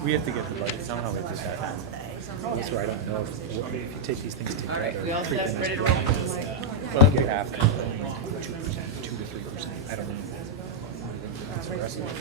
We have to get the budget somehow. We have to get that. That's where I don't know if you take these things All right, we together, all treat set, them ready as to one. roll? Well, we have to. 2%, 2 to 3%. I don't know. That's the rest of it.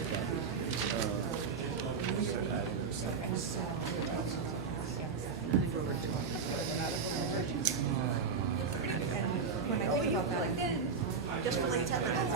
Just for like 10 minutes. Oh,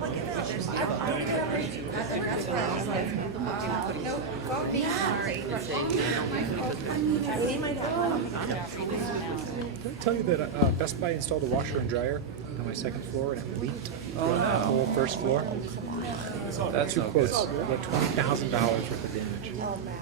look at that. There's Did I tell you that Best Buy installed a washer and dryer on my second floor and it leaked? Oh, no. The whole first floor. That's Two no quotes, good. about $20,000 worth of damage. Oh, man.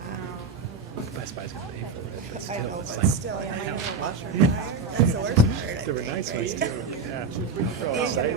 Best Buy's gonna pay for it, but I still, know, it's but like, still, yeah, my little washer and dryer. That's the worst part. they were nice ones too. Yeah. We're all excited.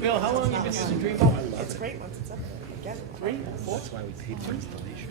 Bill, how long have you been using Dreamboat? It's great once it's up there. Again, 3, 4, That's why we paid for installation.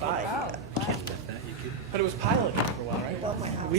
5. Can't bet that, you could. But it was piloted for a while, right? Well, my house.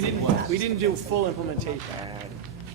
We didn't do full implementation.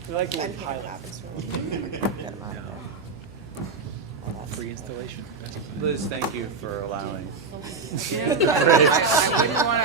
We like the word And pilot. happens for a little bit. Get 'em out there. Free installation. Liz, thank you for allowing. I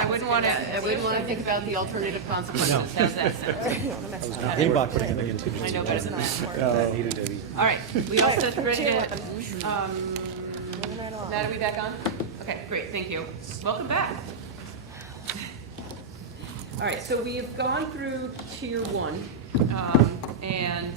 wouldn't want to think about the alternative consequences. How's that sound? Greenbach putting in the contingency. I know better than that. That needed to be. All right, we all set, ready to, Moving right along. Matt, are we back on? Okay, great, thank you. Welcome back. All right, so we've gone through tier 1, and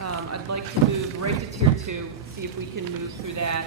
I'd like to move right to tier 2, see if we can move through that.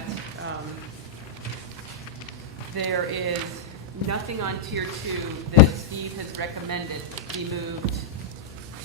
There is nothing on tier 2 that Steve has recommended be moved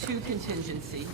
to contingency.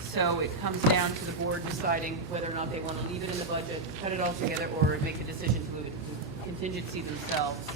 So it comes down to the board deciding whether or not they want to leave it in the budget, cut it all together, or make a decision to move it to contingency themselves.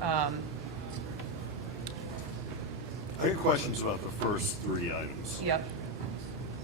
I have questions about the first 3 items. Yep.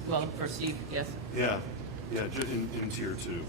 Well, for Steve, yes. Yeah, in tier 2.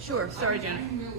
Sure, sorry, Jen.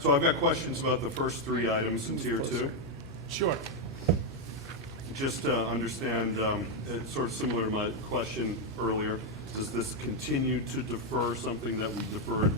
So I've got questions about the first 3 items in tier 2. Sure. Just to understand, it's sort of similar to my question earlier. does this continue to defer something that we deferred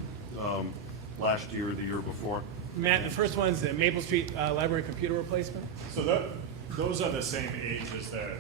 last year or the year before? Matt, the first one's the Maple Street Library computer replacement. So those are the same age as the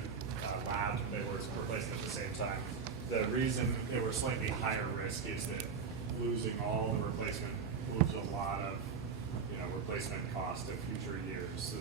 lab, they were replaced at the same time. The reason they were slightly higher risk is that losing all the replacement moves a lot of, replacement cost to future years. So,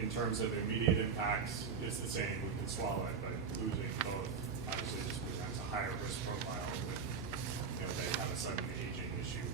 in terms of immediate impacts, it's the same, we can swallow it, but losing both obviously just presents a higher risk profile with, they have a sudden aging issue.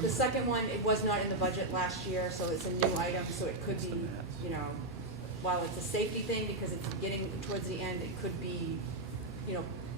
The second one, it was not in the budget last year, so it's a new item, so it could be, while it's a safety thing, because it's getting towards the end, it could be,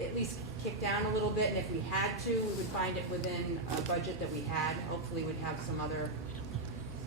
at least kicked down a little bit, and if we had to, we would find it within a budget that we had. Hopefully we'd have some other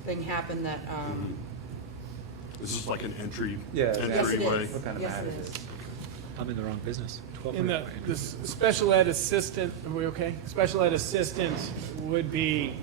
thing happen that, Is this like an entry, Yeah, yes, it entryway? is. What kind of Yes, math it is is. it? I'm in the wrong business. In the special ed assistant, are we okay? Special ed assistant would be,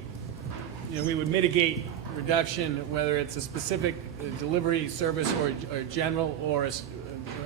we would mitigate reduction, whether it's a specific delivery service or general, or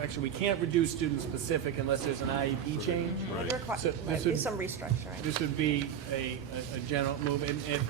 actually, we can't reduce student-specific unless there's an IEP change. It'd require, So might this be would- some restructuring. This would be a general move, and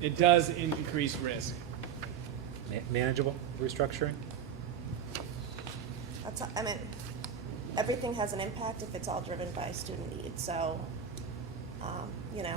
it does increase risk. Manageable restructuring? Everything has an impact if it's all driven by student need, so,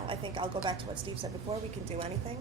I think I'll go back to what Steve said before, we can do anything.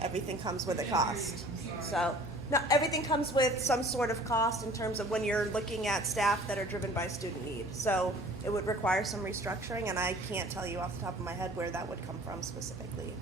Everything comes with a cost, so, no, everything comes with some sort of cost in terms of when you're looking at staff that are driven by student need. So it would require some restructuring, and I can't tell you off the top of my head where that would come from specifically.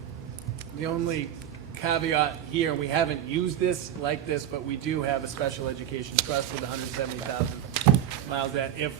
The only caveat here, we haven't used this like this, but we do have a special education trust with 170,000 miles that if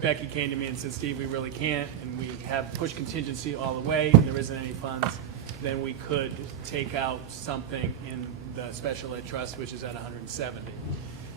Becky came to me and said, Steve, we really can't, and we have pushed contingency all the way, and there isn't any funds, then we could take out something in the special ed trust, which is at 170.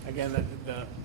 Again,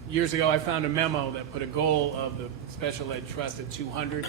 years ago, I found a memo that put a goal of the special ed trust at 200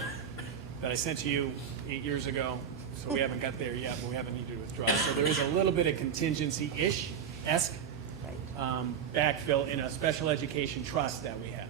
that I sent to you 8 years ago. So we haven't got there yet, but we haven't needed to withdraw. So there is a little bit of contingency-esque backfill in a special education trust that we have.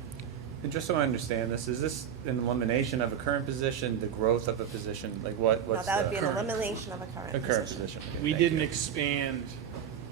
And just so I understand this, is this an elimination of a current position, the growth of a position, like what's No, that would be the an elimination of a current a current position. position? Okay, We thank didn't you. expand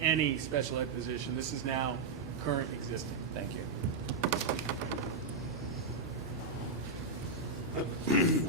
any special ed position. This is now current existing. Thank you.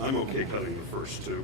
I'm okay cutting the first two.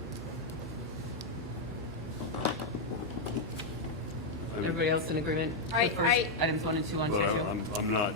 Everybody else in agreement? with items 1 and 2 on But schedule? I'm not,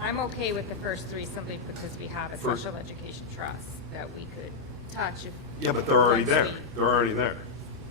I'm okay with the first three simply because we have a First- special education trust that we could touch if. yeah, but they're already once there. we- They're already there.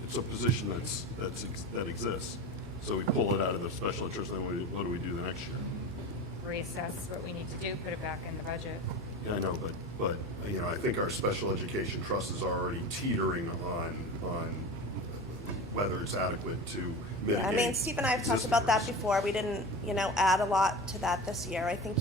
It's a position that exists. So we pull it out of the special interest, then what do we do the next year? Reassess what we need to do, put it back in the budget. Yeah, I know, but, I think our special education trust is already teetering on whether it's adequate to mitigate. I mean, Steve and I have talked existing about that risks. before. We didn't, add a lot to that this year. I think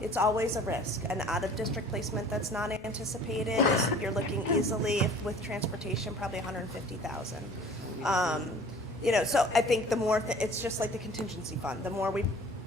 it's always a risk. An out-of-district placement that's not anticipated you're looking easily with transportation, probably 150,000. So I think the more, it's just like the contingency fund. The more we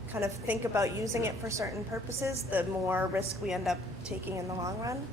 kind of think about using it for certain purposes, the more risk we end up taking in the long run.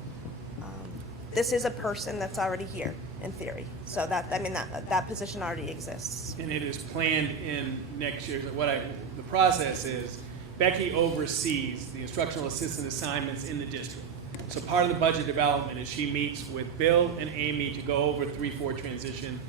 This is a person that's already here, in theory. So that position already exists. And it is planned in next year. The process is Becky oversees the instructional assistant assignments in the district. So part of the budget development is she meets with Bill and Amy to go over 3-4 transition,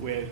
with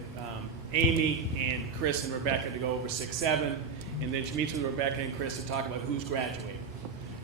Amy and Chris and Rebecca to go over 6-7, and then she meets with Rebecca and Chris to talk about who's graduating.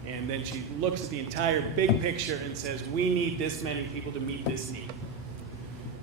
And then she looks at the entire big picture and says, we need this many people to meet this need.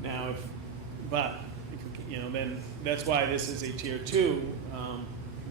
Now, then that's why this is a tier 2.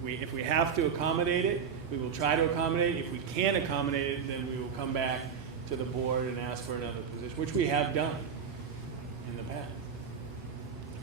If we have to accommodate it, we will try to accommodate it. If we can't accommodate it, then we will come back to the board and ask for another position, which we have done in the past.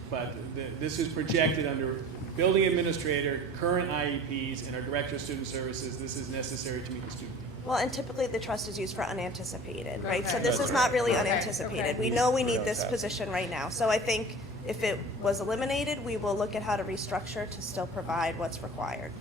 But this is projected under building administrator, current IEPs, and our director of student services. This is necessary to meet the student need. Well, and typically the trust is used for unanticipated, right? So Okay. this is not really Okay, unanticipated. okay. We know we need this position right now. So I think If it was eliminated, we will look at how to restructure to still provide what's required.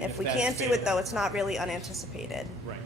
If we that's can't do it, fair. though, it's not really unanticipated. Right.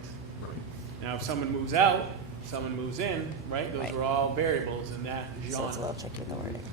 Now, if someone moves out, someone moves in, right? Those Right. are all variables in that So it's a genre. little tricky with the wording.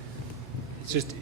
It's just,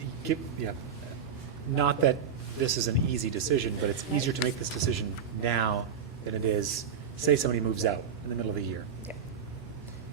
not that this is an easy decision, but it's easier to make this decision now than it is, say somebody moves out in the middle of the year. Yeah.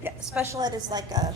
Yeah, special ed is like a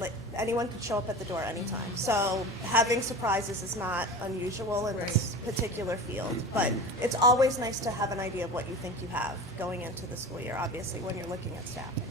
like anyone could show up at the door anytime. So having surprises is not unusual in this particular field. But it's always nice to have an idea of what you think you have going into the school year, obviously, when you're looking at staffing.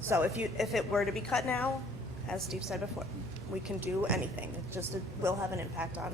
So if it were to be cut now, as Steve said before, we can do anything. It will have an impact on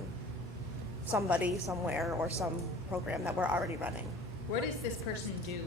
somebody somewhere or some program that we're already running. What does this person do?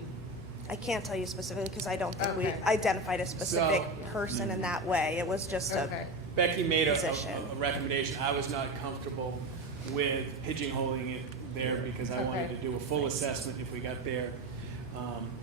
I can't tell you specifically because I don't think we Okay. identified a specific So- person in that way. It was just Okay. Becky made a Position. recommendation. I was not comfortable with pigeonholing it there because I wanted to Okay. do a full assessment if we got there.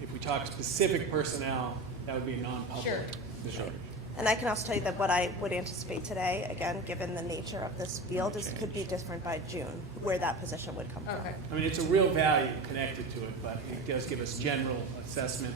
If we talk specific personnel, that would be a non-public. Sure. discussion. And I can also tell you that what I would anticipate today, again, given the nature of this field, is could be different by June, where that position would come from. Okay. I mean, it's a real value connected to it, but it does give us general assessment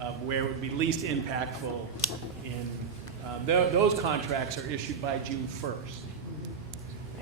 of where it would be least impactful. And those contracts are issued by June 1st.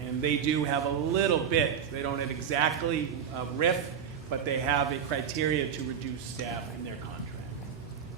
And they do have a little bit, they don't have exactly a RIF, but they have a criteria to reduce staff in their contract.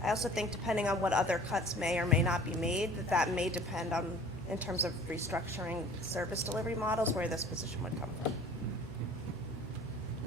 I also think depending on what other cuts may or may not be made, that may depend on, in terms of restructuring service delivery models, where this position would come from.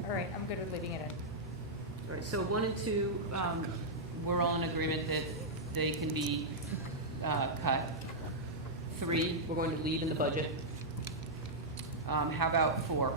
All right, I'm good with leaving it in. All right, so 1 and 2, we're all in agreement that they can be cut. 3, we're going to leave in the budget. How about 4?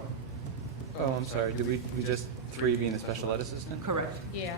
Oh, I'm sorry, did we just 3 being the special ed assistant? Correct. Yeah.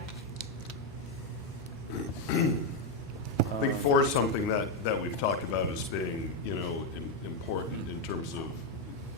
I think 4 is something that we've talked about as being, important in terms of,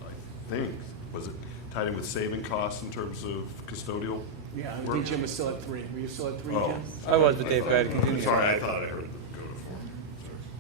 I think, was it tied in with saving costs in terms of custodial? Yeah, I work? think Jim was still at 3. Were you still at 3, Oh. Jim? I was, but Dave, go ahead, continue. Sorry, I thought I heard them go to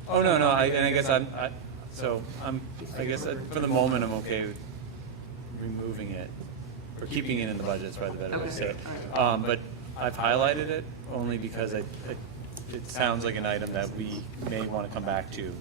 4. Oh, no, I guess I guess for the moment, I'm okay with removing it, or keeping it in the budget, is probably the better way to say it. But I've highlighted it only because it sounds like an item that we may want to come back to.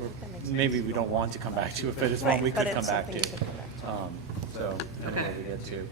Or maybe we don't want to come back to it, but it's one we Right, but could come it's back something to. you could come back to. So, Okay. anyway, we get to.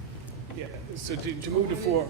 Yeah, so to move to 4,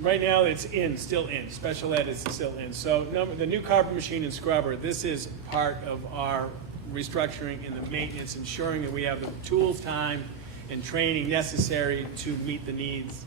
right now it's still in, special ed is still in. So the new carpet machine and scrubber, this is part of our restructuring in the maintenance, ensuring that we have the tools, time, and training necessary to meet the needs.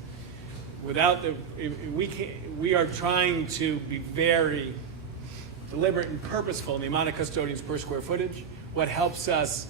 Without we are trying to be very deliberate and purposeful in the amount of custodians per square footage. What helps us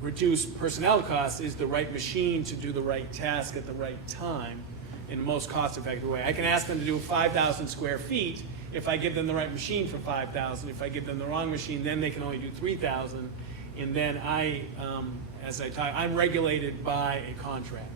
reduce personnel costs is the right machine to do the right task at the right time in the most cost-effective way. I can ask them to do 5,000 square feet if I give them the right machine for 5,000. If I give them the wrong machine, then they can only do 3,000. And then I'm regulated by a contract.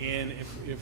And if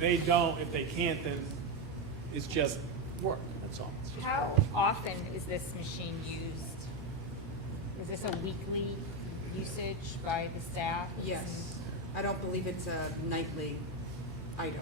they can't, then it's just work, that's all. It's just How often is this machine used? Is this a weekly usage by the staff? Yes. I don't believe it's a nightly item.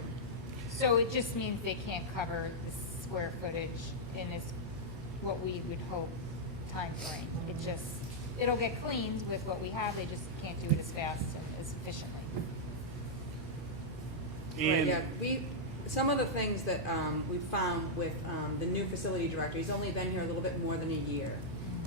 So it just means they can't cover the square footage in this, what we would hope, timeframe. It'll get cleaned with what we have, they just can't do it as fast and as efficiently. And Right, yeah, some of the things that we found with the new facility director, he's only been here a little bit more than a year,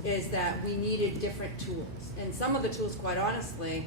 is that we needed different tools. And some of the tools, quite honestly,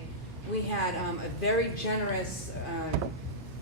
we had a very generous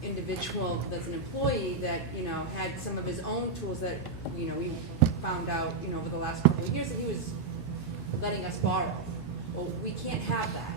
individual that's an employee that, had some of his own tools that, we found out, over the last couple of years that he was letting us borrow. Well, we can't have that.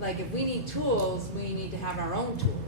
Like, if we need tools, we need to have our own tools.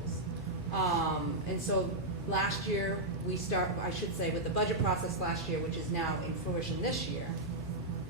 And so last year, with the budget process last year, which is now in fruition this year,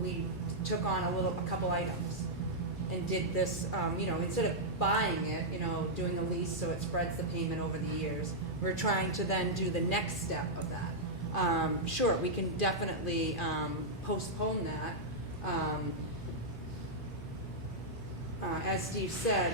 we took on a couple items and did this, instead of buying it, doing a lease so it spreads the payment over the years, we're trying to then do the next step of that. Sure, we can definitely postpone that. as Steve said,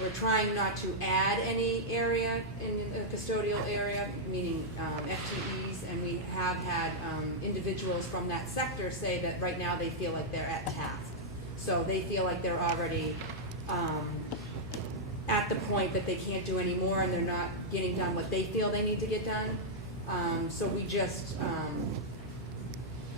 we're trying not to add any area in the custodial area, meaning FTEs, and we have had individuals from that sector say that right now they feel like they're at task. So they feel like they're already at the point that they can't do any more and they're not getting done what they feel they need to get done. So we just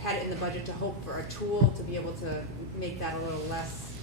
had it in the budget to hope for a tool to be able to make that a little less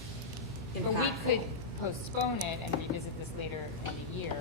impactful. But we could postpone it and revisit this later in the year,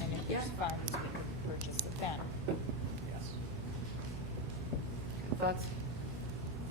and if there's Yeah. funds, we could purchase it then. Yes. Thoughts?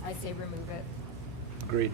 I say remove it. Agreed.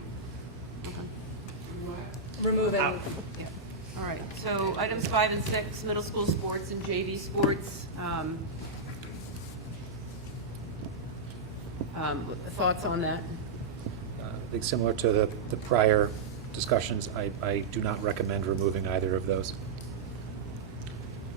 Remove it. Yeah. All right, so items 5 and 6, middle school sports and JV sports. Thoughts on that? I think similar to the prior discussions, I do not recommend removing either of those.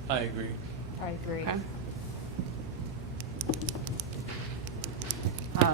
I agree. I agree. Okay.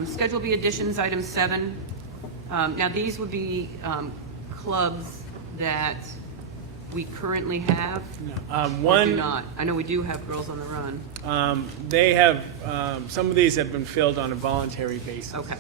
Schedule B additions, item 7. Now, these would be clubs that we currently have or do One, not. I know we do have Girls on the Run. they have, some of these have been filled on a voluntary basis. Okay.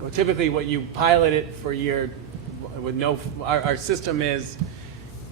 Well, typically, what you pilot it for a year with no, our system is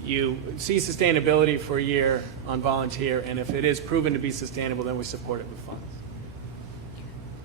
you see sustainability for a year on volunteer, and if it is proven to be sustainable, then we support it with funds.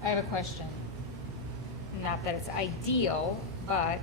I have a question. Not that it's ideal, but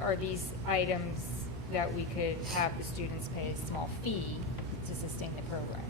are these items that we could have the students pay a small fee to sustain the program?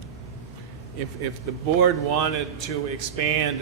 If the board wanted to expand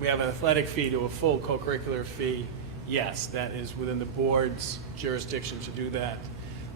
we have an athletic fee to a full co-curricular fee, yes, that is within the board's jurisdiction to do that.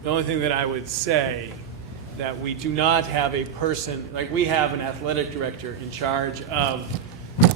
The only thing that I would say, that we do not have a person, like we have an athletic director in charge of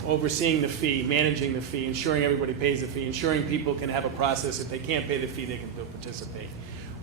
overseeing the fee, managing the fee, ensuring everybody pays the fee, ensuring people can have a process. If they can't pay the fee, they can still participate.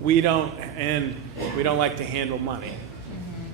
We don't like to handle money.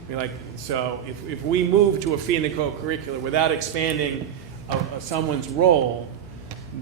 We like, so if we move to a fee in the co-curricular without expanding someone's role,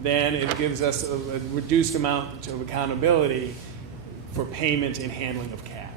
then it gives us a reduced amount of accountability for payment and handling of cash.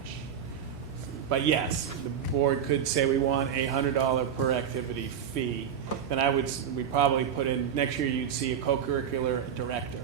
But yes, the board could say we want a $100 per activity fee. Then we probably put in, next year you'd see a co-curricular director,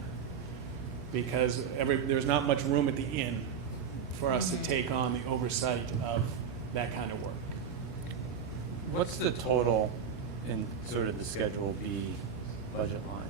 because there's not much room at the inn for us to take on the oversight of that kind of work. What's the total in sort of the Schedule B budget line?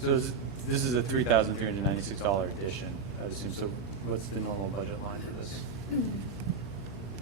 So this is a $3,396 addition, I assume. So what's the normal budget line for this?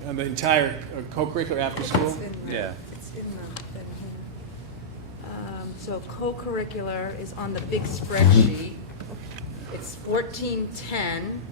And the entire co-curricular after school? Yeah. It's in the thing here. So co-curricular is on the big spreadsheet. It's 1410,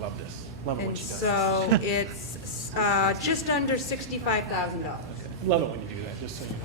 Love this. Love it when and she does so it's just under $65,000. this. Love it when you do that, just so you know.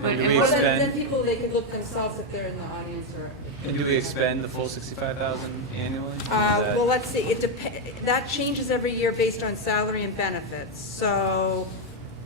But- And do and we what- Then expend, people, they could look themselves if they're in the audience or. and do we expend the full $65,000 annually? Is that- Well, let's see, that changes every year based on salary and benefits, so,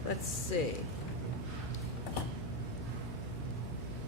let's see.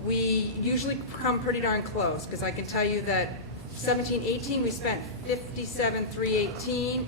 We usually come pretty darn close, because I can tell you that 17-18, we spent 57,318.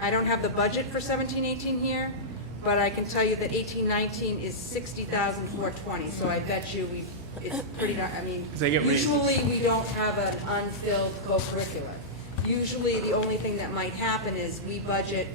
I don't have the budget for 17-18 here, but I can tell you that 18-19 is 60,420, so I bet you it's pretty darn, I mean, 'Cause they get raises. usually we don't have an unfilled co-curricular. Usually, the only thing that might happen is we budget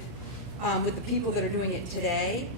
with the people that are doing it today.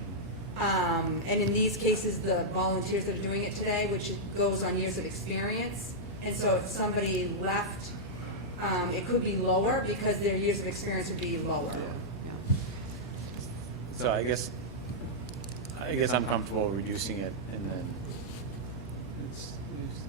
And in these cases, the volunteers that are doing it today, which goes on years of experience. And so if somebody left, it could be lower because their years of experience would be lower. So I guess I'm comfortable reducing it, and then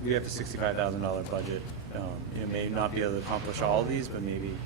we have a $65,000 budget. It may not be able to accomplish all of these, but maybe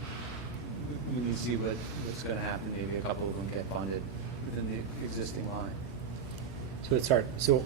we can see what's going to happen. Maybe a couple of them get funded within the existing line. So it's hard, so,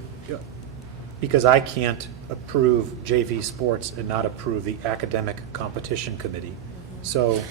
because I can't approve JV sports and not approve the academic competition committee. So,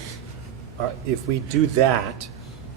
if we do that,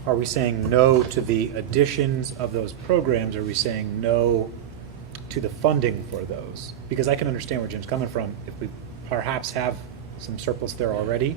are we saying no to the additions of those programs? Are we saying no to the funding for those? Because I can understand where Jim's coming from. If we perhaps have some surplus there already,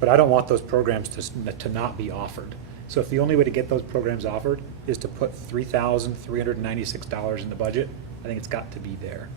but I don't want those programs to not be offered. So if the only way to get those programs offered is to put $3,396 in the budget, I think it's got to be there.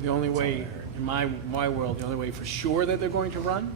The only way, in my world, the only way for sure that they're going to run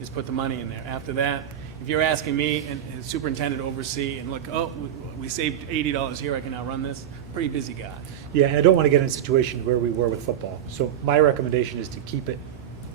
is put the money in there. After that, if you're asking me and the superintendent to oversee and look, oh, we saved $80 here, I can now run this, pretty busy guy. Yeah, and I don't want to get in a situation where we were with football. So my recommendation is to keep it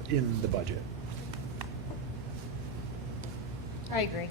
in the budget. I agree.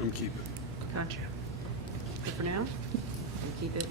I'm keeping. Gotcha. Good for now? And keep it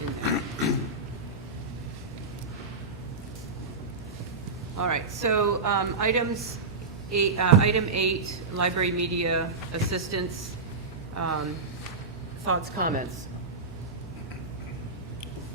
in there. All right, so item 8, library media assistance, thoughts, comments?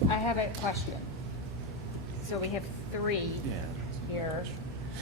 I have a question. So we have 3 here.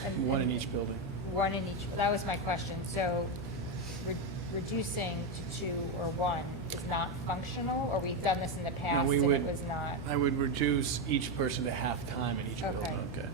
and- One in each building. One in each, that was my question. So reducing to 2 or 1 is not functional, or we've done this in the past we and it would- was not? I would reduce each person to half-time in each Okay. building. Okay.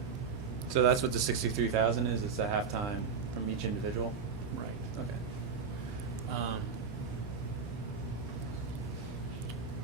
So that's what the 63,000 is? It's a halftime from each individual? Right. Okay.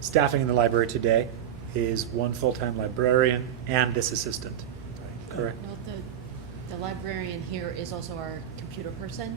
Staffing in the library today is 1 full-time librarian and this assistant, correct? No, the librarian here is also our computer person,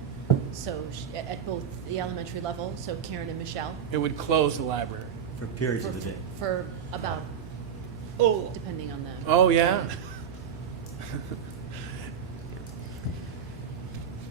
so at both the elementary level, so Karen and Michelle, It would close the library. For periods of the day. for about, depending on the. Oh, yeah?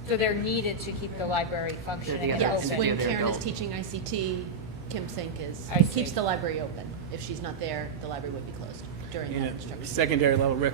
So they're needed to keep the library functioning and Yes, open? when they're Karen is available. teaching ICT, Kim Sink I keeps see. the library open. If she's not there, the library would be closed during In that a instruction. secondary level,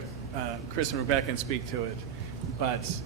Chris and Rebecca can speak to it, but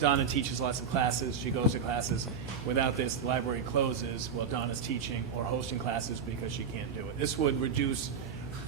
Donna teaches lots of classes, she goes to classes. Without this, the library closes while Donna's teaching or hosting classes because she can't do it. This would reduce,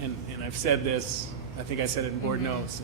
and I've said this, I think I said it in board notes,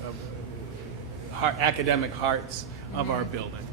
academic hearts of our building.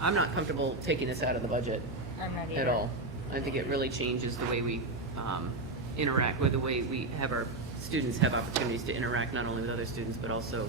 I'm not comfortable taking this out of the budget I'm not at either. all. I think it really changes the way we interact with the way we have our students have opportunities to interact not only with other students but also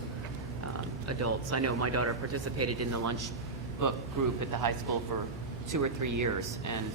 adults. I know my daughter participated in the lunch book group at the high school for 2 or 3 years, and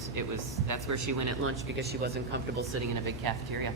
that's where she went at lunch because she wasn't comfortable sitting in a big cafeteria.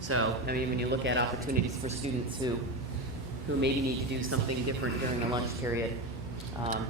So, I mean, when you look at opportunities for students who maybe need to do something different during the lunch period,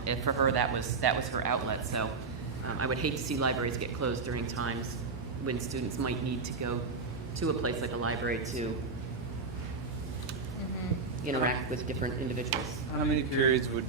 and for her, that was her outlet. So I would hate to see libraries get closed during times when students might need to go to a place like a library to interact with different individuals. How many periods would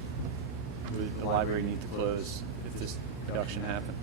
the library need to close if this reduction happened?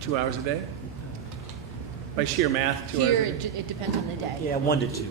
2 hours a day? By sheer math, 2 hours Here, a day? it depends on the day. Yeah, 1 to 2.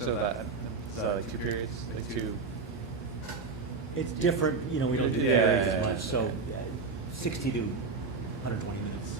So like 2 periods, like 2. It's different, we don't do Yeah. periods as much, so 60 to 120 minutes.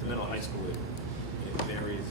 The middle high school, it varies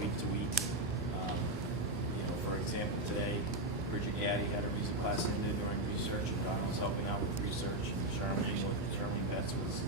week to week. For example, today, Bridget Gaddy had a music class in there during research, and Donna was helping out with research, and Charlene Betts was,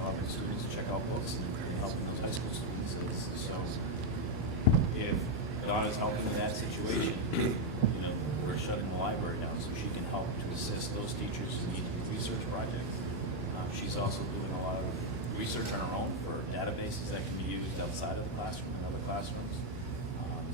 helping students check out books and helping those high school students. So if Donna's helping in that situation, we're shutting the library down so she can help to assist those teachers who need research projects. She's also doing a lot of research on her own for databases that can be used outside of the classroom and other classrooms.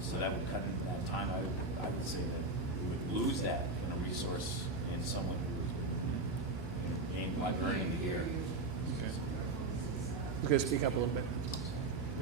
So that would cut into that time. I would say that we would lose that in a resource in someone who was gained librarian here. You guys speak up a little bit.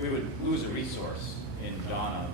We would lose a resource in Donna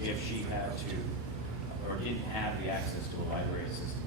if she had to, or didn't have the access to a library assistant.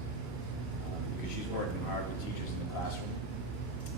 Because she's working hard with teachers in the classroom,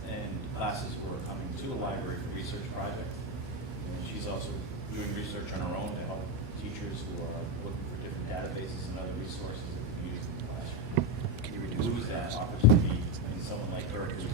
and classes were coming to a library for research project. And she's also doing research on her own to help teachers who are looking for different databases and other resources that can be used in the classroom. Can you lose that opportunity in someone like her who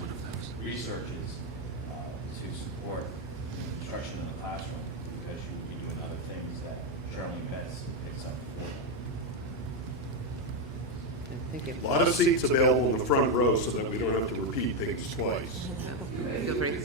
researches to support instruction in the classroom, because she would be doing other things that Charlene Betts picks up for them. Thank you. A lot of seats available in the front row so that we don't have to repeat things twice. Feel free.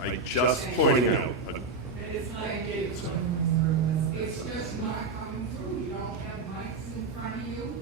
I just pointing out. It's just not coming through. You don't have mics in front of you.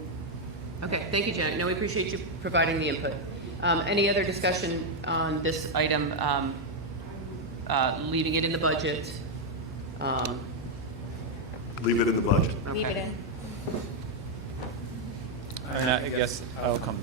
Okay, thank you, Janet. No, we appreciate you providing the input. Any other discussion on this item, leaving it in the budget? Leave it in the budget. Leave it Okay. in. And I guess I'll come,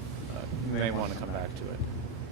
we may want to come back to it.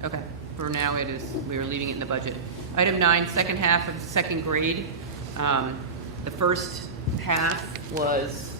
Okay, for now it is, we are leaving it in the budget. Item 9, second half of second grade. The first half was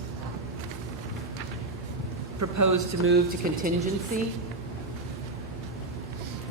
proposed to move to contingency.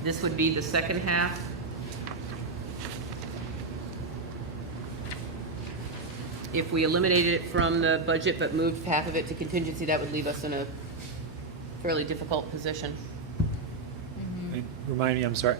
This would be the second half. If we eliminated it from the budget but moved half of it to contingency, that would leave us in a fairly difficult position. Remind me, I'm sorry,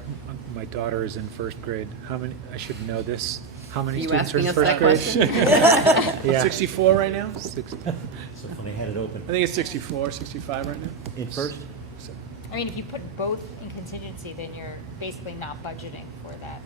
my daughter is in first grade. How many, I should know this. How many You students are in asking us first that grade? question? Yeah. 64 right now? So funny, I had it open. I think it's 64, 65 right now. In first? I mean, if you put both in contingency, then you're basically not budgeting for that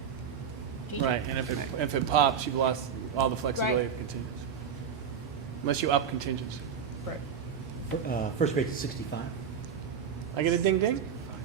teacher. Right, and if it pops, you've lost all the flexibility of contingency. Unless you up contingency. Right. First grade to 65? I get a ding ding?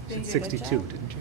You said 62, didn't you?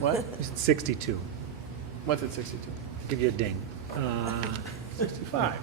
What? You said 62. What's it, 62? Give you a ding. 65.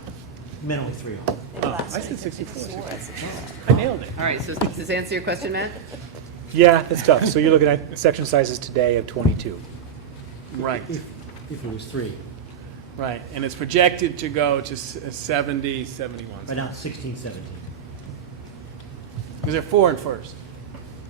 Men only 3 off. I said 64. I nailed it. All right, so does this answer your question, Matt? Yeah, that's tough. So you're looking at section sizes today of 22. Right, If it was 3. right. And it's projected to go to 70, 71. Right now, it's 16, 17. Because they're 4 in first.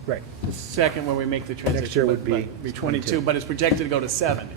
Right. The second where we make the transition. Next year would but be 22, 22. but it's projected to go to 70.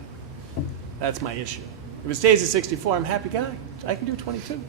That's my issue. If it stays at 64, I'm a happy guy. I can do 22.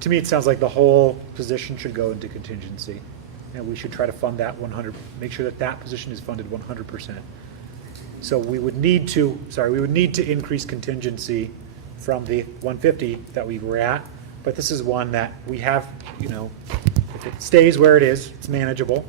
To me, it sounds like the whole position should go into contingency. And we should try to fund that 100, make sure that that position is funded 100%. So we would need to, we would need to increase contingency from the 150 that we were at. But this is one that we have, if it stays where it is, it's manageable.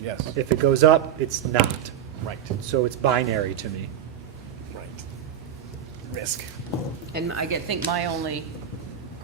Yes. If it goes up, it's not. Right, So it's binary to me. right. Risk. And I think my only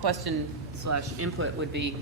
question / input would be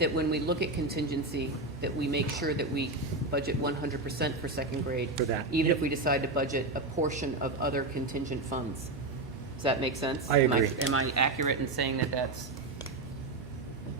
that when we look at contingency, that we make sure that we budget 100% for second grade. For that. Even if we decide to budget a portion of other contingent funds. Does that make sense? I agree. Am I accurate in saying that that's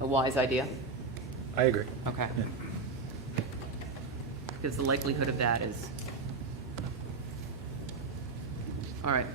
a wise idea? I agree. Okay. Yeah. Because the likelihood of that is. All right.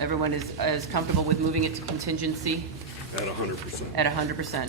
Everyone is as comfortable with moving it to contingency At 100%. at 100%?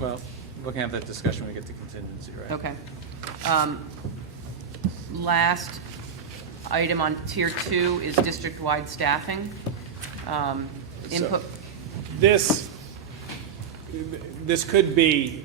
Well, we can have that discussion when we get to contingency, right? Okay. Last item on tier 2 is district-wide staffing. Input, This could be,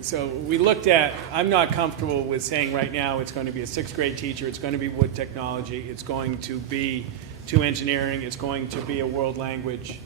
so we looked at, I'm not comfortable with saying right now it's going to be a 6th grade teacher, it's going to be wood technology, it's going to be to engineering, it's going to be a world language.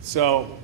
So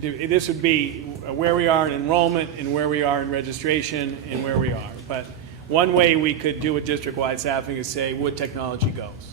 this would be where we are in enrollment and where we are in registration and where we are. But one way we could do a district-wide staffing is say wood technology goes.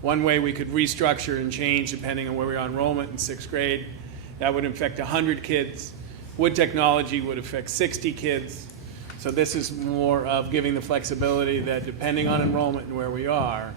One way we could restructure and change depending on where we are in enrollment in 6th grade. That would affect 100 kids. Wood technology would affect 60 kids. So this is more of giving the flexibility that depending on enrollment and where we are,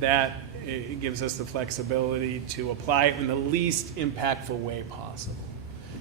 that it gives us the flexibility to apply it in the least impactful way possible.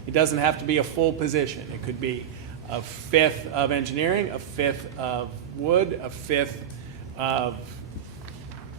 It doesn't have to be a full position. It could be a 5th of engineering, a 5th of wood, a 5th of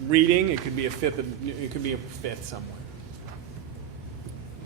reading. It could be a 5th somewhere.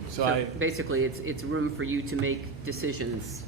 so basically, it's room for you to make decisions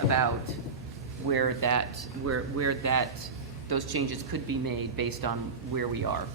about where those changes could be made based on where we are.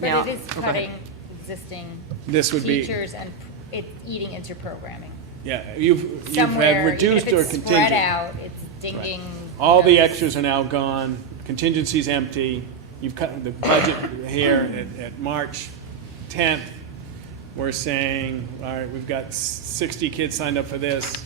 Now- But it is oh, go cutting ahead. existing This would be- teachers and it eating into programming. Yeah, you've Somewhere, had reduced even or if it's contingent. spread out, it's dinging. All the those- extras are now gone, contingency's empty, you've cut the budget here at March 10th. we're saying, all right, we've got 60 kids signed up for this.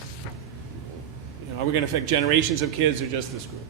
You know, are we going to affect generations of kids or just this group?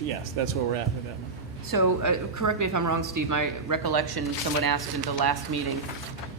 Yes, that's where we're at with that one. So, correct me if I'm wrong, Steve, my recollection, someone asked in the last meeting,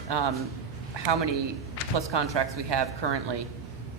how many plus contracts we have currently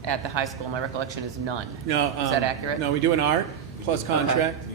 at the high school. My recollection is none. No, Is that accurate? No, we do an art plus contract.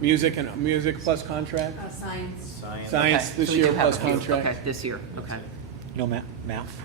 Music plus contract. Science. Science Okay, this so we year do have plus a few. contract. Okay, this year, okay. No math?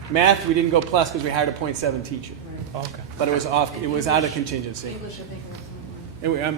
Math, we didn't go plus because we hired a .7 teacher, Oh, okay. but it was off. It was out of contingency. English, I think,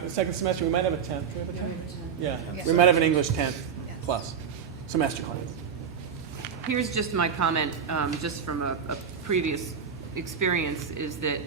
was Second semester, we might have a 10th. Do we have a 10th? Yeah, Yes. we might have an English 10th plus semester class. Here's just my comment, just from a previous experience, is that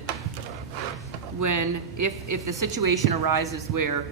if the situation arises where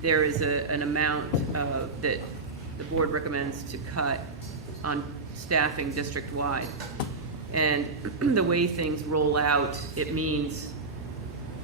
there is an amount that the board recommends to cut on staffing district-wide, and the way things roll out, it means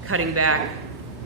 cutting back,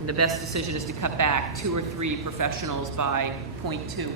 the best decision is to cut back 2 or 3 professionals by 0.2.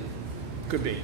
Could be.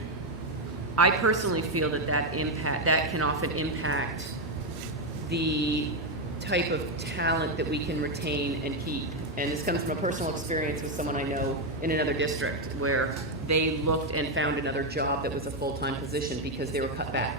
I personally feel that can often impact the type of talent that we can retain and keep. And this comes from a personal experience with someone I know in another district where they looked and found another job that was a full-time position because they were cut back.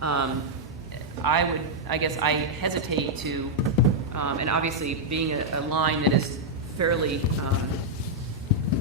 I guess I hesitate to, and obviously being a line that is fairly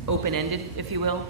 open-ended, if you will,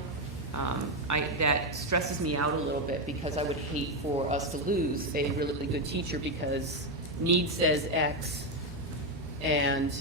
that stresses me out a little bit because I would hate for us to lose a really good teacher because need says X and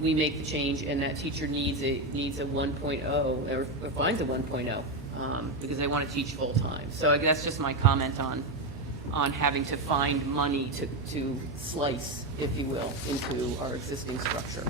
we make the change and that teacher needs a 1.0 or finds a 1.0 because they want to teach full time. So I guess that's just my comment on having to find money to slice, if you will, into our existing structure.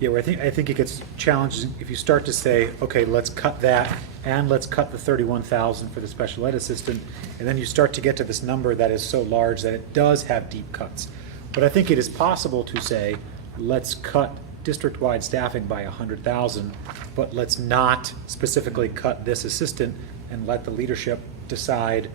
Yeah, well, I think it gets challenging if you start to say, okay, let's cut that, and let's cut the 31,000 for the special ed assistant, and then you start to get to this number that is so large that it does have deep cuts. But I think it is possible to say, let's cut district-wide staffing by 100,000, but let's not specifically cut this assistant and let the leadership decide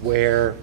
where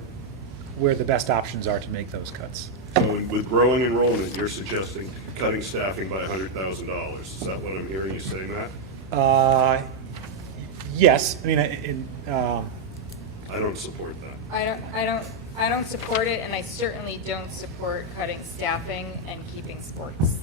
the best options are to make those cuts. So with growing enrollment, you're suggesting cutting staffing by $100,000. Is that what I'm hearing you saying that? Yes, I mean, I don't support that. I don't support it, and I certainly don't support cutting staffing and keeping sports.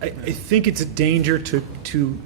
I think it's a danger to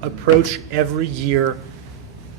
approach every year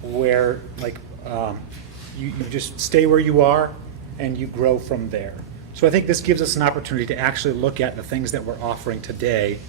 where, like, you just stay where you are and you grow from there. So I think this gives us an opportunity to actually look at the things that we're offering today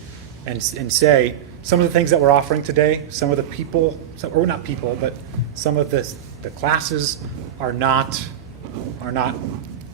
and say, some of the things that we're offering today, some of the people, or not people, but some of the classes are not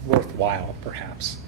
worthwhile, perhaps.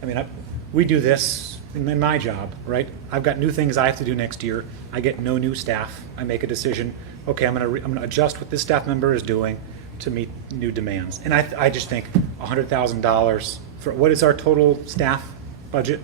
I mean, we do this in my job, right? I've got new things I have to do next year. I get no new staff. I make a decision. Okay, I'm gonna adjust what this staff member is doing to meet new demands. And I just think $100,000 for, what is our total staff budget?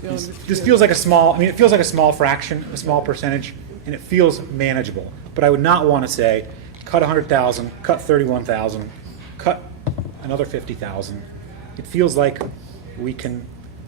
This feels like a small, I mean, it feels like a small fraction, a small percentage, and it feels manageable. But I would not want to say, cut 100,000, cut 31,000, cut another 50,000. It feels like we can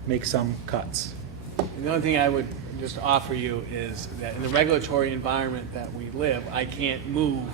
make some cuts. And the only thing I would just offer you is that in the regulatory environment that we live, I can't move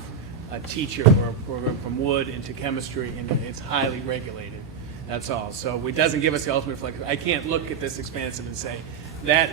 a teacher or a program from wood into chemistry, and it's highly regulated. That's all. So it doesn't give us the ultimate flexibility. I can't look at this expansive and say that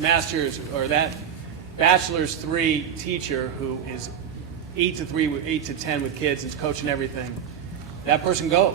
master's or that bachelor's 3 teacher who is 8 to 10 with kids and is coaching everything, that person goes.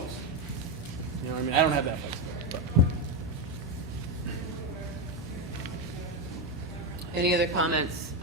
You know what I mean? I don't have that flexibility. Any other comments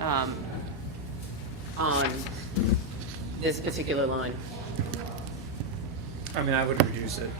on this particular line? I mean, I would reduce it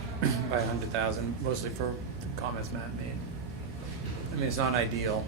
by 100,000, mostly for the comments Matt made. I mean, it's not ideal.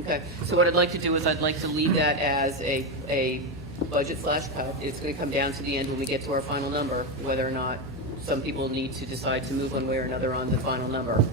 Okay, so what I'd like to do is I'd like to leave that as a budget slash cut. It's going to come down to the end when we get to our final number, whether or not some people need to decide to move one way or another on the final number,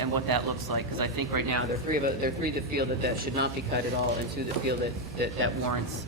and what that looks like. Because I think right now there are 3 that feel that should not be cut at all, and 2 that feel that warrants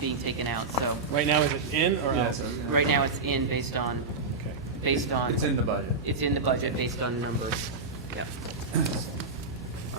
being taken out, so Right now, is it in or Yeah, out? so, yeah. right now it's in based on, Okay. It's in the budget. it's in the budget based on numbers, yeah. All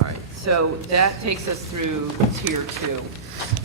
right, so that takes us through tier 2.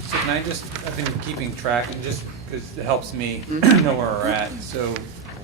So can I just, I've been keeping track, and just because it helps me Mm-hmm. know where we're at, so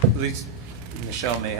at least Michelle may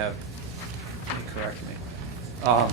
correct me. But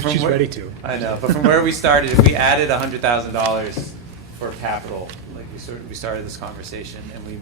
from She's where- ready to. I know, but from where we started, if we added $100,000 for capital, like we started this conversation, and we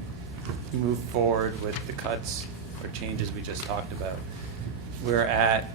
moved forward with the cuts or changes we just talked about, we're at,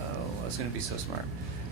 I was gonna be so smart.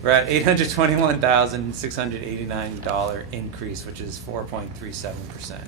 We're at $821,689 increase, which is 4.37%.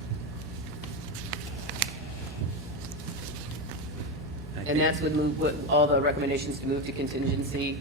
And that's with all the recommendations to move to contingency.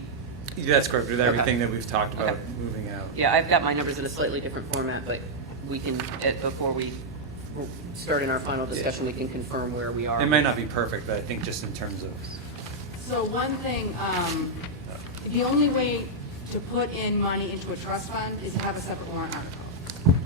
That's correct, with everything Okay. that we've talked about Okay. moving out. Yeah, I've got my numbers in a slightly different format, but we can, before we start in our final discussion, we can confirm where we are. It might not be perfect, but I think just in terms of, So one thing, the only way to put in money into a trust fund is to have a separate warrant article.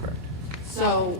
correct. So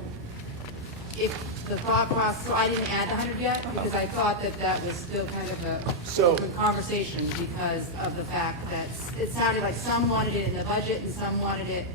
if the thought process, so I didn't add the 100 yet, because I thought that that was still kind of a So- open conversation because of the fact that it sounded like some wanted it in the budget and some wanted it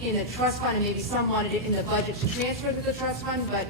in the trust fund, and maybe some wanted it in the budget to transfer to the trust fund, but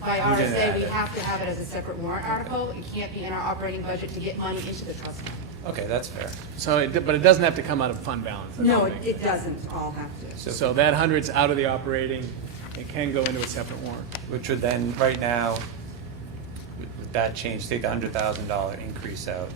by We didn't RSA, add we it. have to have it as a separate warrant article. It can't be in our operating budget to get money into the trust fund. Okay, that's fair. So, but it doesn't have to come out of fund balance? I No, don't it think. it doesn't all have to. So that 100's out of the operating, it can go into a separate warrant. Which would then, right now, with that change, take the $100,000 increase out,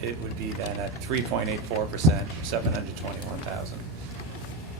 it would be then at 3.84%, 721,000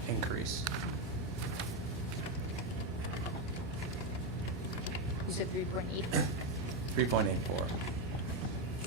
increase. You said 3.8? 3.84.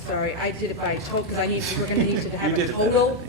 Sorry, I did it by total, because we're gonna need to have You a did it total,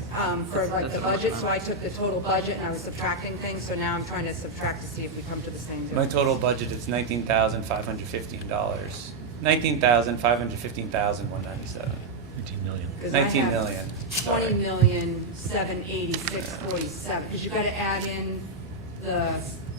for like the budget, so I took the total budget and I was subtracting things, so now I'm trying to subtract to see if we come to the same My difference. total budget is $19,515. $19,515,197. 19 million. 'Cause I 19 have million, sorry. 20,786,47, because you gotta add in the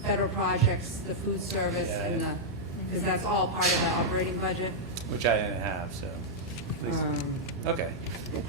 federal projects, the food service, and the, because that's all part of the operating budget. Which I didn't have, so. at least- Okay. How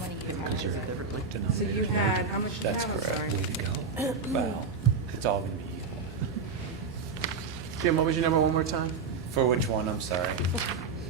many you have? So you had, how much did you That's have, I'm correct. sorry? Well, it's all gonna be equal. Jim, what was your number one more time? For which one, I'm sorry?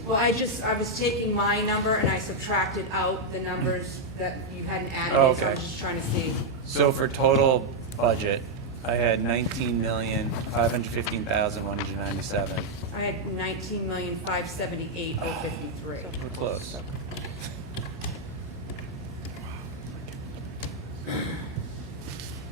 Well, I was taking my number and I subtracted out the numbers that you hadn't added Oh, in, so I okay. was just trying to see. So for total budget, I had 19,515,197. I had 19,578,053. We're close.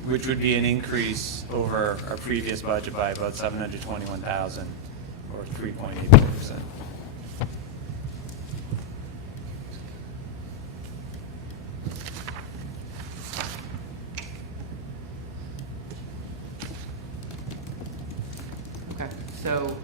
Which would be an increase over our previous budget by about 721,000, or 3.84%. Okay, so,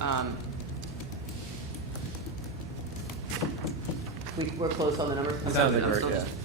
we're close on the numbers? I'm Sounds like still we're- just,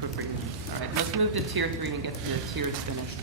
proofreading them. All right, let's move to tier 3 and get the tiers finished.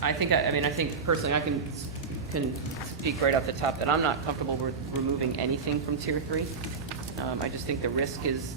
I think personally, I can speak right off the top that I'm not comfortable with removing anything from tier 3. I just think the risk is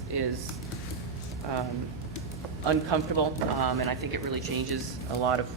uncomfortable, and I think it really changes a lot of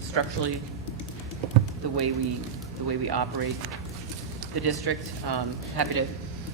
structurally the way we operate the district. Happy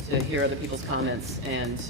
to hear other people's comments and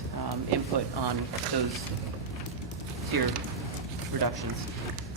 input on those tier reductions.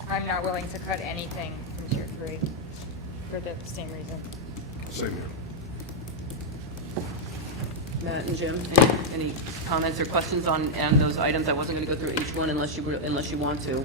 I'm not willing to cut anything from tier 3 for the same reason. Same here. Matt and Jim, any comments or questions on those items? I wasn't going to go through each one unless you want to.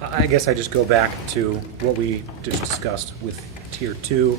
I guess I just go back to what we just discussed with tier 2.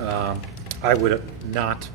I would not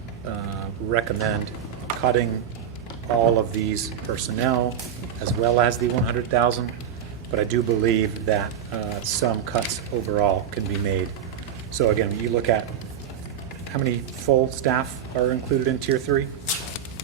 recommend cutting all of these personnel as well as the 100,000, but I do believe that some cuts overall can be made. So again, you look at how many full staff are included in tier 3?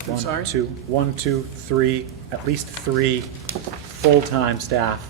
I'm sorry? One, two, three, at least 3 full-time staff.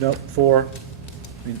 No, 4. I mean,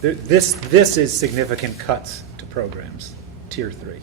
this is significant cuts to programs, tier 3.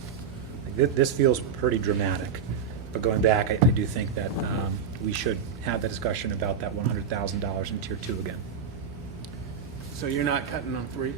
This feels pretty dramatic. But going back, I do think that we should have the discussion about that $100,000 in tier 2 again. So you're not cutting on 3?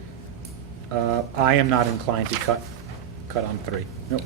I am not inclined to cut on 3. Nope.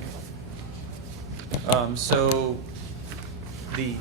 So the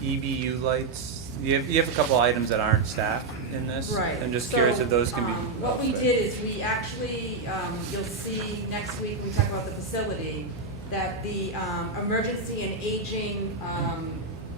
EBU lights, you have a couple items that aren't staffed in this. Right. I'm just curious So, if those can be. What we did is we actually, you'll see next week, when we talk about the facility, that the emergency and aging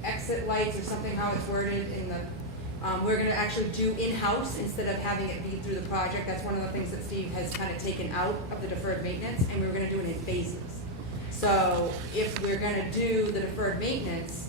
exit lights, or something how it's worded in the, we're gonna actually do in-house instead of having it be through the project. That's one of the things that Steve has kind of taken out of the deferred maintenance, and we were gonna do it in phases. So if we're gonna do the deferred maintenance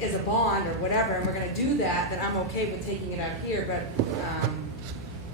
as a bond or whatever, and we're gonna do that, then I'm okay with taking it out here, but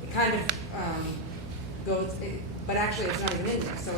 it kind of goes, but actually it's not even in there, so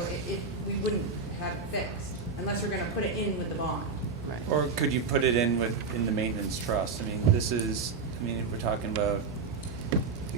we wouldn't have it fixed unless we're gonna put it in with the bond. Right. Or could you put it in the maintenance trust? I mean, we're talking about.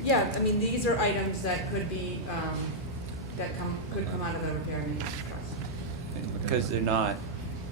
Yeah, I mean, these are items that could be, could come out of the repair and maintenance trust. Because they're not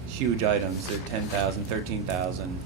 huge items, they're 10,000, 13,000,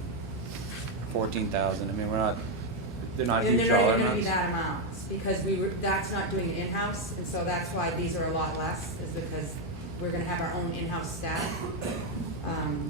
14,000, I mean, they're not And huge they're not dollar even gonna be amounts. that amounts, because that's not doing it in-house, and so that's why these are a lot less, is because we're gonna have our own in-house staff,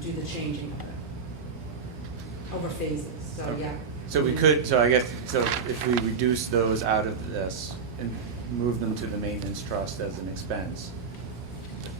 do the changing of it over phases, so yeah. So if we reduce those out of this and move them to the maintenance trust as an expense,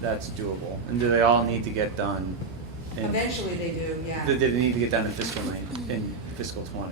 that's doable. And do they all need to get done Eventually they do, yeah. do they need to get done in fiscal 20?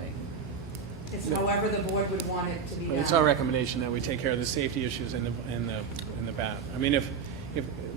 It's however the board would want it to be But done. it's our recommendation that we take care of the safety issues in the bath. I mean, if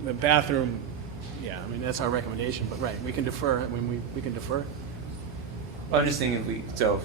the bathroom, yeah, I mean, that's our recommendation, but right, we can defer, we can defer. Well, I'm just thinking so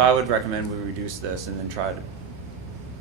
I would recommend we reduce this and then try to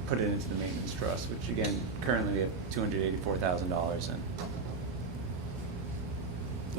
put it into the maintenance trust, which again, currently we have $284,000 in.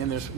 And there's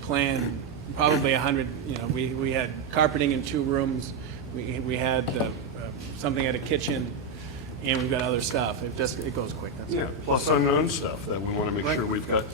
planned, probably 100, we had carpeting in 2 rooms, we had something at a kitchen, and we've got other stuff. It goes quick, that's all. Yeah, plus unknown stuff that we want to make Right. sure we've got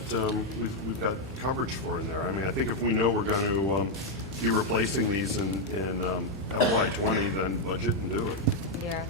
coverage for in there. I mean, I think if we know we're going to be replacing these in FY '20, then budget and do it. Yeah.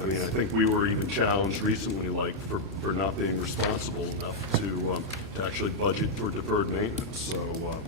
I mean, I think we were even challenged recently, like, for not being responsible enough to actually budget for deferred maintenance, so,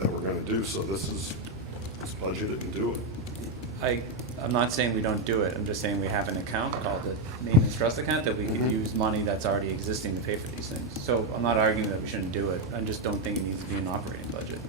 that we're gonna do, so let's budget it and do it. I'm not saying we don't do it, I'm just saying we have an account called the maintenance trust account that we could use money that's already existing to pay for these things. So I'm not arguing that we shouldn't do it, I just don't think it needs to be an operating budget.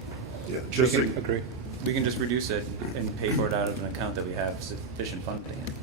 Yeah, just, Agree. We can just reduce it and pay for it out of an account that we have sufficient funding in.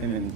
And then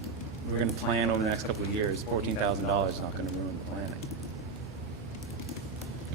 we're gonna plan over the next couple of years, $14,000 is not gonna ruin the planning.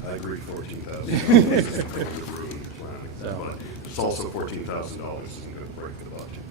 I agree, $14,000 isn't going to ruin the planning, but it's also $14,000 isn't gonna break the budget.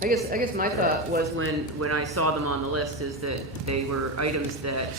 I guess my thought was when I saw them on the list is that they were items that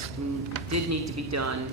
did need to be done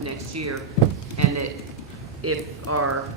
next year, and that if our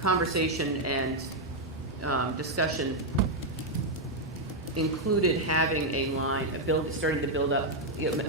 conversation and discussion included having a line, starting to build up,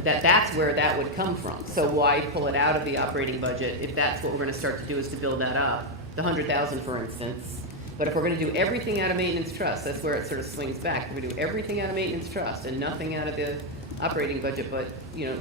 that's where that would come from. So why pull it out of the operating budget if that's what we're gonna start to do, is to build that up, the 100,000 for instance. But if we're gonna do everything out of maintenance trust, that's where it sort of swings back. If we do everything out of maintenance trust and nothing out of the operating budget, but,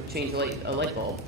change a light bulb,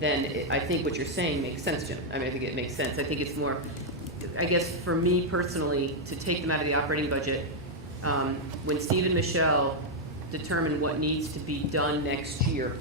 then I think what you're saying makes sense, Jim. I mean, I think it makes sense. I think it's more, I guess for me personally, to take them out of the operating budget, when Steve and Michelle determine what needs to be done next year,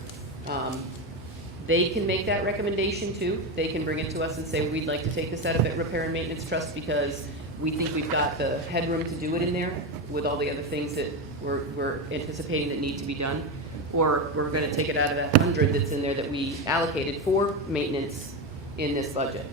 they can make that recommendation too. They can bring it to us and say, we'd like to take this out of the repair and maintenance trust because we think we've got the headroom to do it in there with all the other things that we're anticipating that need to be done. Or we're gonna take it out of that 100 that's in there that we allocated for maintenance in this budget.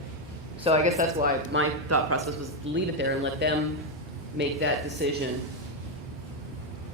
So I guess that's why my thought process was leave it there and let them make that decision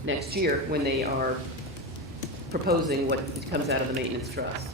next year when they are proposing what comes out of the maintenance trust.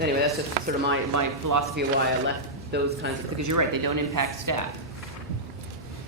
Anyway, that's just sort of my philosophy of why I left those kinds of, because you're right, they don't impact staff.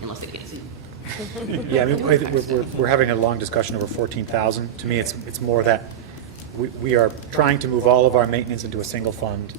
Unless they get sued. Yeah, I mean, I think we're having a long discussion over 14,000. To me, it's more that we are trying to move all of our maintenance into a single fund.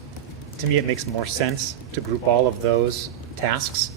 To me, it makes more sense to group all of those tasks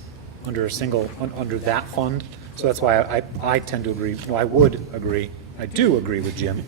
under a single, under that fund. So that's why I tend to agree, no, I would agree, I do agree with Jim,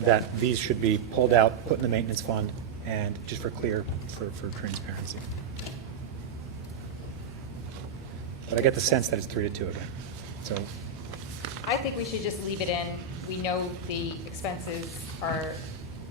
that these should be pulled out, put in the maintenance fund, and just for transparency. But I get the sense that it's 3 to 2 again, so. I think we should just leave it in. We know the expenses are,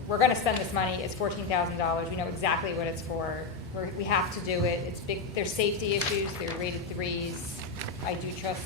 we're gonna spend this money, it's $14,000, we know exactly what it's for. We have to do it, it's big, there's safety issues, they're rated 3s. I do trust,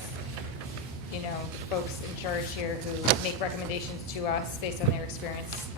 you know, folks in charge here who make recommendations to us based on their experience.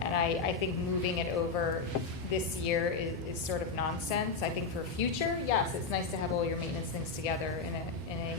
And I think moving it over this year is sort of nonsense. I think for future, yes, it's nice to have all your maintenance things together in a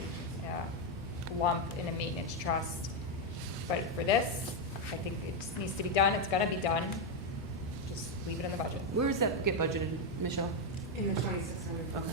lump in a maintenance trust. But for this, I think it just needs to be done. It's gonna be done. Just leave it in the budget. Where does that get budgeted, Michelle? In the 2,600. Okay.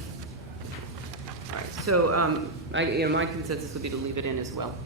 All right, so, my consensus would be to leave it in as well.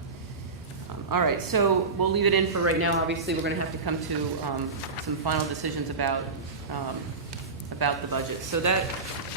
All right, so we'll leave it in for right now. Obviously, we're gonna have to come to, some final decisions about the budget. So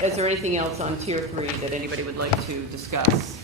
is there anything else on tier 3 that anybody would like to discuss?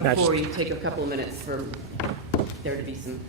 Before you take a couple of minutes for there to be some.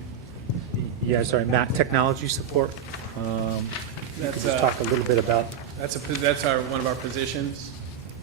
Yeah, sorry, Matt, technology support. You could just talk a little bit about, That's one of our positions.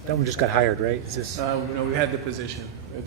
that one just got hired, right? Is this, No, we had the position.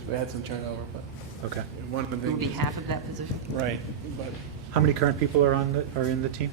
We had some turnover, but okay. one of the It would be things. half of that position? Right, but How many current people are in the team?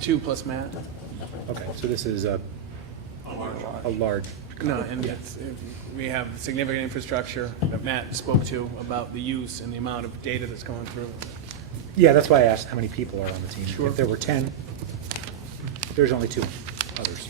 2 plus Matt. Okay, so this is a large. No, and we have significant infrastructure that Matt spoke to about the use and the amount of data that's going through. Yeah, that's why I asked how many people are on the team. Sure. If there were 10, there's only 2 others.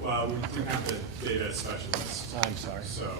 Well, we do have the data specialist. I'm sorry. So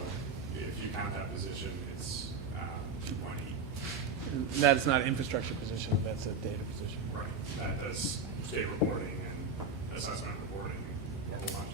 if you count that position, it's 2.8. That is not an infrastructure position, that's a data position. Right. That does state reporting and assessment reporting, a whole bunch of other.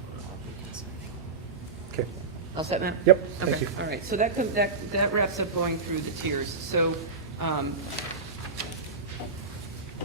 Okay. All set, Matt? Yep, thank Okay, you. all right, so that wraps up going through the tiers. So,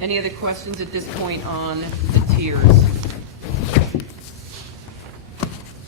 any other questions at this point on the tiers?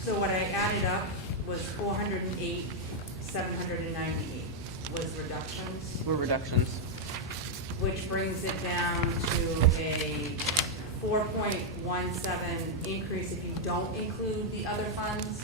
So what I added up was 408, 798 was reductions, Were reductions? which brings it down to a 4.17 increase if you don't include the other funds.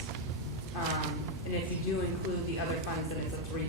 And if you do include the other funds, then it's a 3.92.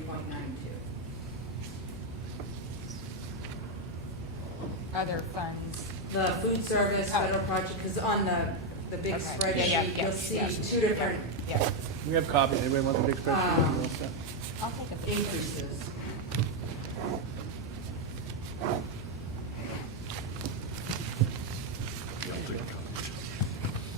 Other funds. The food service, federal project, because on the big Okay. spreadsheet, Yeah, you'll yes, see yes. 2 different Yeah, We have copies, anybody want the big spreadsheet? Um, We'll set. I'll take it. increases.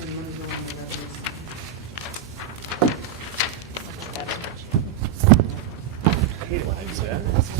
And one is the one that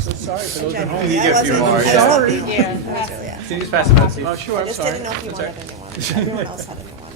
So sorry for those at home. You get a few more, yeah. Sorry. Yeah. Can you just pass them out, Steve? Oh, sure, I I'm just sorry. didn't know if you That's wanted all a new one. Everyone else had a new one.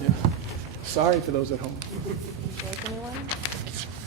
right. Sorry for those at home. Would you like a new one?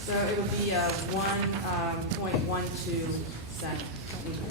So it would be a 1.12 cent increase.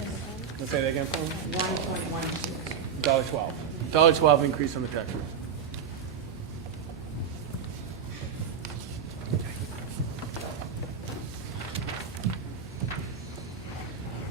Let's say that again, for me. 1.12. $1.12. $1.12 increase on the tax rate.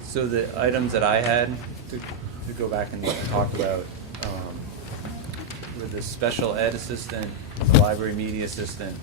So the items that I had to go back and talk about were the special ed assistant, the library media assistant,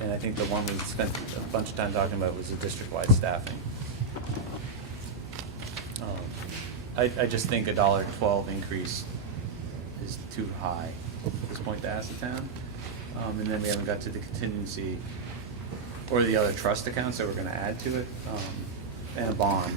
and I think the one we spent a bunch of time talking about was the district-wide staffing. I just think $1.12 increase is too high at this point to ask the town. And then we haven't got to the contingency or the other trust accounts that we're gonna add to it, and a bond,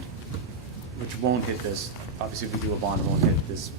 which won't hit this, obviously if we do a bond, it won't hit this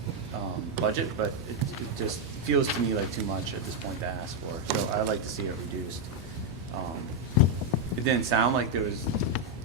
budget, but it just feels to me like too much at this point to ask for. So I'd like to see it reduced. It didn't sound like there was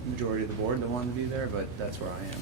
majority of the board that wanted to be there, but that's where I am.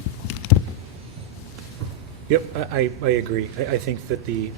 Yep, I agree. I think that the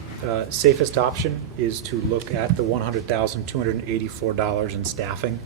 safest option is to look at the $100,284 in staffing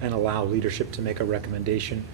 and allow leadership to make a recommendation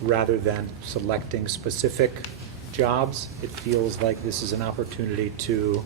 rather than selecting specific jobs. It feels like this is an opportunity to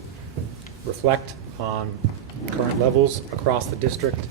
reflect on current levels across the district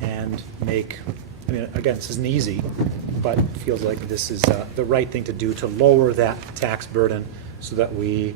and make, I mean, again, this isn't easy, but it feels like this is the right thing to do to lower that tax burden so that we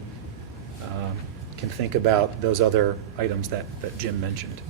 can think about those other items that Jim mentioned.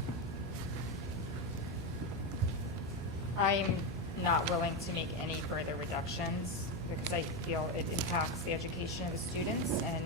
I'm not willing to make any further reductions because I feel it impacts the education of the students. And,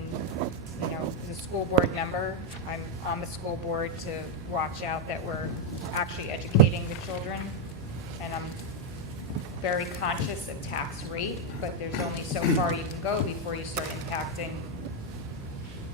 you know, as a school board member, I'm on the school board to watch out that we're actually educating the children. And I'm very conscious of tax rate, but there's only so far you can go before you start impacting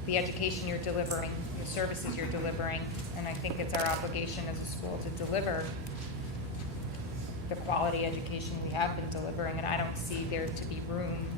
the education you're delivering, the services you're delivering. And I think it's our obligation as a school to deliver the quality education we have been delivering, and I don't see there to be room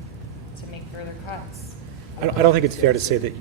to make further cuts. I don't think it's fair to say that,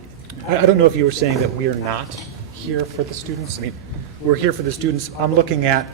I don't know if you were saying that we are not here for the students. I mean, we're here for the students. I'm looking at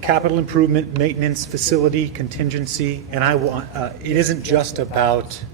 capital improvement, maintenance, facility, contingency, and I want, it isn't just about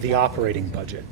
the operating budget.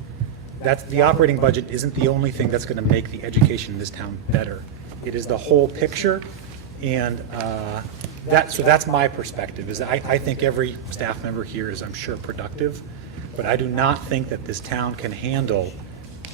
The operating budget isn't the only thing that's going to make the education in this town better. It is the whole picture, and so that's my perspective, is I think every staff member here is, I'm sure, productive, but I do not think that this town can handle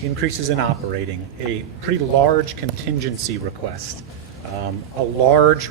increases in operating, a pretty large contingency request,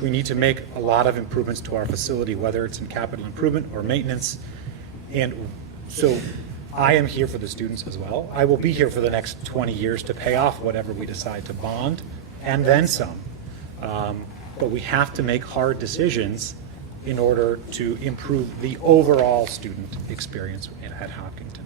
we need to make a lot of improvements to our facility, whether it's in capital improvement or maintenance, and so I am here for the students as well. I will be here for the next 20 years to pay off whatever we decide to bond, and then some. But we have to make hard decisions in order to improve the overall student experience at Hopkinton.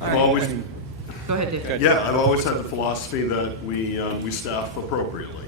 I've always, Go ahead, Dave. yeah, I've always had the philosophy that we staff appropriately,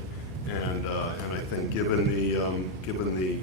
and I think given the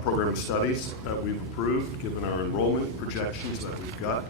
program of studies that we've approved, given our enrollment projections that we've got,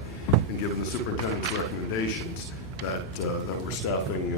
and given the superintendent's recommendations, that we're staffing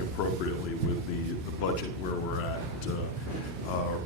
appropriately with the budget where we're at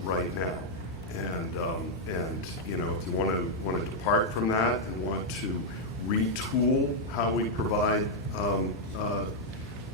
right now. And you know, if you want to depart from that and want to retool how we provide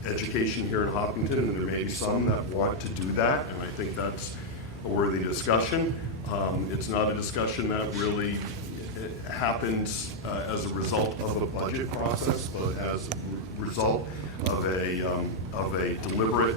education here in Hopkinton, and there may be some that want to do that, and I think that's a worthy discussion. It's not a discussion that really happens as a result of a budget process, but as a result of a deliberate,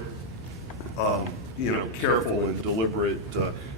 careful and deliberate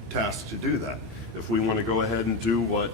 task to do that. If we want to go ahead and do what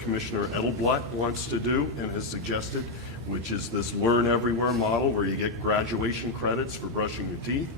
Commissioner Edelblatt wants to do and has suggested, which is this learn everywhere model where you get graduation credits for brushing your teeth,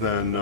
then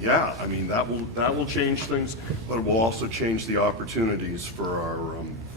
yeah, I mean that will change things, but it will also change the opportunities for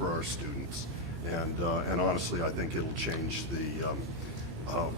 our students, and honestly, I think it'll change a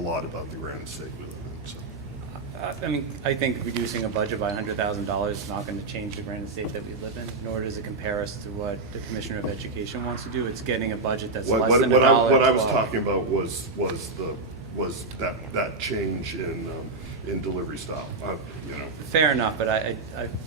lot about the Granite State within it. So. I mean, I think reducing a budget by $100,000 is not going to change the Granite State that we live in, nor does it compare us to what the Commissioner of Education wants to do. It's getting a budget that's less than $1. What I was talking about was that change in delivery style. Fair enough, but I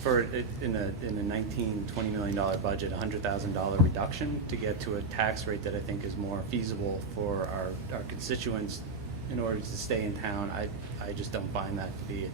for it, in a $19-20 million budget, $100,000 reduction to get to a tax rate that I think is more feasible for our constituents in order to stay in town, I just don't find that to be.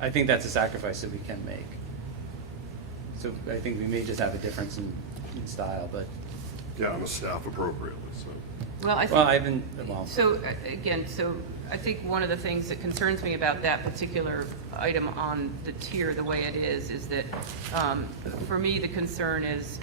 I think that's a sacrifice that we can make. So I think we may just have a difference in style, but. Yeah, I'm a staff appropriately, so. Well, I think, so again, I think one of the things that concerns me about that particular item on the tier, the way it is that for me the concern is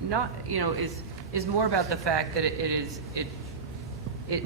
not, is more about the fact that it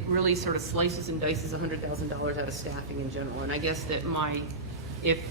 really sort of slices and dices $100,000 out of staffing in general. And I guess that if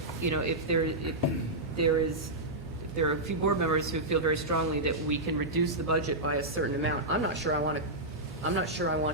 there are a few board members who feel very strongly that we can reduce the budget by a certain amount, I'm not sure I want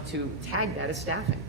to tag that as staffing.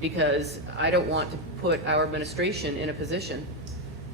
because I don't want to put our administration in a position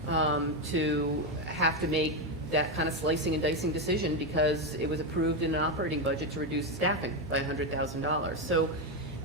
to have to make that kind of slicing and dicing decision because it was approved in an operating budget to reduce staffing by $100,000. So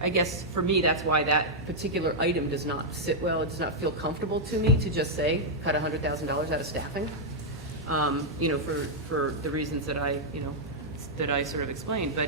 I guess for me, that's why that particular item does not sit well. It does not feel comfortable to me to just say, cut $100,000 out of staffing, you know, for the reasons that I sort of explained. But,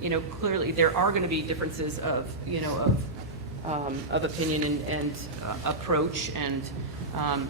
you know, clearly there are going to be differences of, you know, of opinion and approach, and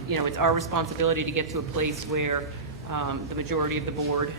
you know, it's our responsibility to get to a place where the majority of the board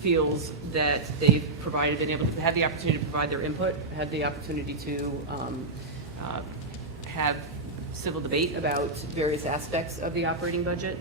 feels that they've been able to have the opportunity to provide their input, had the opportunity to have civil debate about various aspects of the operating budget,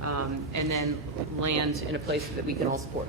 and then land in a place that we can all support.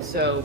So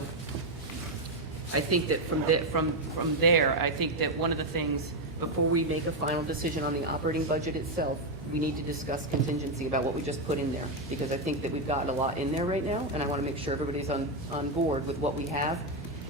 I think that from there, I think that one of the things, before we make a final decision on the operating budget itself, we need to discuss contingency about what we just put in there, because I think that we've got a lot in there right now, and I want to make sure everybody's on board with what we have,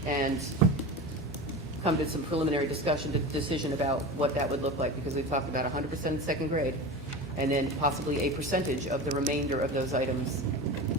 and come to some preliminary decision about what that would look like, because we've talked about 100% second grade, and then possibly a percentage of the remainder of those items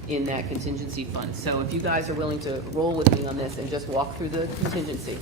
in that contingency fund. So if you guys are willing to roll with me on this and just walk through the contingency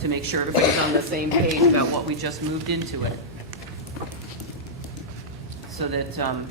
to make sure everybody's on the same page about what we just moved into it, so that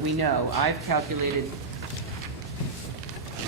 we know. I've calculated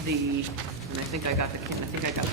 and I think I got the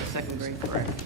second grade correct.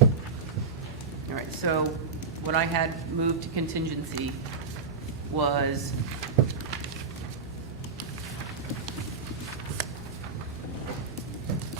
All right, so what I had moved to contingency was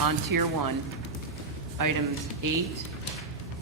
on tier 1, items 8,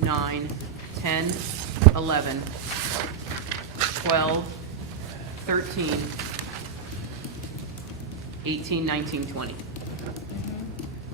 9, 10, 11, 12, 13, 18, 19, 20.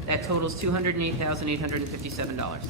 That totals $208,857.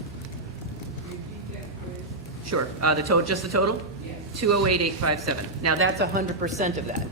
Sure. The total, just the total? Yes. 208,857. Now that's 100% of that.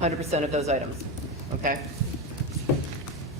100% of those items. Okay.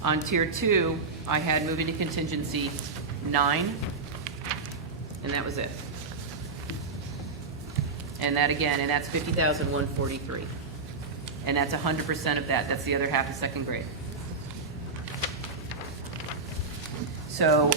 On tier 2, I had moving to contingency 9, and that was it. And that again, and that's 50,143. And that's 100% of that. That's the other half of second grade. So,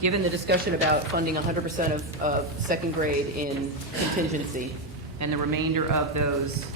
given the discussion about funding 100% of second grade in contingency, and the remainder of those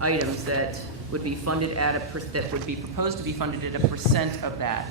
items that would be funded at that would be proposed to be funded at 1% of that.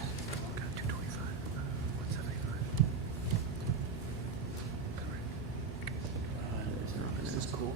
Is this cool?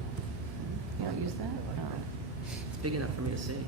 Yeah, I'll use that. It's big enough for me to see.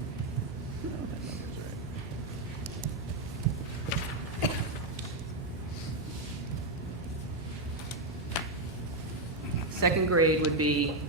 Second grade would be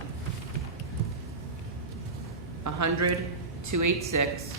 100,286,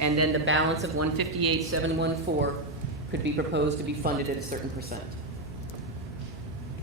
and then the balance of 158,714 could be proposed to be funded at a certain percent.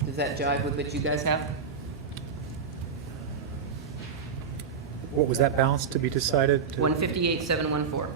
Does that jive with what you guys have? What was that balance to be decided? 158,714.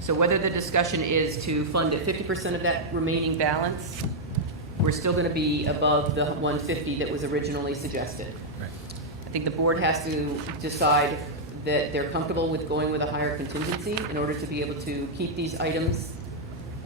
So whether the discussion is to fund at 50% of that remaining balance, we're still going to be above the 150 that was originally suggested. Right. I think the board has to decide that they're comfortable with going with a higher contingency in order to be able to keep these items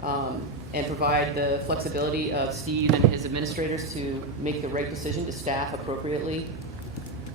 and provide the flexibility of Steve and his administrators to make the right decision to staff appropriately,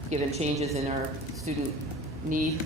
given changes in our student need.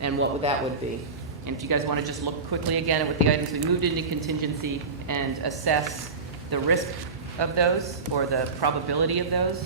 And what that would be. And if you guys want to just look quickly again at what the items we moved into contingency and assess the risk of those or the probability of those.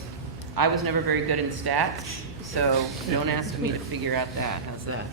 I was never very good in stats, so don't ask me to figure out that. How's that?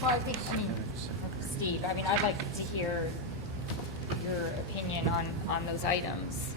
Well, I think, Steve, I'd like to hear your opinion on those items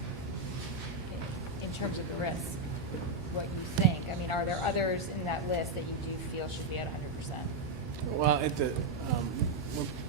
in terms of the risk, what you think. Are there others in that list that you do feel should be at 100%? Well, at the,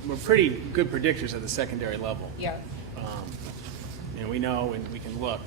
we're pretty good predictors at the secondary level. Yeah. You know, we know and we can look.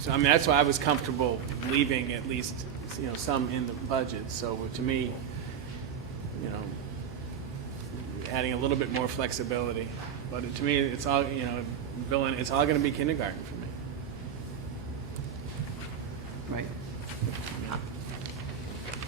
So, I mean, that's why I was comfortable leaving at least, you know, some in the budget. So to me, you know, adding a little bit more flexibility. But to me, it's all, you know, Bill, it's all going to be kindergarten for me. Right.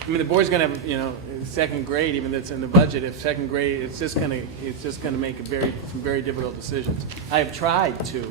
I mean, the board's going to have, you know, second grade, even that's in the budget. If second grade, it's just going to make some very difficult decisions. I have tried to.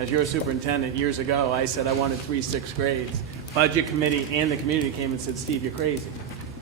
As your superintendent years ago, I said I wanted 3 6th grades. Budget committee and the community came and said, Steve, you're crazy.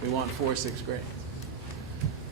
We want 4 6th grades.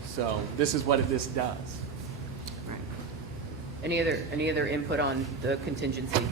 So this is what this does. Right. Any other input on the contingency?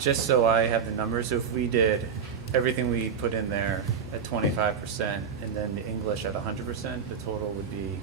Just so I have the numbers, so if we did everything we put in there at 25% and then the English at 100%, the total would be,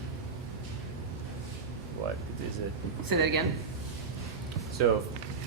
what is it? Say that again? So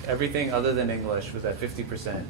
everything other than English was at 50%.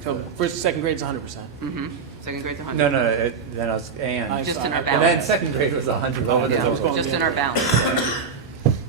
So first and second grade's 100%. Mm-hmm. Second grade's 100. No, then I was, and. Just in our And then balance. second grade was 100 over the Yeah, total. just in our balance.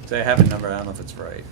So I have a number, I don't know if it's right.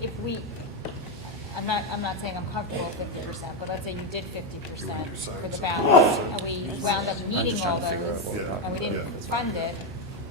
If we, I'm not saying I'm comfortable with 50%, but let's say you did 50% for the balance, and we wound up needing all those, and we didn't fund it,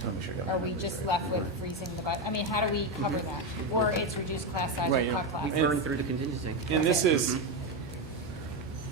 Let me make sure I got are my we numbers just right. left with freezing the budget? I mean, how do we cover that? Or it's reduced class size or Right, cut yeah. classes? We burned through the contingency. And this is,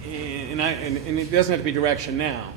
and it doesn't have to be direction now,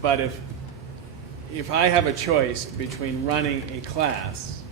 but if I have a choice between running a class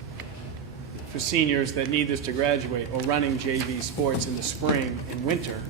for seniors that need this to graduate or running JV sports in the spring and winter,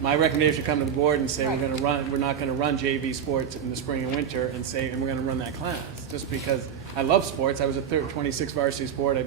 my recommendation would come to the board and say we're not going to run JV sports in the spring and winter and we're going to run that class. Just because I love sports, I was a 26 varsity sport,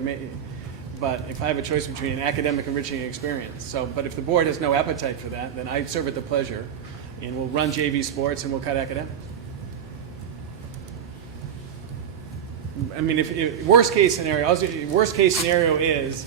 but if I have a choice between an academic enriching experience, but if the board has no appetite for that, then I serve at the pleasure, and we'll run JV sports and we'll cut academics. I mean, if worst case scenario is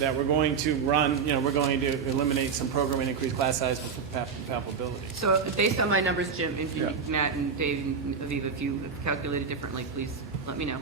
that we're going to run, you know, we're going to eliminate some program and increase class size for palpability. So based on my numbers, Jim, if you, Matt and Dave and Aviva, if you have calculated differently, please let me know.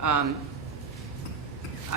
I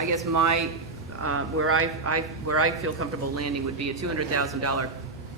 guess where I feel comfortable landing would be a $200,000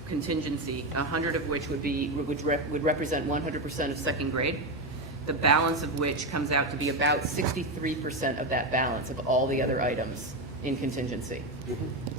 contingency, 100 of which would represent 100% of second grade. The balance of which comes out to be about 63% of that balance of all the other items in contingency.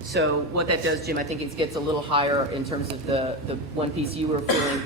So what that does, Jim, I think it gets a little higher in terms of the one piece you were feeling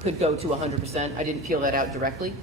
could go to 100%. I didn't feel that out directly,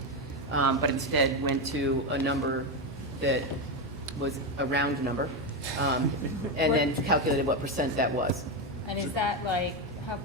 but instead went to a number that was a round number, and then calculated what percent that was. And is that like, how,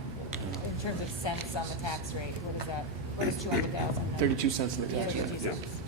in terms of cents on the tax rate, what is that? What is 200,000? 32 cents in the tax rate. 32 cents.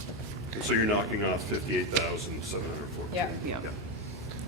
So you're knocking off 58,740. Yeah. Yeah.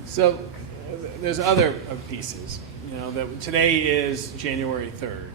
So there's other pieces, you know, that today is January 3rd.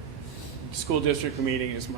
School district meeting is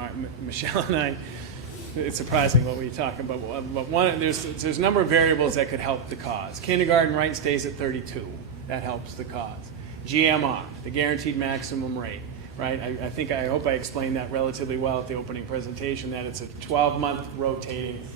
Michelle and I, it's surprising what we talk about, but there's a number of variables that could help the cause. Kindergarten rate stays at 32. That helps the cause. GMR, the guaranteed maximum rate, right? I hope I explained that relatively well at the opening presentation, that it's a 12-month rotating,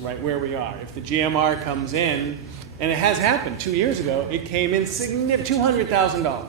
right where we are. If the GMR comes in, and it has happened 2 years ago, it came in significant, $200,000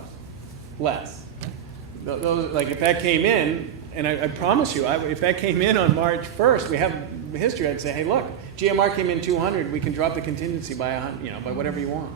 less. Like if that came in, and I promise you, if that came in on March 1st, we have history, I'd say, hey, look, GMR came in 200, we can drop the contingency by 100, you know, by whatever you want.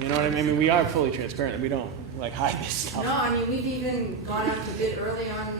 You know what I mean? I mean, we are fully transparent. We don't like hide this stuff. No, I mean, we've even gone out to bid early on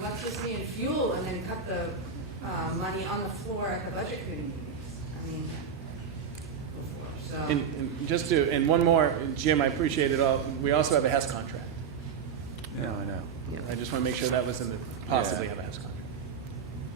electricity and fuel and then cut the money on the floor at the budget committee meetings. I mean, before, so. And one more, Jim, I appreciate it all. We also have a HES contract. No, I know. I just want to make sure that was in the, possibly have a HES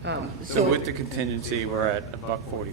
contract. So with the contingency, we're at $1.44.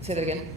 Say that again?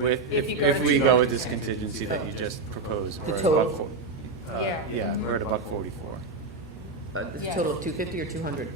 If we go with this contingency that you just proposed, The we're at total? yeah, we're at $1.44. It's a total of 250 or 200?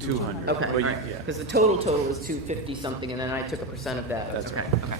200. Okay, all Well, right, yeah. because the total is 250 something, and then I took a percent of that. That's Okay, right. okay.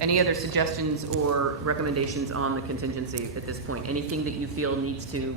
Any other suggestions or recommendations on the contingency at this point? Anything that you feel needs to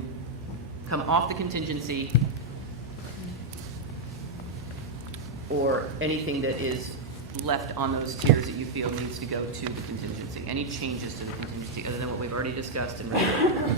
come off the contingency? Or anything that is left on those tiers that you feel needs to go to the contingency? Any changes to the contingency other than what we've already discussed and read?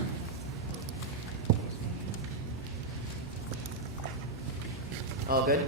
All good?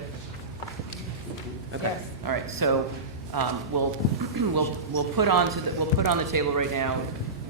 Okay, all right, so, we'll put on the table right now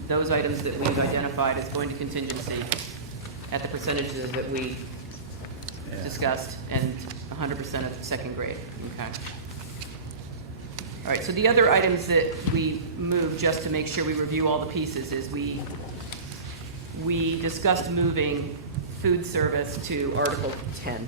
those items that we've identified as going to contingency at the percentages that we discussed, and 100% of second grade, okay? All right, so the other items that we moved, just to make sure we review all the pieces, is we discussed moving food service to Article 10.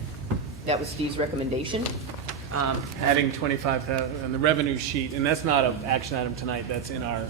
That was Steve's recommendation. Adding 25,000 on the revenue sheet, and that's not an action item tonight, that's in our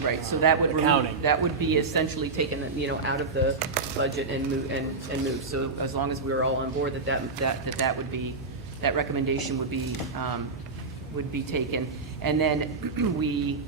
Right, so that would accounting. that would be essentially taken, out of the budget and move. So as long as we were all on board that would be, that recommendation would be taken. And then we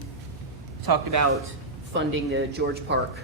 talked about funding the George Park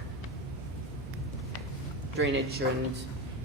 drainage and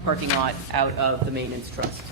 parking lot out of the maintenance trust.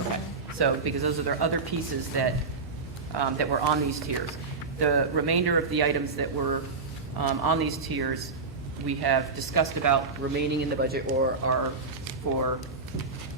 Okay, so because those are the other pieces that were on these tiers. The remainder of the items that were on these tiers, we have discussed about remaining in the budget or are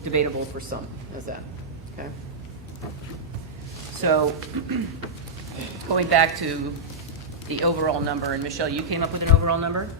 debatable for some. How's that? Okay. So going back to the overall number, and Michelle, you came up with an overall number?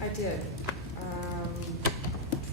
I did.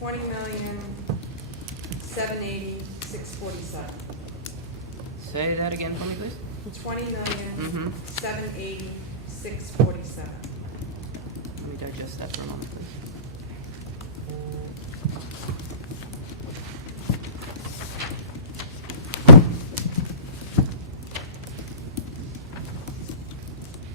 20,780,647. Say that again for me, please. 20,780,647. Let me digest that for a moment, please.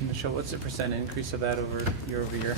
Michelle, what's the percent increase of that year over year?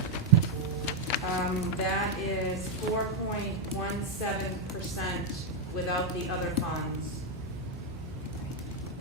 That is 4.17% without the other funds.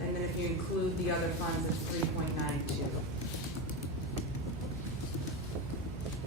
And then if you include the other funds, it's 3.92.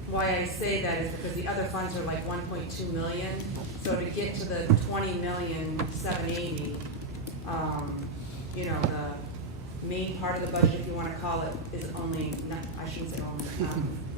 Why I say that is because the other funds are like 1.2 million. So to get to the 20,780,000, the main part of the budget, if you want to call it, is only, I shouldn't say only,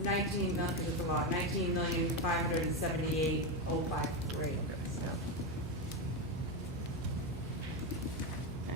19 million, because it's a lot, 19,578,053.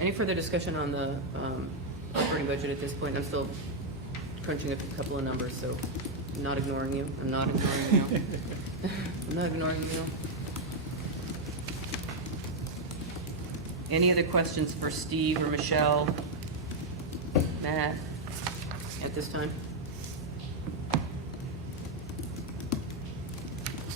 Any further discussion on the operating budget at this point? I'm still crunching a couple of numbers, so I'm not ignoring you. I'm not ignoring you. I'm not ignoring you. Any other questions for Steve or Michelle? Matt, at this time?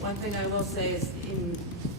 One thing I will say is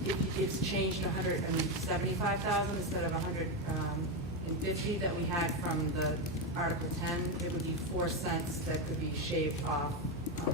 if it's changed to 175,000 instead of 150 that we had from the Article 10, it would be 4 cents that could be shaved off the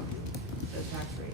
tax rate.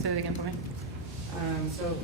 Say that again for me. So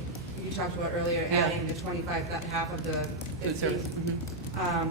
you talked about earlier adding the 25, that half of the Food 50. service.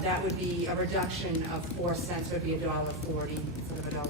That would be a reduction of 4 cents, so it'd be $1.40 instead of $1.44.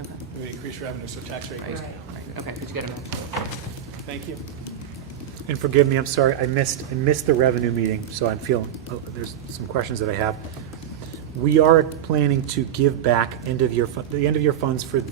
Okay. We increase revenue, so tax rate goes Right. down. Okay, did you get it? Thank you. And forgive me, I'm sorry, I missed the revenue meeting, so I'm feeling, there's some questions that I have. We are planning to give back the end of year funds for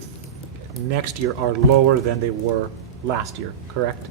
next year are lower than they were last year, correct?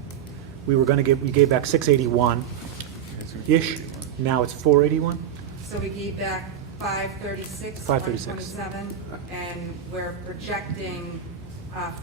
We gave back 681-ish, now it's 481? So we gave back 536, 536. 127, and we're projecting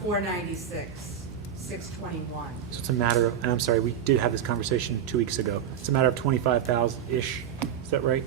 496, 621. So it's a matter of, and I'm sorry, we did have this conversation 2 weeks ago, it's a matter of 25,000-ish, is that right?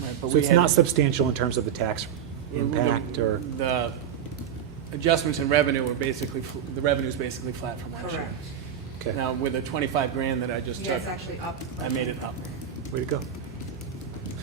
Right, but So we it's had- not substantial in terms of the tax impact, or? The adjustments in revenue were basically, the revenue is basically flat from last year. Correct. Okay. Now, with the 25 grand that I just Yeah, took, it's actually up. I made it up. Way to go.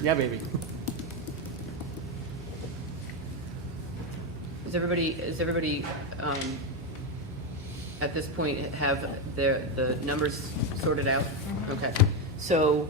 Yeah, baby. Is everybody, at this point have the numbers sorted out? Okay, so,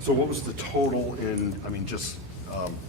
So what was the total in, I mean, just,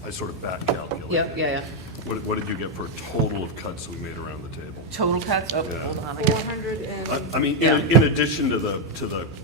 I sort of back calculated. yeah. What did you get for a total of cuts we made around the table? Total cuts? Oh, Yeah. hold on, I got it. 400 and, I mean, Yeah. in addition to the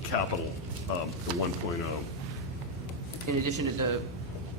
capital, the 1.0. In addition to the,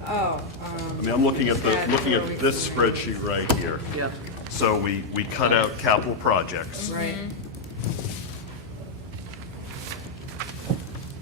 oh, I mean, I'm looking at this spreadsheet right here. yeah, So we cut out capital projects. right.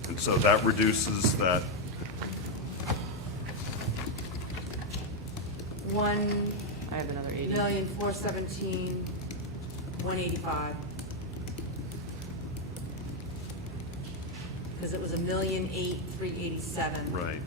And so that reduces that, 1 I have another 80. million, 417, 185. Because it was 1,008,387. right.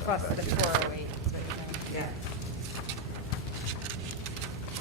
Plus the 408, is what you're saying. Yeah.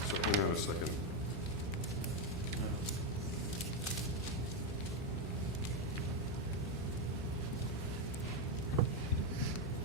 So hang on a second.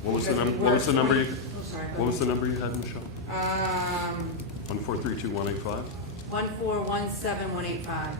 What was the number you, Oh, sorry. what was the number you had, Michelle? 1432185? 1417185.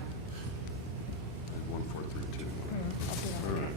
1432185. All right.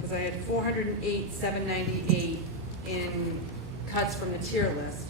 Because I had 408,798 in cuts from the tier list,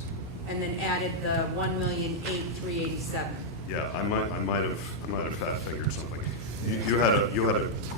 and then added the 1,008,387. Yeah, I might have fat fingered something. You had a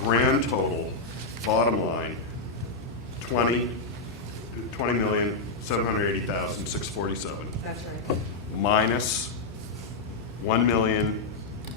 grand total, bottom line, 20,780,647 That's right. minus 1,000,000.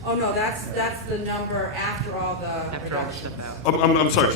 Oh, no, that's the number after all the After all the reductions. stuff out. I'm sorry.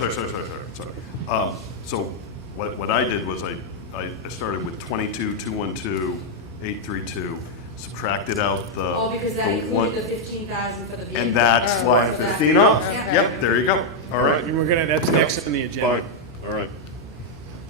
So what I did was I started with 22,212,832, subtracted out the. Oh, because that the one- included the 15,000 for the vehicle. And that's why 15 off. Yeah. Yep, there you go. All right. That's next on the agenda. Fine. All right,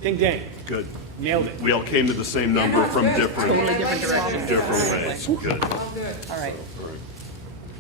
Ding dang, good. nailed it. We all came to the same Yeah, number no, from good. different, Okay, I Totally different like that. directions. different ways. Good. Oh, good. All right.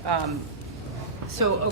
All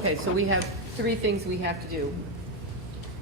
right. So we have 3 things we have to do.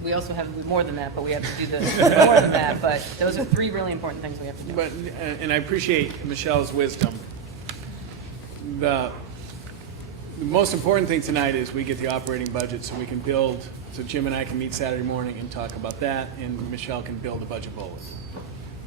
We also have more than that, but we have to do more than that, but those are 3 really important things we have to do. But, and I appreciate Michelle's wisdom. The most important thing tonight is we get the operating budget so we can build, so Jim and I can meet Saturday morning and talk about that, and Michelle can build a budget bullet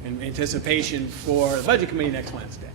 in anticipation for the budget committee next Wednesday.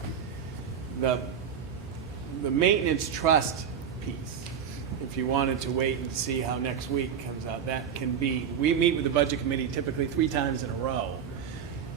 The maintenance trust piece, if you wanted to wait and see how next week comes out, that can be, we meet with the budget committee typically 3 times in a row.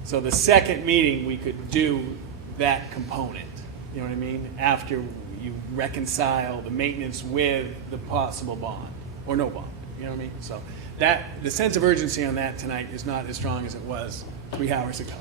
So the second meeting, we could do that component, you know what I mean? After you reconcile the maintenance with the possible bond, or no bond, you know what I mean? So that, the sense of urgency on that tonight is not as strong as it was 3 hours ago.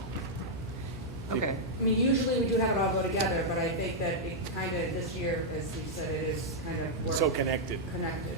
Okay. I mean, usually we do have it all go together, but I think that it kind of, this year, as you said, it is kind of work- So connected. connected.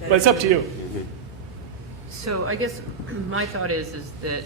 That But it's up to you. So I guess my thought is that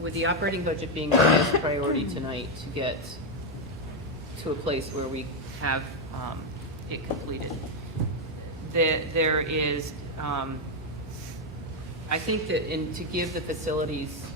with the operating budget being the highest priority tonight to get to a place where we have it completed, that there is, I think that to give the facilities,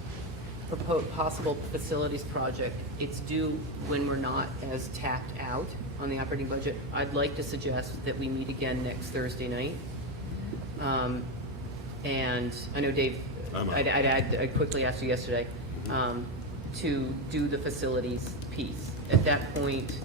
possible facilities project, it's due when we're not as tapped out on the operating budget. I'd like to suggest that we meet again next Thursday night. And I know Dave, I quickly asked you yesterday, to do the facilities piece. At that point,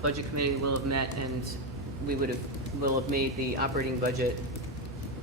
budget committee will have met and we will have made the operating budget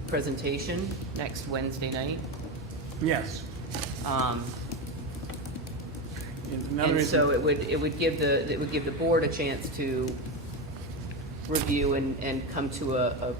presentation next Wednesday night. Yes. Another And reason- so it would give the board a chance to review and come to a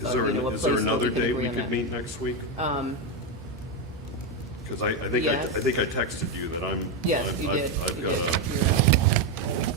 Is there place where another we can day agree we on could that. meet next week? Because I think Yes. I think I texted you that I'm. Yes, I've- you did. I've You got did. a, You're right.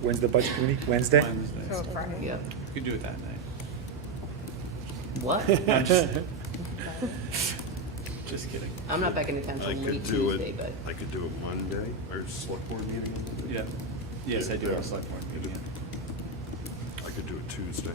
When's the budget committee? Wednesday? Wednesday. So Friday. Yeah. You could do it that night. What? Just kidding. I'm not back in town I till could late do Tuesday, it, but, I could do it Monday, or select board meeting on Monday? Yeah. Yes, I do Yeah. have a select board meeting. I could do it Tuesday.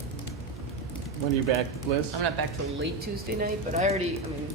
When are you back, Liz? I'm not back till late Tuesday night, but I mean,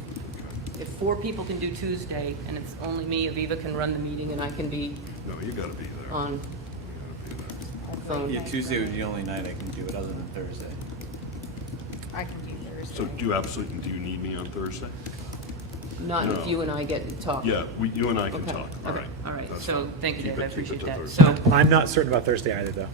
if 4 people can do Tuesday, and it's only me, Aviva can run the meeting, and I can be No, you gotta be there. on You gotta be there. phone. Yeah, Tuesday was the only night I can do it other than Thursday. I can do Thursday. So do you need me on Thursday? Not if No. you and I get to talk. Yeah, you and I can Okay, talk, all okay, right. all right. That's So, fine. thank you, Keep Dave, I it- keep it appreciate to that. Thursday. So, I'm not certain about Thursday either, though.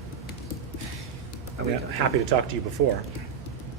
I mean, I'm happy to talk to you before.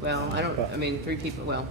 well, I mean, 3 people, well,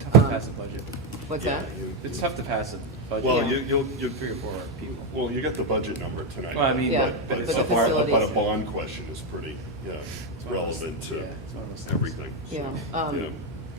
Tough to pass a budget. what's Yeah, that? It's tough to pass a budget. Well, Yeah. you'll, 3 or 4 people. well, you got the budget number tonight. Well, I mean, Yeah, But but it's the a bar- facilities. but a bond question is pretty, yeah, one of those- relevant to yeah, it's one of those things. everything. So, Yeah, yeah. You want a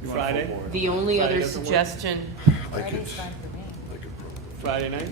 full Friday? board. The only Friday other doesn't work? suggestion, I could, Friday's fine for me. I could probably, Friday night?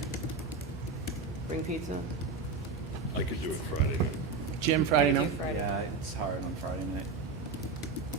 bring pizza. I could do it Friday night. Jim, Friday I can night? do Friday. Yeah, it's hard on Friday night.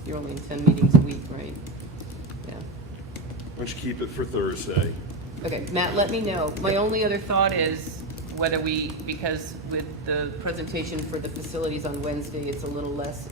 You're only in 10 meetings a week, right? Yeah. Why don't you keep it for Thursday? Okay, Matt, let me know. My only other thought is whether because with the presentation for the facilities on Wednesday, it's a little less,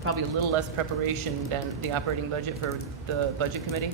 probably a little less preparation than the operating budget for the budget committee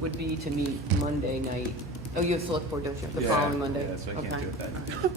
would be to meet Monday night. Oh, you have select board, don't you? The Yeah, following Monday? yeah, so I can't Okay. do it that All right.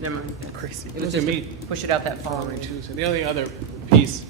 Never mind. Crazy. It was Those are just to push it out that following Following week. Tuesday. The only other piece,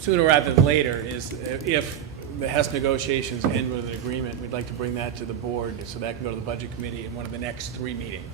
sooner rather than later, is if the HES negotiations end with an agreement, we'd like to bring that to the board so that can go to the budget committee in one of the next 3 meetings,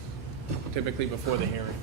typically before the hearing.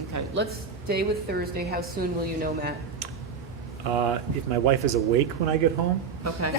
Okay, let's stay with Thursday. How soon will you know, Matt? If my wife is awake when I get home, Okay.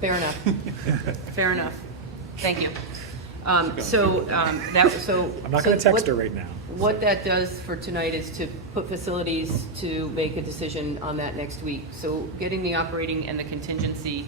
Fair enough. Fair enough. Thank you. So, I'm not going to text her right now. What that does for tonight is to put facilities to make a decision on that next week. So getting the operating and the contingency,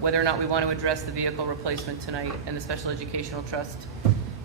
whether or not we want to address the vehicle replacement tonight and the special educational trust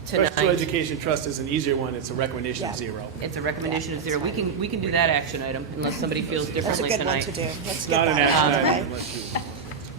tonight. Special Education Trust is an easier one, it's a recommendation of Yeah. 0. It's a recommendation of Yeah, 0. that's We can do that action item unless somebody feels That's a differently good one tonight. to do. Let's It's get not an that action out of the item way. unless you...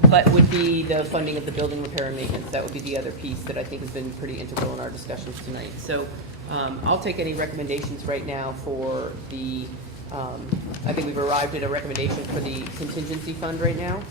But would be the funding of the building repair and maintenance. That would be the other piece that I think has been pretty integral in our discussions tonight. So I'll take any recommendations right now for the, I think we've arrived at a recommendation for the contingency fund right now.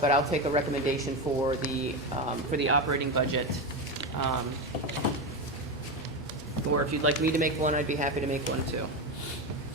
But I'll take a recommendation for the operating budget. Or if you'd like me to make one, I'd be happy to make one too.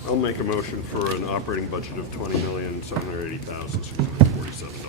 I'll make a motion for an operating budget of $20,780,647.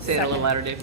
Say it a little louder, Dave.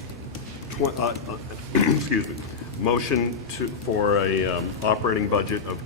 Excuse me. Motion for a operating budget of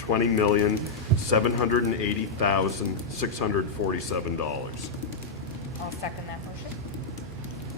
$20,780,647. I'll second that motion.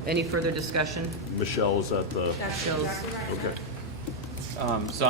Any further discussion? Michelle, is that the, That's Shows- exactly right. okay. So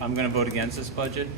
I'm gonna vote against this budget.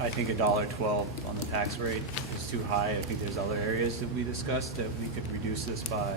I think $1.12 on the tax rate is too high. I think there's other areas that we discussed that we could reduce this by.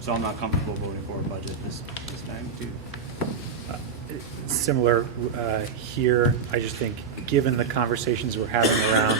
So I'm not comfortable voting for a budget this time too. Similar here, I just think, given the conversations we're having around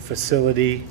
facility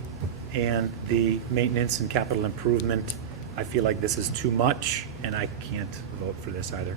and the maintenance and capital improvement, I feel like this is too much, and I can't vote for this either.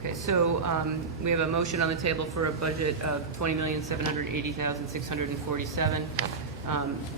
Okay, so we have a motion on the table for a budget of $20,780,647.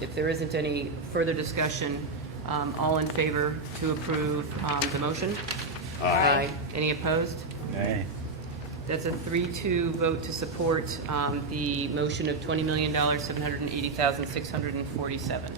If there isn't any further discussion, all in favor to approve the motion? Aye. Any opposed? Nay. That's a 3-2 vote to support the motion of $20,780,647.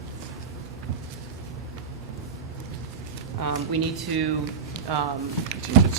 We need to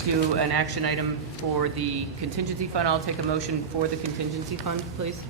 do an action item for the contingency fund. I'll take a motion for the contingency fund, please.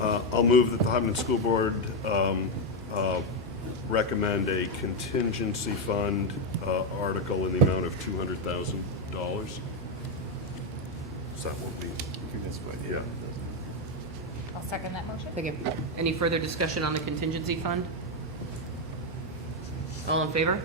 I'll move that the Hopkinton School Board recommend a contingency fund article in the amount of $200,000. So that won't be, I think that's what. yeah. I'll second that motion. Thank you. Any further discussion on the contingency fund? All in favor?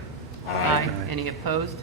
Aye. Any opposed?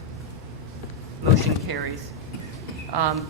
Motion carries.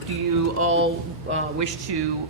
Do you all wish to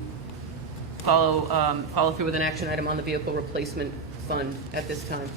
follow through with an action item on the vehicle replacement fund at this time?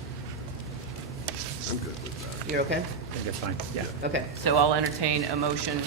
I'm good with that. You're okay? I think it's fine, yeah. Okay, so I'll entertain a motion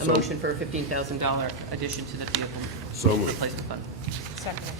a motion for a $15,000 addition to the vehicle So moved. replacement fund. Second.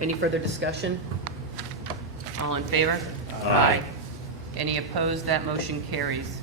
Any further discussion? All in favor? Aye. Any opposed? That motion carries.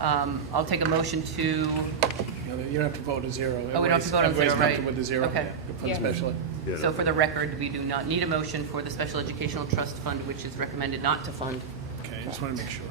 I'll take a motion to, You don't have to vote a zero. Oh, we don't have to vote on Everybody's zero, right. comfortable with the zero, Okay. yeah, for the Yeah. special ed. Yeah. so for the record, we do not need a motion for the Special Educational Trust Fund, which is recommended not to fund Okay, I just want to make sure.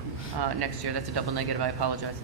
next year. That's a double negative, I apologize.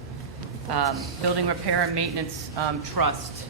Building Repair and Maintenance Trust,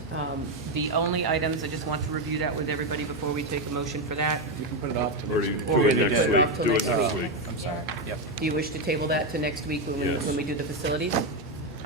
the only items, I just want to review that with everybody before we take a motion for that. You can put it off to next Already week. do it next did. week, Off till do it next next week. week. I'm sorry, yep. Do you wish to table that to next week Yes. when we do the facilities? All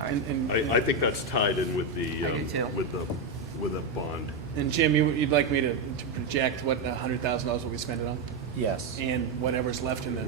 right. I think that's tied in with the, I do too. with the bond. And Jim, you'd like me to project what $100,000 will we spend it on? Yes. And whatever's left in the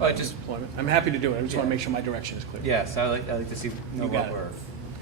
Oh, just- deployment? I'm happy to do it, I just want Yeah. to make sure my direction is clear. Yes, I like to see, know You got what it. we're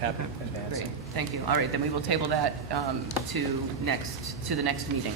Happy. Great, advancing. thank you. All right, then we will table that to the next meeting.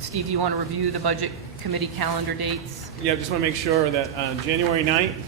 Steve, you want to review the Budget Committee calendar dates? Yeah, just want to make sure that January 9th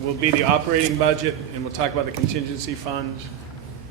will be the operating budget, and we'll talk about the contingency fund,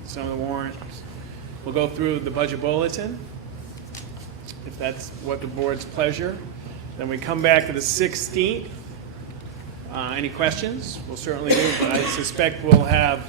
some of the warrants. We'll go through the budget bulletin, if that's what the board's pleasure. Then we come back to the 16th. Any questions? We'll certainly do, but I suspect we'll have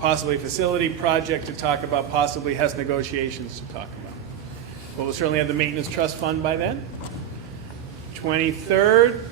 possibly facility project to talk about, possibly HES negotiations to talk about. But we'll certainly have the maintenance trust fund by then. 23rd,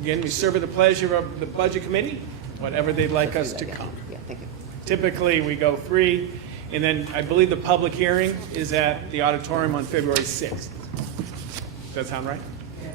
again, we serve at the pleasure of the budget committee, whatever they'd like us to come. Yeah, thank you. Typically, we go 3, and then I believe the public hearing is at the auditorium on February 6th. Does that sound right?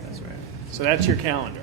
That's right. So that's your calendar.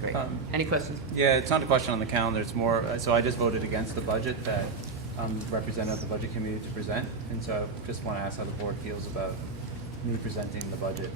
Great. Any questions? Yeah, it's not a question on the calendar, it's more, so I just voted against the budget that I'm representing of the budget committee to present, and so I just want to ask how the board feels about me presenting the budget.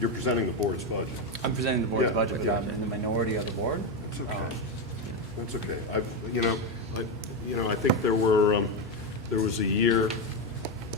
You're presenting the board's budget. I'm presenting the board's Yeah, budget, but yeah. I'm in the minority of the board. That's okay. Um, That's okay. I think there was a year,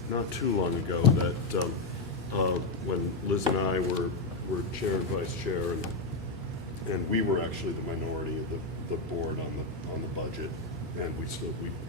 not too long ago, that when Liz and I were chair and vice chair, and we were actually the minority of the board on the budget, and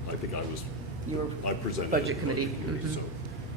I think I presented. Budget at the committee. so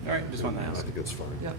All right, just wanted to I ask. think it's fine. Yep.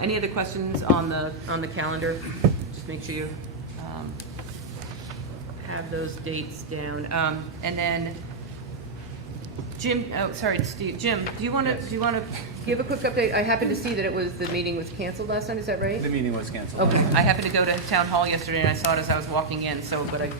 Any other questions on the calendar? Just make sure you have those dates down. And then, Jim, Steve, Jim, do you want to give a quick update? I happened to see that the meeting was canceled last night, is that right? The meeting was canceled. Okay, I happened to go to town hall yesterday and I saw it as I was walking in, but I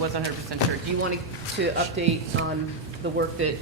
wasn't 100% sure. Do you want to update on the work that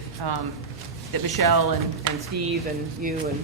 Michelle and Steve and you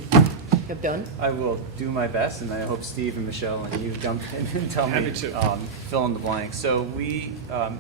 have done? I will do my best, and I hope Steve and Michelle and you jump in and tell me, Happy to. fill in the blanks. So we, I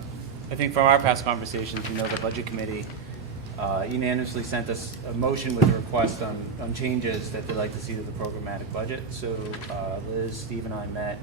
think from our past conversations, the budget committee unanimously sent us a motion with a request on changes that they'd like to see to the programmatic budget. So Liz, Steve, and I met.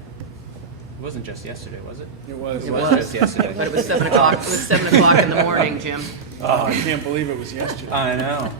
It wasn't just yesterday, was it? It was. It was just yesterday. But it was 7 o'clock, it was 7 o'clock in the morning, Jim. Oh, I can't believe it was yesterday. I know.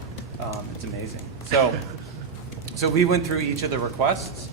It's amazing. So we went through each of the requests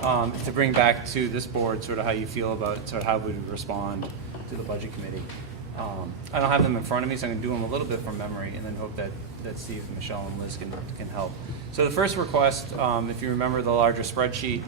to bring back to this board sort of how you feel about sort of how we would respond to the budget committee. I don't have them in front of me, so I'm going to do them a little bit from memory and then hope that Steve, Michelle, and Liz can help. So the first request, if you remember the larger spreadsheet,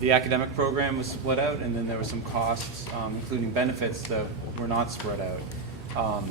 the academic program was split out, and then there were some costs, including benefits, that were not spread out.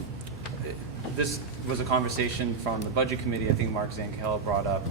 This was a conversation from the budget committee, I think Mark Zankella brought up,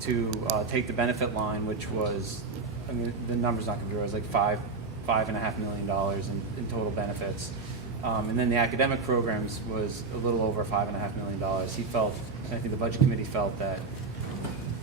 to take the benefit line, which was, the number's not going to be right, it was like $5.5 million in total benefits. And then the academic programs was a little over $5.5 million. He felt, I think the budget committee felt that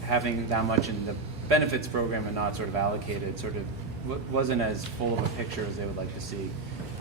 having that much in the benefits program and not sort of allocated wasn't as full of a picture as they would like to see.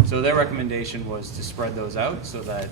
So their recommendation was to spread those out so that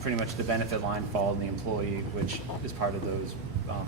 pretty much the benefit line followed the employee, which is part of those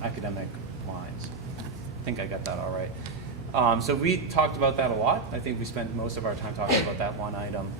academic lines. I think I got that all right. So we talked about that a lot. I think we spent most of our time talking about that one item.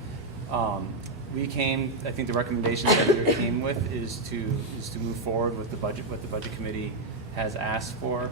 I think the recommendation that we came with is to move forward with the budget, what the budget committee has asked for,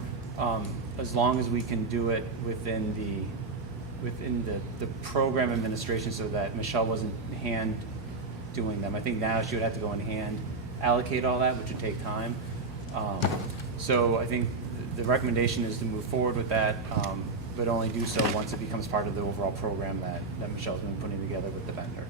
as long as we can do it within the program administration, so that Michelle wasn't hand doing them. I think now she would have to go in hand allocate all that, which would take time. So I think the recommendation is to move forward with that, but only do so once it becomes part of the overall program that Michelle's been putting together with the vendor.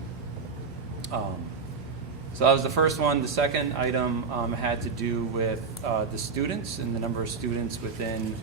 So that was the first one. The second item had to do with the students and the number of students within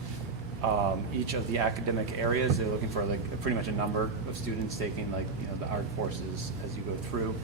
each of the academic areas. They're looking for like pretty much a number of students taking the art courses as you go through.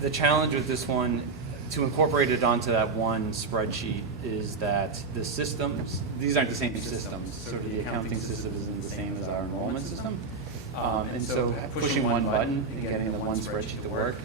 The challenge with this one, to incorporate it onto that one spreadsheet, is that the systems, these aren't the same systems. Sort of the accounting system isn't the same as our enrollment system. And so pushing one button and getting the one spreadsheet to work,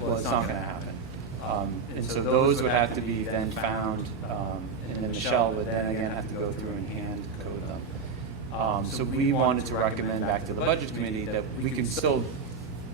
well, it's not going to happen. And so those would have to be then found, and then Michelle would then again have to go through and hand code them. So we wanted to recommend back to the budget committee that we can still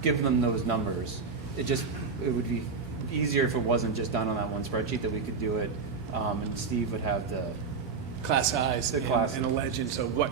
give them those numbers. It would be easier if it wasn't just done on that one spreadsheet, that we could do it, and Steve would have the Class size and a legend, so what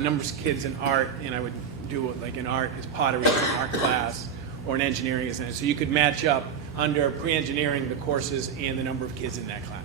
numbers of kids in art, and I would do it like in art is pottery is an art class, or in engineering is an, so you could match up under pre-engineering the courses and the number of kids in that class.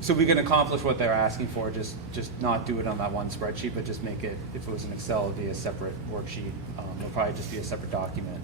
So we can accomplish what they're asking for, just not do it on that one spreadsheet, but just make it, if it was in Excel, it'd be a separate worksheet. It'll probably just be a separate document.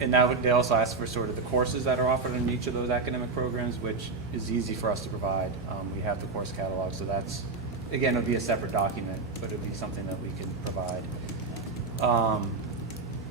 And they also ask for sort of the courses that are offered in each of those academic programs, which is easy for us to provide. We have the course catalog, so that's, again, it'll be a separate document, but it'll be something that we can provide.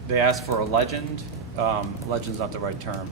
They asked for a legend. Legend's not the right term.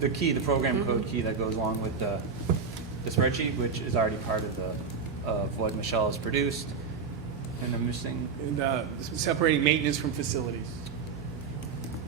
The key, the program code key that goes along with the spreadsheet, which is already part of what Michelle has produced. And I'm missing. And separating maintenance from facilities.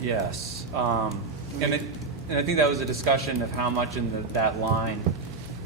Yes. And I think that was a discussion of how much in that line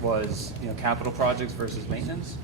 was capital projects versus maintenance.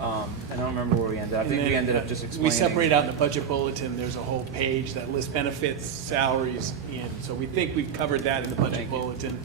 I don't remember where we ended up. I think we ended up just explaining. We separate out in the budget bulletin, there's a whole page that lists benefits, salaries, and so we think we've covered that in the budget bulletin.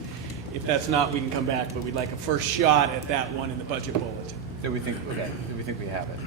If that's not, we can come back, but we'd like a first shot at that one in the budget bulletin. We think we have it.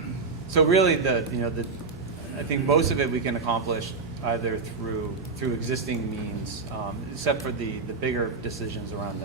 So really, I think most of it we can accomplish either through existing means, except for the bigger decisions around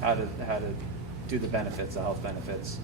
how to do the benefits, the health benefits,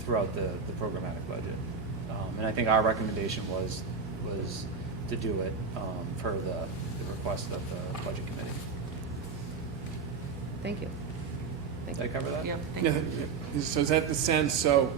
throughout the programmatic budget. And I think our recommendation was to do it per the request of the budget committee. Thank you. Did I cover that? Yeah, thank you. Yeah, so is that the sense? So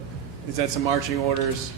is that some marching orders?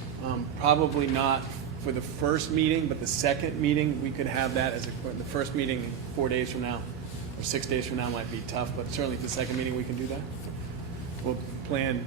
Probably not for the first meeting, but the second meeting, we could have that as the first meeting 4 days from now, or 6 days from now might be tough, but certainly the second meeting we can do that. We'll plan.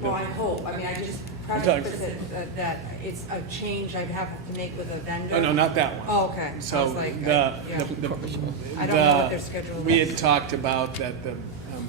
Well, I hope. I mean, I just preface it that it's a change I have to make with a vendor. Oh, no, not that one. Oh, okay. So I was like, I don't know what their schedule is. We had talked about that the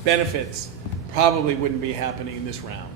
benefits probably wouldn't be happening in this round.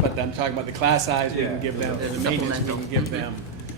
But I'm talking about the class size we can give them, and the maintenance we can give them,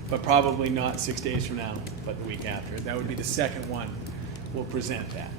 but probably not 6 days from now, but the week after. That would be the second one. We'll present that.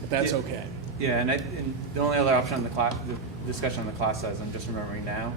But that's okay. Yeah, and the only other option on the discussion on the class size, I'm just remembering now,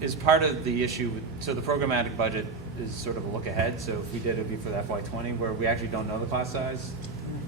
is part of the issue. So the programmatic budget is sort of a look ahead. So if we did, it would be for the FY20, where we actually don't know the class size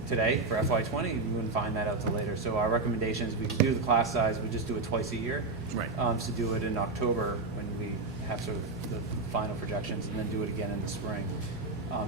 today for FY20. We wouldn't find that out till later. So our recommendation is we can do the class size. We just do it twice a year. Right. So do it in October when we have sort of the final projections, and then do it again in the spring.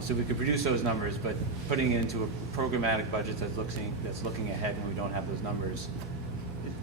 So we could produce those numbers, but putting it into a programmatic budget that's looking ahead when we don't have those numbers,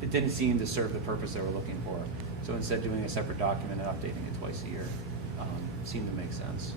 it didn't seem to serve the purpose they were looking for. So instead, doing a separate document and updating it twice a year seemed to make sense.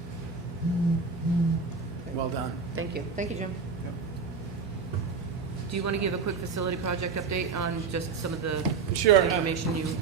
Well done. Thank you. Thank you, Jim. Yep. Do you want to give a quick facility project update on just some of the Sure. information you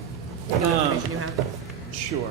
have? Sure.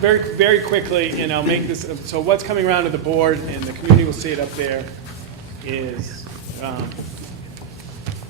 Very, very quickly, and I'll make this, so what's coming around to the board, and the community will see it up there, is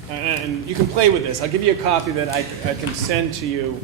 and you can play with this. I'll give you a copy that I can send to you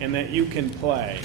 and that you can play.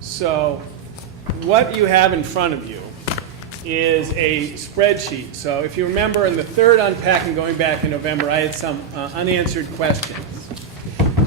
So what you have in front of you is a spreadsheet. So if you remember in the third unpacking going back in November, I had some unanswered questions.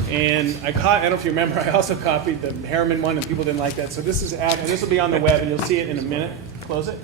And I don't know if you remember, I also copied the Harriman one, and people didn't like that. So this is and this will be on the web, and you'll see it in a minute. Close it.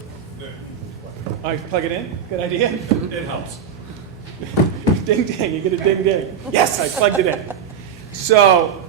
All right, plug it in. Good idea. It helps. Ding ding, you get a ding ding. Yes, I plugged it in. So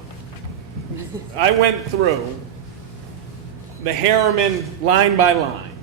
I went through the Harriman line by line,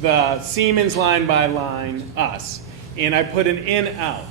the Siemens line by line, us, and I put an in out.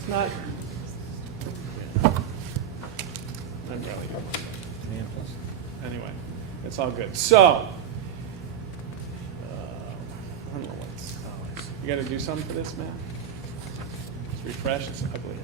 It's not. Anyway, it's all good. So, I don't know what's. You got to do something for this, Matt? Let's refresh. It's ugly.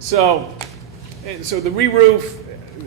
So the re-roof.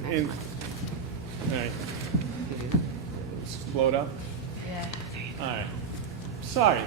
All right. Let's blow it up. Yeah. All right. Sorry.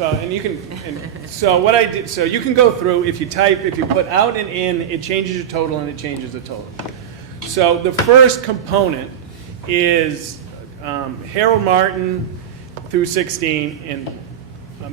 And you can. So what I did. So you can go through. If you put out and in, it changes your total and it changes the total. So the first component is Harold Martin through 16, and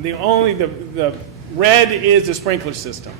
the red is the sprinkler system,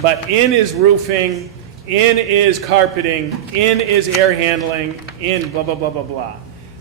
but in is roofing, in is carpeting, in is air handling, in blah blah blah blah blah.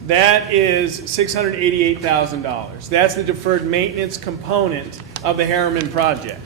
That is $688,000. That's the deferred maintenance component of the Harriman project.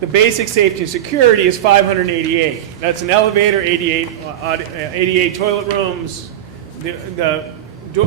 The basic safety and security is $588. That's an elevator, 88 toilet rooms.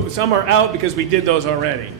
Some are out because we did those already.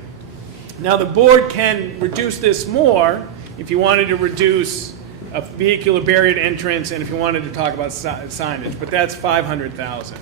Now the board can reduce this more if you wanted to reduce a vehicular barrier entrance and if you wanted to talk about signage, but that's $500,000.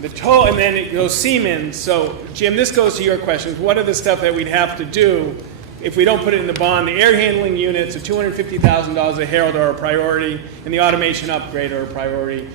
The total, and then it goes Siemens. So Jim, this goes to your questions. What are the stuff that we'd have to do if we don't put it in the bond? The air handling units of $250,000 at Harold are a priority, and the automation upgrade are a priority.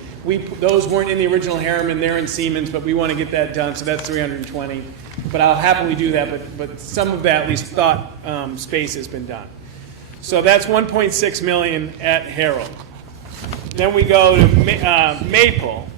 Those weren't in the original Harriman, they're in Siemens, but we want to get that done, so that's $320,000. But I'll happily do that, but some of that, at least thought space, has been done. So that's $1.6 million at Harold. Then we go to Maple.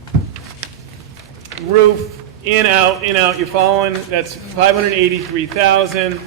Roof, in, out, you're following, that's $583,000.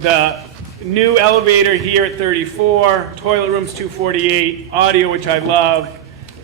The new elevator here at 34, toilet rooms 248, audio, which I love,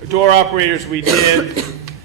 door operators we did,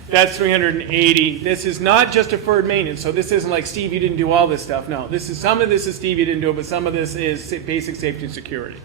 that's $380. This is not just deferred maintenance, so this isn't like, Steve, you didn't do all this stuff. No, some of this is Steve, you didn't do it, but some of this is basic safety and security.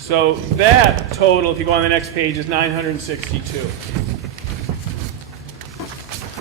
So that total, if you go on the next page, is $962.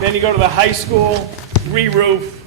Then you go to the high school, re-roof.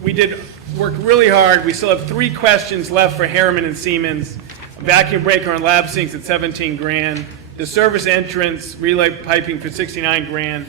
We did work really hard. We still have 3 questions left for Harriman and Siemens. Vacuum breaker and lab sinks at $17,000. The service entrance, relay piping for $69,000.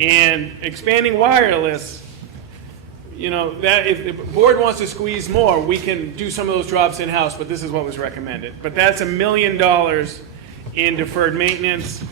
And expanding wireless, that if the board wants to squeeze more, we can do some of those drops in-house, but this is what was recommended. But that's $1 million in deferred maintenance.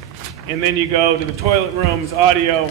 And then you go to the toilet rooms, audio,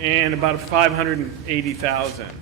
and about $580,000.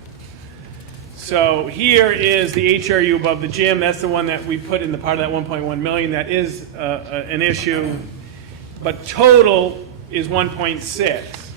So here is the HRU above the gym. That's the one that we put in the part of that $1.1 million. That is an issue. But total is 1.6.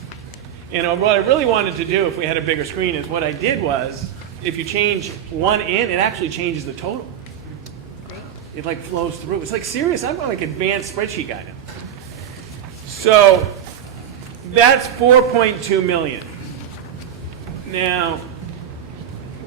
And what I really wanted to do, if we had a bigger screen, is what I did was, if you change one in, it actually changes the total. It like flows through. It's like serious. I'm like advanced spreadsheet guy now. So that's $4.2 million. Now,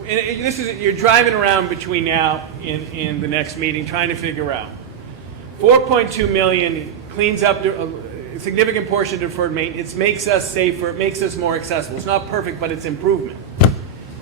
you're driving around between now and the next meeting trying to figure out. $4.2 million cleans up a significant portion of deferred maintenance. It makes us safer. It makes us more accessible. It's not perfect, but it's improvement.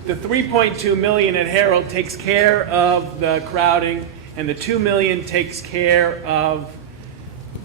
The $3.2 million at Harold takes care of the crowding, and the $2 million takes care of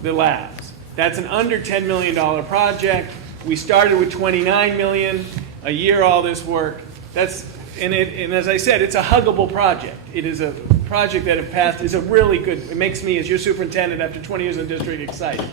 the labs. That's an under $10 million project. We started with $29 million a year, all this work. And as I said, it's a huggable project. It is a project that, if passed, is a really good, it makes me, as your superintendent after 20 years in the district, excited.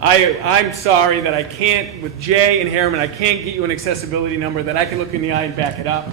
I'm sorry that I can't, with Jay and Harriman, I can't get you an accessibility number that I can look in the eye and back it up.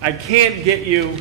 I can't get you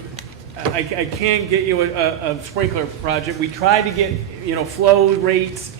a sprinkler project. We tried to get, flow rates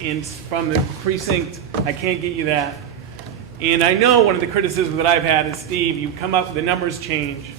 from the precinct. I can't get you that. And I know one of the criticisms that I've had is, Steve, you come up, the numbers change.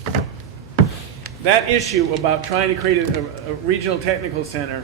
That issue about trying to create a regional technical center,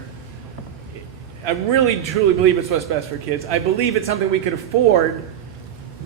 I really truly believe it's what's best for kids. I believe it's something we could afford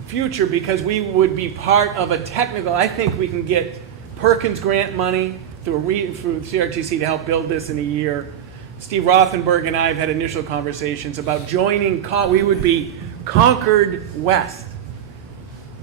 future because we would be part of a technical, I think we can get Perkins grant money through CRTC to help build this in a year. Steve Rothenberg and I have had initial conversations about joining, we would be Concord West.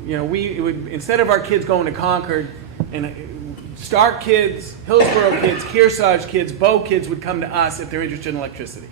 We would, instead of our kids going to Concord, and Stark kids, Hillsborough kids, Kearsarge kids, Bow kids would come to us if they're interested in electricity.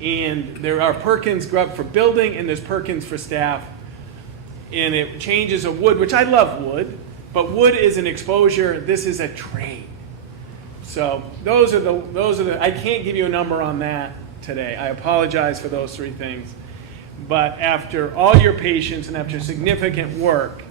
And there are Perkins for building, and there's Perkins for staff. And it changes of wood, which I love wood, but wood is an exposure. This is a trade. So those are the. I can't give you a number on that today. I apologize for those three things. But after all your patience and after significant work,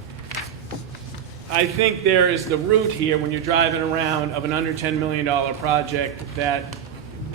I think there is the route here when you're driving around of an under $10 million project that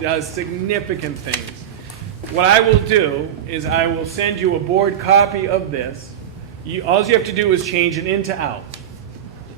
does significant things. What I will do is I will send you a board copy of this. All you have to do is change an in to out,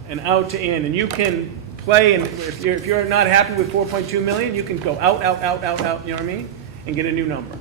and out to in, and you can play. And if you're not happy with 4.2 million, you can go out, out, out, out, out. You know what I mean? And get a new number.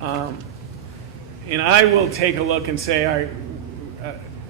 And I will take a look and say,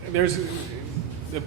there's the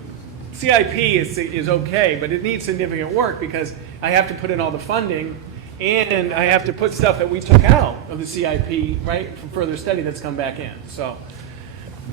CIP is okay, but it needs significant work because I have to put in all the funding. And I have to put stuff that we took out of the CIP, right, for further study that's come back in. So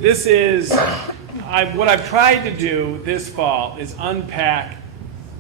this is, what I've tried to do this fall is unpack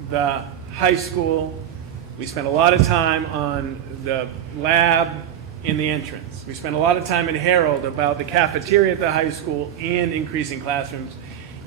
the high school. We spent a lot of time on the lab in the entrance. We spent a lot of time in Herald about the cafeteria at the high school and increasing classrooms.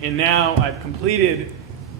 And now I've completed,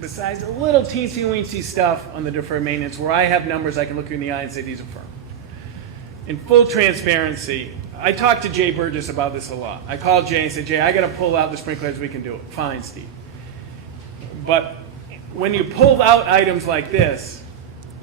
besides a little teensy-weensy stuff on the deferred maintenance, where I have numbers I can look you in the eye and say these are firm. In full transparency, I talked to Jay Burgess about this a lot. I called Jay and said, Jay, I got to pull out the sprinklers, we can do it. Fine, Steve. But when you pull out items like this,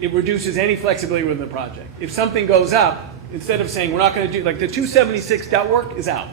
it reduces any flexibility within the project. If something goes up, instead of saying we're not going to do, like the 276 duct work is out.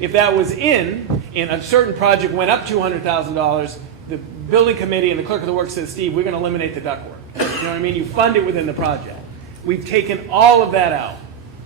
If that was in, and a certain project went up $200,000, the building committee and the clerk of the works says, Steve, we're going to eliminate the duct work. You know what I mean? You fund it within the project. We've taken all of that out.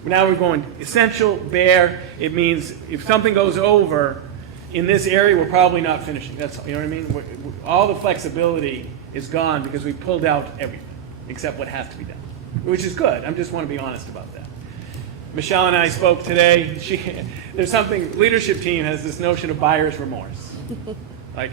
Now we're going essential, bare. It means if something goes over in this area, we're probably not finishing. That's all. You know what I mean? All the flexibility is gone because we pulled out everything except what has to be done, which is good. I just want to be honest about that. Michelle and I spoke today. There's something, leadership team has this notion of buyer's remorse. Like,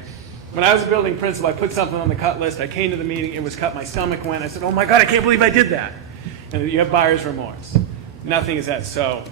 when I was a building principal, I put something on the cut list. I came to the meeting, it was cut, my stomach went. I said, oh my God, I can't believe I did that. And you have buyer's remorse. Nothing is that. So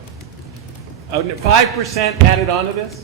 5% added onto this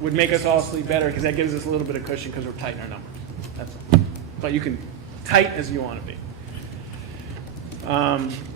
would make us all sleep better because that gives us a little bit of cushion because we're tight in our numbers. That's all. But you can tight as you want to be.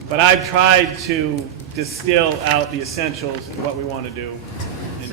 But I've tried to distill out the essentials and what we want to do.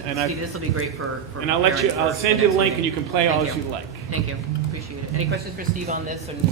And Steve, this will be great for and I'll send you the link and you can play all as you like. Thank you. Appreciate it. Any questions for Steve on this? And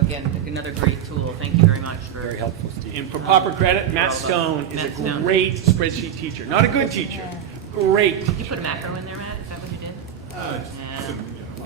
again, another great tool. Thank you very much. Very helpful, Steve. And for proper credit, Matt Stone is a great spreadsheet teacher. Not a good teacher. Great. Did you put a macro in there, Matt? Is that what you did?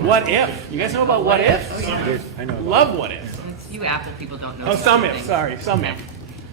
What if? You guys know about what if? Oh, yeah. I know. Love what if. You Apple people don't know. Oh, some if. things. Sorry, some if.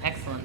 Excellent.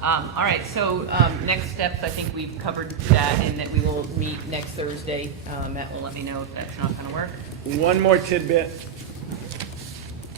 All right, so next steps, I think we've covered that and that we will meet next Thursday. Matt will let me know if that's not going to work. One more tidbit.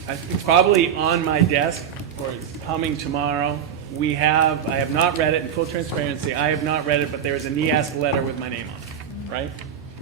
It's probably on my desk or it's coming tomorrow. I have not read it in full transparency. I have not read it, but there is a NEASC letter with my name on it, right?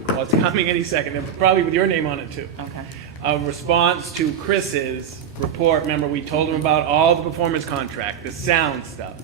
Well, it's coming any second, and probably with your name on it too. Okay. A response to Chris's report. Remember, we told him about all the performance contract, the sound stuff.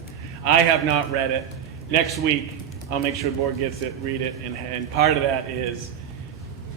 I have not read it. Next week, I'll make sure the board gets it, read it, and part of that is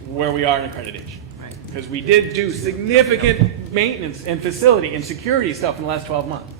where we are in accreditation. Right. Because we did do significant maintenance and facility and security stuff in the last 12 months.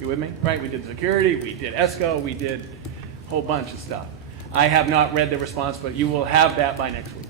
You with me? Right, we did security, we did ESCO, we did a whole bunch of stuff. I have not read the response, but you will have that by next week.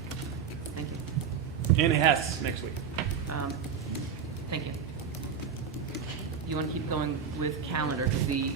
Thank you. In Hess next week. Thank you. You want to keep going with calendar, because we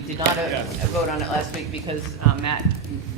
did not vote on it last week because Matt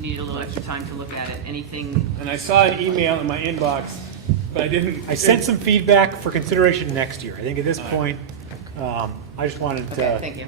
needed a little extra time to look at it. Anything? And I saw an email in my inbox, but I didn't. I sent some feedback for consideration next year. I think at this point, I just wanted Okay, to, thank you.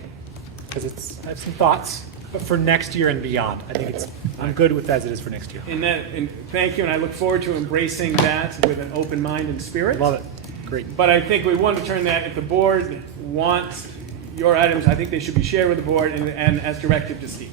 because I have some thoughts, but for next year and beyond. I think I'm good with as it is for next year. And thank you, and I look forward to embracing that with an open mind and spirit. Love it. Great. But I think we want to turn that, if the board wants your items, I think they should be shared with the board and as directed to Steve.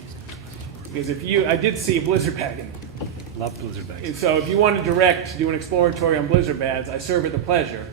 Because I did see a blizzard bag in there. Love blizzard bags. And so if you want to do an exploratory on blizzard bags, I serve at the pleasure,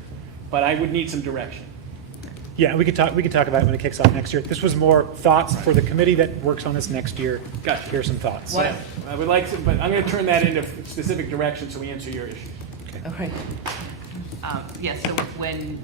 but I would need some direction. Yeah, we could talk about it when it kicks off next year. This was more thoughts for the committee that works on this next year. Gotcha. Here's some thoughts. What, I would like to, but I'm going to turn that into specific direction so we answer your issues. Okay. Yes, so when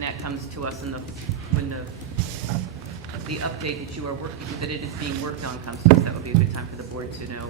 that comes to us and when the update that you are working, that it is being worked on comes to us, that would be a good time for the board to know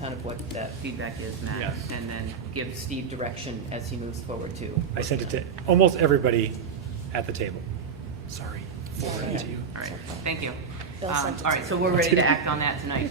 kind of what that feedback is, Matt. Yes. And then give Steve direction as he moves forward too. I sent it to almost everybody at the table. Sorry. Forwarded it to you. All right, thank you. Bill All sent it right, to so we're ready to act on that tonight.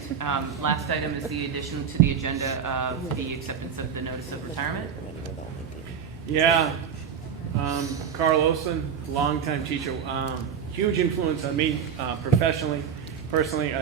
Last item is the addition to the agenda of the acceptance of the notice of retirement. Yeah, Carl Olson, longtime teacher, huge influence on me professionally, personally.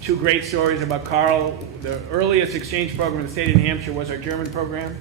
Two great stories about Carl. The earliest exchange program in the state of New Hampshire was our German program.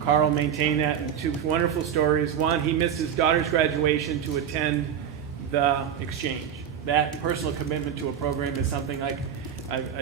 Carl maintained that, and two wonderful stories. One, he missed his daughter's graduation to attend the exchange. That personal commitment to a program is something I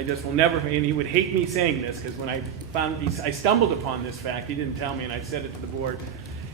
just will never, and he would hate me saying this, because when I stumbled upon this fact, he didn't tell me, and I said it to the board.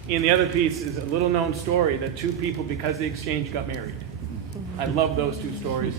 And the other piece is a little known story that two people, because of the exchange, got married. I love those two stories.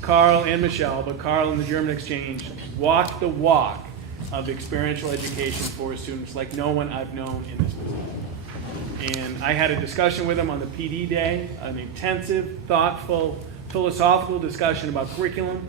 Carl and Michelle, but Carl in the German exchange walked the walk of experiential education for his students like no one I've known in this position. And I had a discussion with him on the PD day, an intensive, thoughtful, philosophical discussion about curriculum,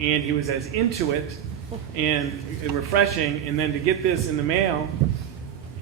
and he was as into it and refreshing. And then to get this in the mail,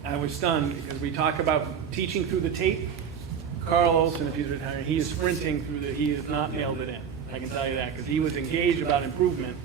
I was stunned, because we talk about teaching through the tape. Carl Olson, if he's retiring, he is sprinting through he has not mailed it in. I can tell you that, because he was engaged about improvement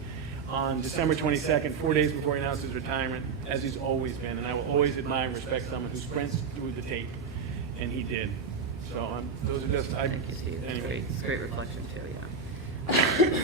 on December 22nd, 4 days before he announced his retirement, as he's always been. And I will always admire and respect someone who sprints through the tape, and he did. So those are just, Thank you, Steve. anyway. It's a great reflection too, yeah.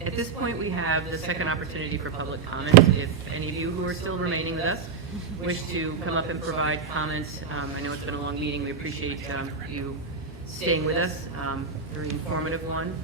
At this point, we have the second opportunity for public comment. If any of you who are still remaining with us wish to come up and provide comments, I know it's been a long meeting. We appreciate you staying with us. Very informative one.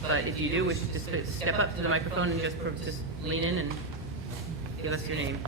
But if you do, wish to just step up to the microphone and just lean in and give us your name.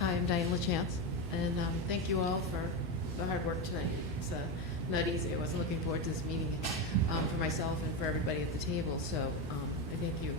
Hi, I'm Diane LaChance, and thank you all for the hard work tonight. It's not easy. I wasn't looking forward to this meeting for myself and for everybody at the table, so I thank you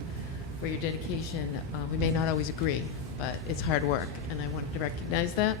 for your dedication. We may not always agree, but it's hard work, and I wanted to recognize that.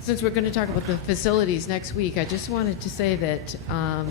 Since we're going to talk about the facilities next week, I just wanted to say that I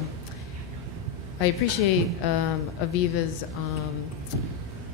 appreciate Aviva's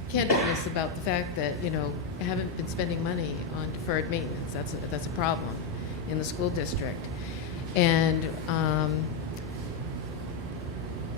candidness about the fact that, I haven't been spending money on deferred maintenance. That's a problem in the school district. And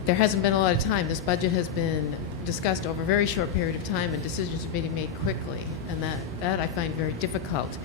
there hasn't been a lot of time. This budget has been discussed over a very short period of time, and decisions are being made quickly, and that I find very difficult.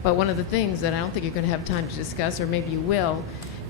But one of the things that I don't think you're going to have time to discuss, or maybe you will,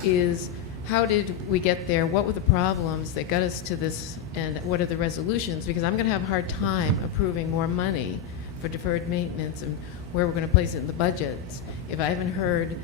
is how did we get there? What were the problems that got us to this, and what are the resolutions? Because I'm going to have a hard time approving more money for deferred maintenance and where we're going to place it in the budgets if I haven't heard,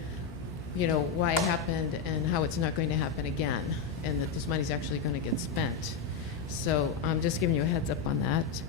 why it happened and how it's not going to happen again, and that this money's actually going to get spent. So I'm just giving you a heads up on that.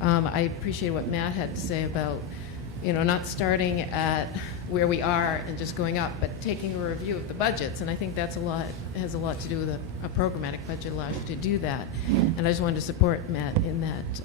I appreciate what Matt had to say about, not starting at where we are and just going up, but taking a review of the budgets. And I think that's has a lot to do with a programmatic budget allows you to do that. And I just wanted to support Matt in that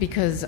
because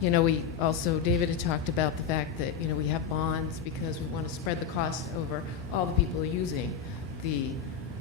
You know, we also, David had talked about the fact that, you know, we have bonds because we want to spread the cost over all the people using the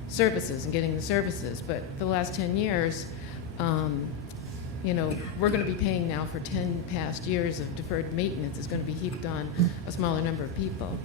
services and getting the services. But for the last 10 years, you know, we're going to be paying now for 10 past years of deferred maintenance is going to be heaped on a smaller number of people.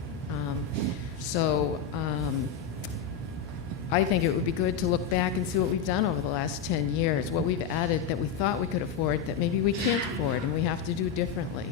I think it would be good to look back and see what we've done over the last 10 years, what we've added that we thought we could afford that maybe we can't afford and we have to do differently.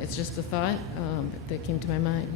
It's just a thought that came to my mind.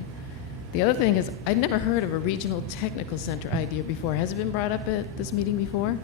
The other thing is, I'd never heard of a regional technical center idea before. Has it been brought up at this meeting before?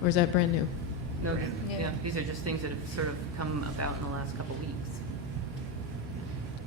Or is that brand new? No, yeah, these are just things that have sort of come about in the last couple of weeks.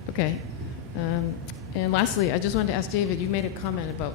Okay. And lastly, I just wanted to ask David, you made a comment about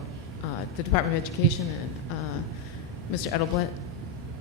the Department of Education and Mr. Edelblatt.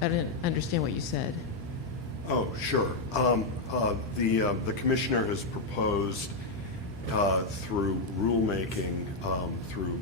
I didn't understand what you said. Oh, sure. The commissioner has proposed through rulemaking, through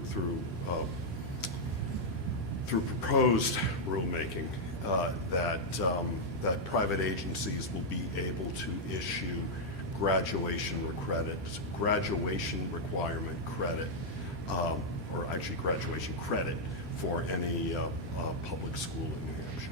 proposed rulemaking, that private agencies will be able to issue graduation requirement credit, or actually graduation credit for any public school in New Hampshire.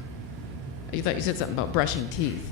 You thought you said something about brushing teeth.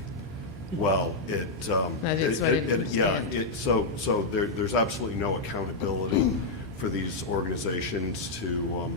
Well, That's what I didn't understand. So there's absolutely no accountability for these organizations to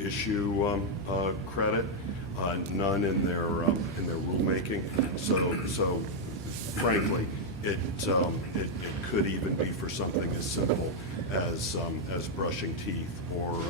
issue credit, none in their rulemaking. So frankly, it could even be for something as simple as brushing teeth, or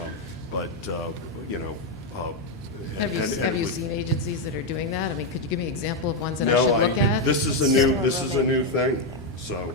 Have you seen agencies that are doing that? I mean, could you give me an example of ones that I No, should look at? This is a new thing. So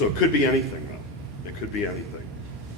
it could be anything, though. It could be anything.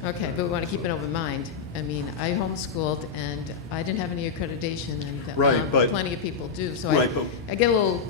Okay, but we want to keep an open mind. I mean, I homeschooled and I didn't have any accreditation, and Right, but- plenty of people do. So Right, but- I get a little,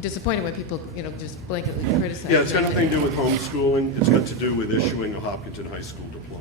disappointed when people, just blanketly criticize. Yeah, it's got nothing to do everything. with homeschooling. It's got to do with issuing a Hopkinton High School diploma,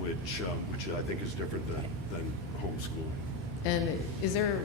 which I think is different than homeschooling. And is there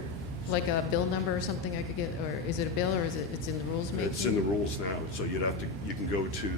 like a bill number or something I could get, or is it a bill, or it's in the rules making? It's in the rules now, so you can go to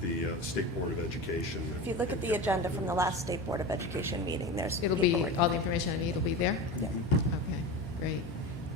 the State Board of Education. If you look at the agenda from the last State Board of Education meeting, there's. It'll be, all the information I need will be there? Yeah. Okay, great.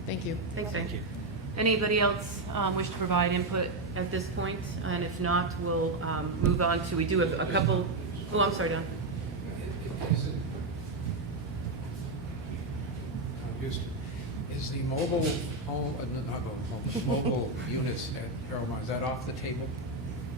Thank you. Thanks, Dan. Anybody else wish to provide input at this point? And if not, we'll move on to, we do have a couple, oh, I'm sorry, Don. Is the mobile home, mobile units at Paramount, is that off the table?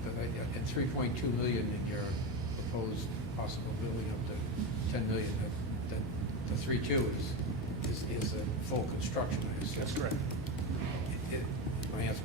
At 3.2 million in your proposed possible building up to 10 million, the 3.2 is a full construction, I assume. That's correct.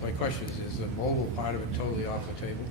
My question is the mobile part of it totally off the table?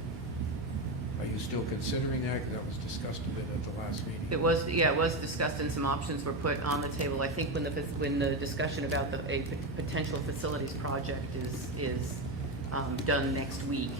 Are you still considering that? Because that was discussed a bit at the last meeting. It was discussed, and some options were put on the table. I think when the discussion about a potential facilities project is done next week,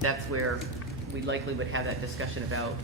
that's where we likely would have that discussion about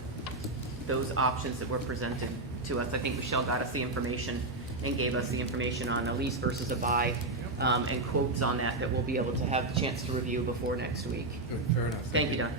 those options that were presented to us. I think Michelle got us the information and gave us the information on a lease versus a buy, and quotes on that we'll be able to have the chance to review before next week. Good, fair enough. Thank you, Don.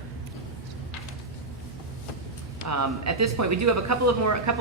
At this point, we do have a couple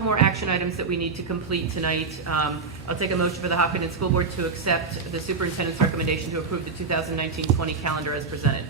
more action items that we need to complete tonight. I'll take a motion for the Hopkinton School Board to accept the superintendent's recommendation to approve the 2019-20 calendar as presented.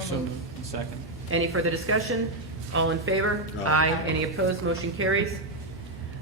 So, second. Any further discussion? All in favor? Aye. Any opposed? Motion carries.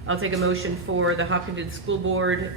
I'll take a motion for the Hopkinton School Board,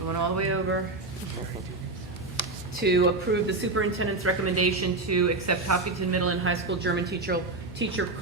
going all the way over, to approve the superintendent's recommendation to accept Hopkinton Middle and High School German teacher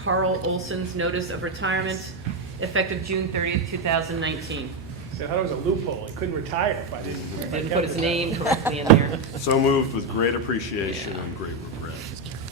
Carl Olson's notice of retirement effective June 30th, 2019. So I thought it was a loophole. He couldn't retire if I didn't. Didn't put his name correctly in there. So moved with great appreciation and great regret.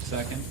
Second.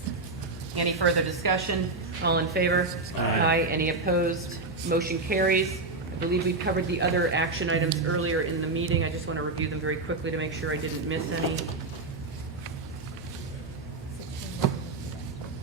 Any further discussion? All in favor? Aye. Any opposed? Motion carries. I believe we covered the other action items earlier in the meeting. I just want to review them very quickly to make sure I didn't miss any.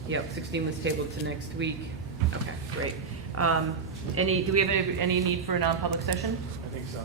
Yep, 16 was tabled to next week. Okay, great. Do we have any need for a non-public session? I think so.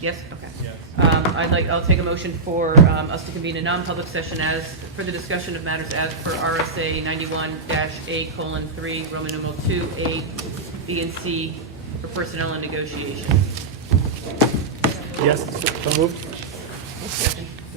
Yes, okay. Yes. I'll take a motion for us to convene a non-public session as, for the discussion of matters as per RSA 91-A:3, Roman numeral 2, A, B, and C, for personnel and negotiation. Yes, so moved?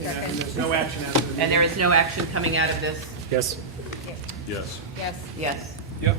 And there's no action after the meeting. And there is no action coming out of this? Yes. Yes. Yes. Yes. Yep.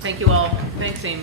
Thank you all. Thanks, Amy.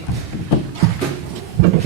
Thank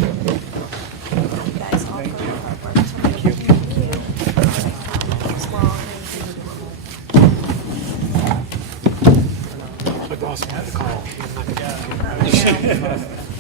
you guys all for your hard work tonight. Thank you. It's long. My boss wanted to call.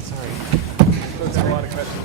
Sorry. Those are a lot of questions.